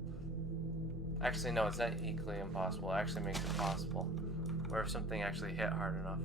Actually, no, it's not equally impossible. It actually makes it possible. Where if something actually hit hard enough,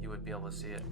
you would be able to see it.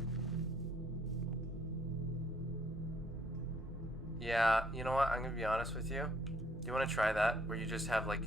Yeah, you know what? I'm gonna be honest with you. Do you want to try that? Where you just have like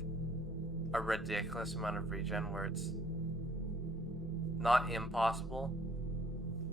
a ridiculous amount of regen where it's not impossible,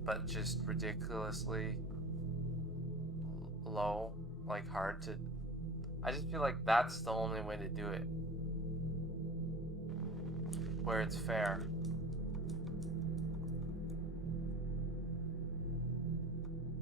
but just ridiculously low, like hard to... I just feel like that's the only way to do it. Where it's fair.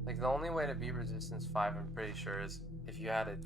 Like the only way to beat resistance 5, I'm pretty sure, is if you had a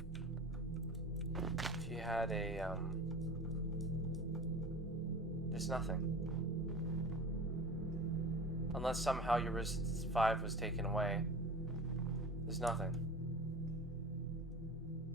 there's nothing. Unless somehow your resistance 5 was taken away. There's nothing.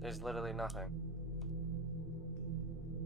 There's literally nothing.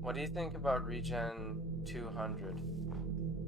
What do you think about regen 200?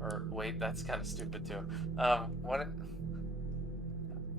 Or wait, that's kind of stupid too.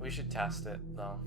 We should test it though.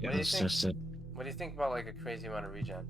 Yeah, What do you let's think? test it. What do you think about like a crazy amount of regen?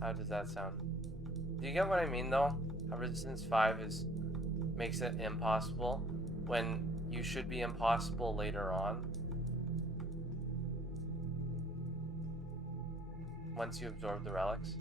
How does that sound? Do you get what I mean though? How resistance 5 makes it impossible when you should be impossible later on. Once you absorb the relics.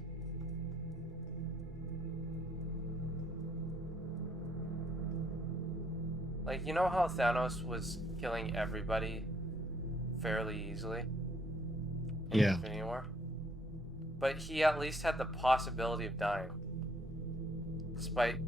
Like, you know how Thanos was killing everybody fairly easily in Yeah. Infinity War? But he at least had the possibility of dying. Despite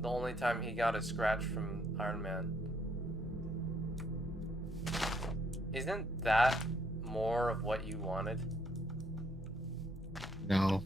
the only time he got a scratch from Iron Man. Isn't that more of what you wanted? No.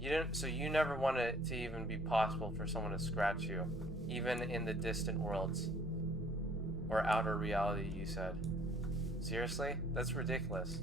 You didn't, so you never wanted it to even be possible for someone to scratch you, even in the distant worlds or outer reality, you said. Seriously? That's ridiculous.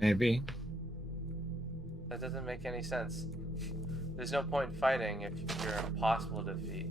Maybe. That doesn't make any sense. There's no point fighting if you're impossible to defeat.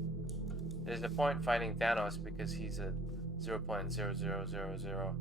There's a point fighting Thanos because he's a 0.00001.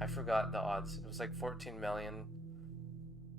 I forgot the odds. It was like 14 million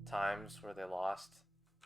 times where they lost.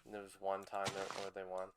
And there was one time where they won.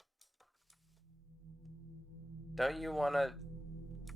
Don't you want to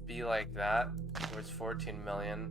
be like that? Where it's 14 million?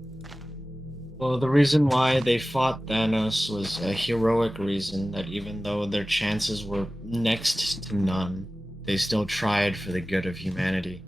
Well, the reason why they fought Thanos was a heroic reason that even though their chances were next to none, they still tried for the good of humanity.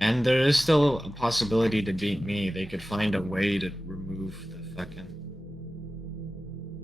And there is still a possibility to beat me. They could find a way to remove the fucking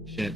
shit.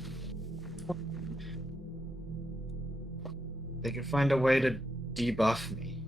They could find a way to debuff me.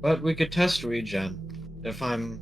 But we could test regen. If I'm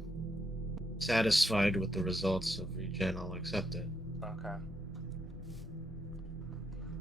satisfied with the results of regen, I'll accept it. Okay.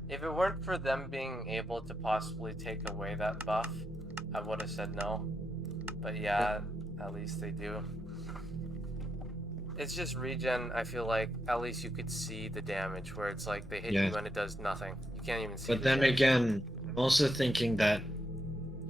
If it weren't for them being able to possibly take away that buff, I would have said no. But yeah, at least they do. It's just regen, I feel like at least you could see the damage, where it's like they hit Yeah. you and it does nothing. You can't even see But the then damage. again, I'm also thinking that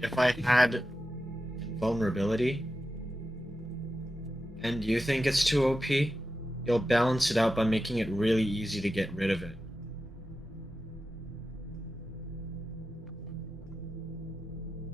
if I had vulnerability, and you think it's too OP, you'll balance it out by making it really easy to get rid of it.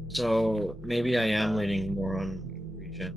So maybe I am leaning more on regen.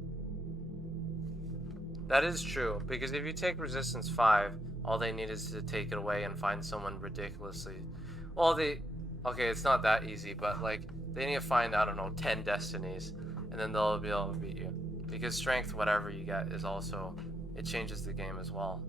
That is true, because if you take Resistance 5, all they need is to take it away and find someone ridiculously... Well, okay, it's not that easy, but, like, they need to find, I don't know, 10 Destinies, and then they'll be able to beat you. Because Strength, whatever you get, is also... It changes the game as well.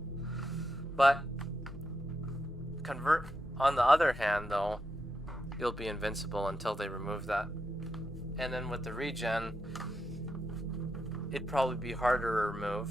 But... On the other hand, though, you'll be invincible until they remove that. And then with the regen, it'd probably be harder to remove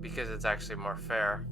because it's actually more fair.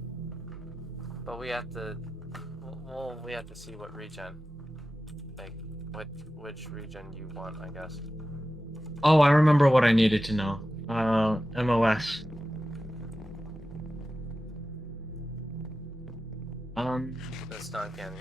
But we have to, well, we have to see what regen, like which regen you want, I guess. Oh, I remember what I needed to know. MOS. That's not canon.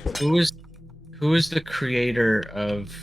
Who is the creator of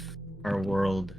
our world?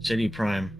City Prime.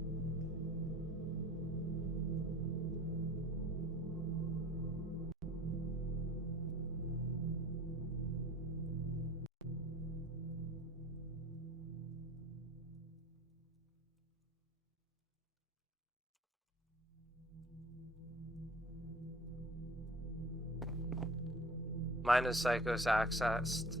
Mine is Psychos accessed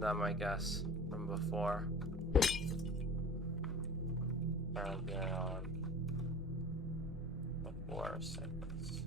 them, I guess, from before. On before Psychos.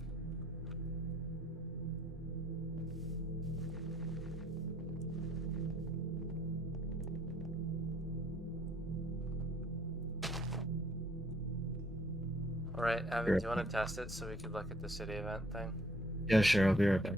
Alright, Evan, do you want to test it so we could look at the city event thing? Yeah, sure, I'll be right back.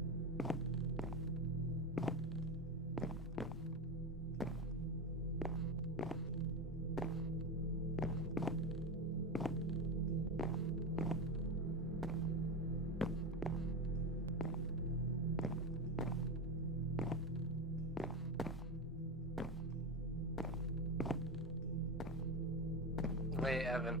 Evan.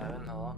Evan, hello?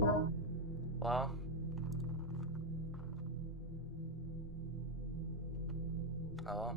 Well. Hello?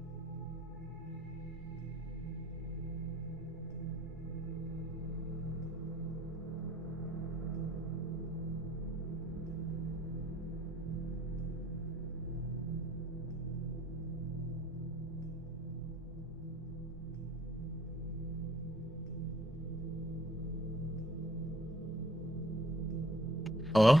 Hello?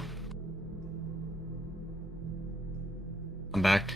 I'm back.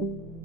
you.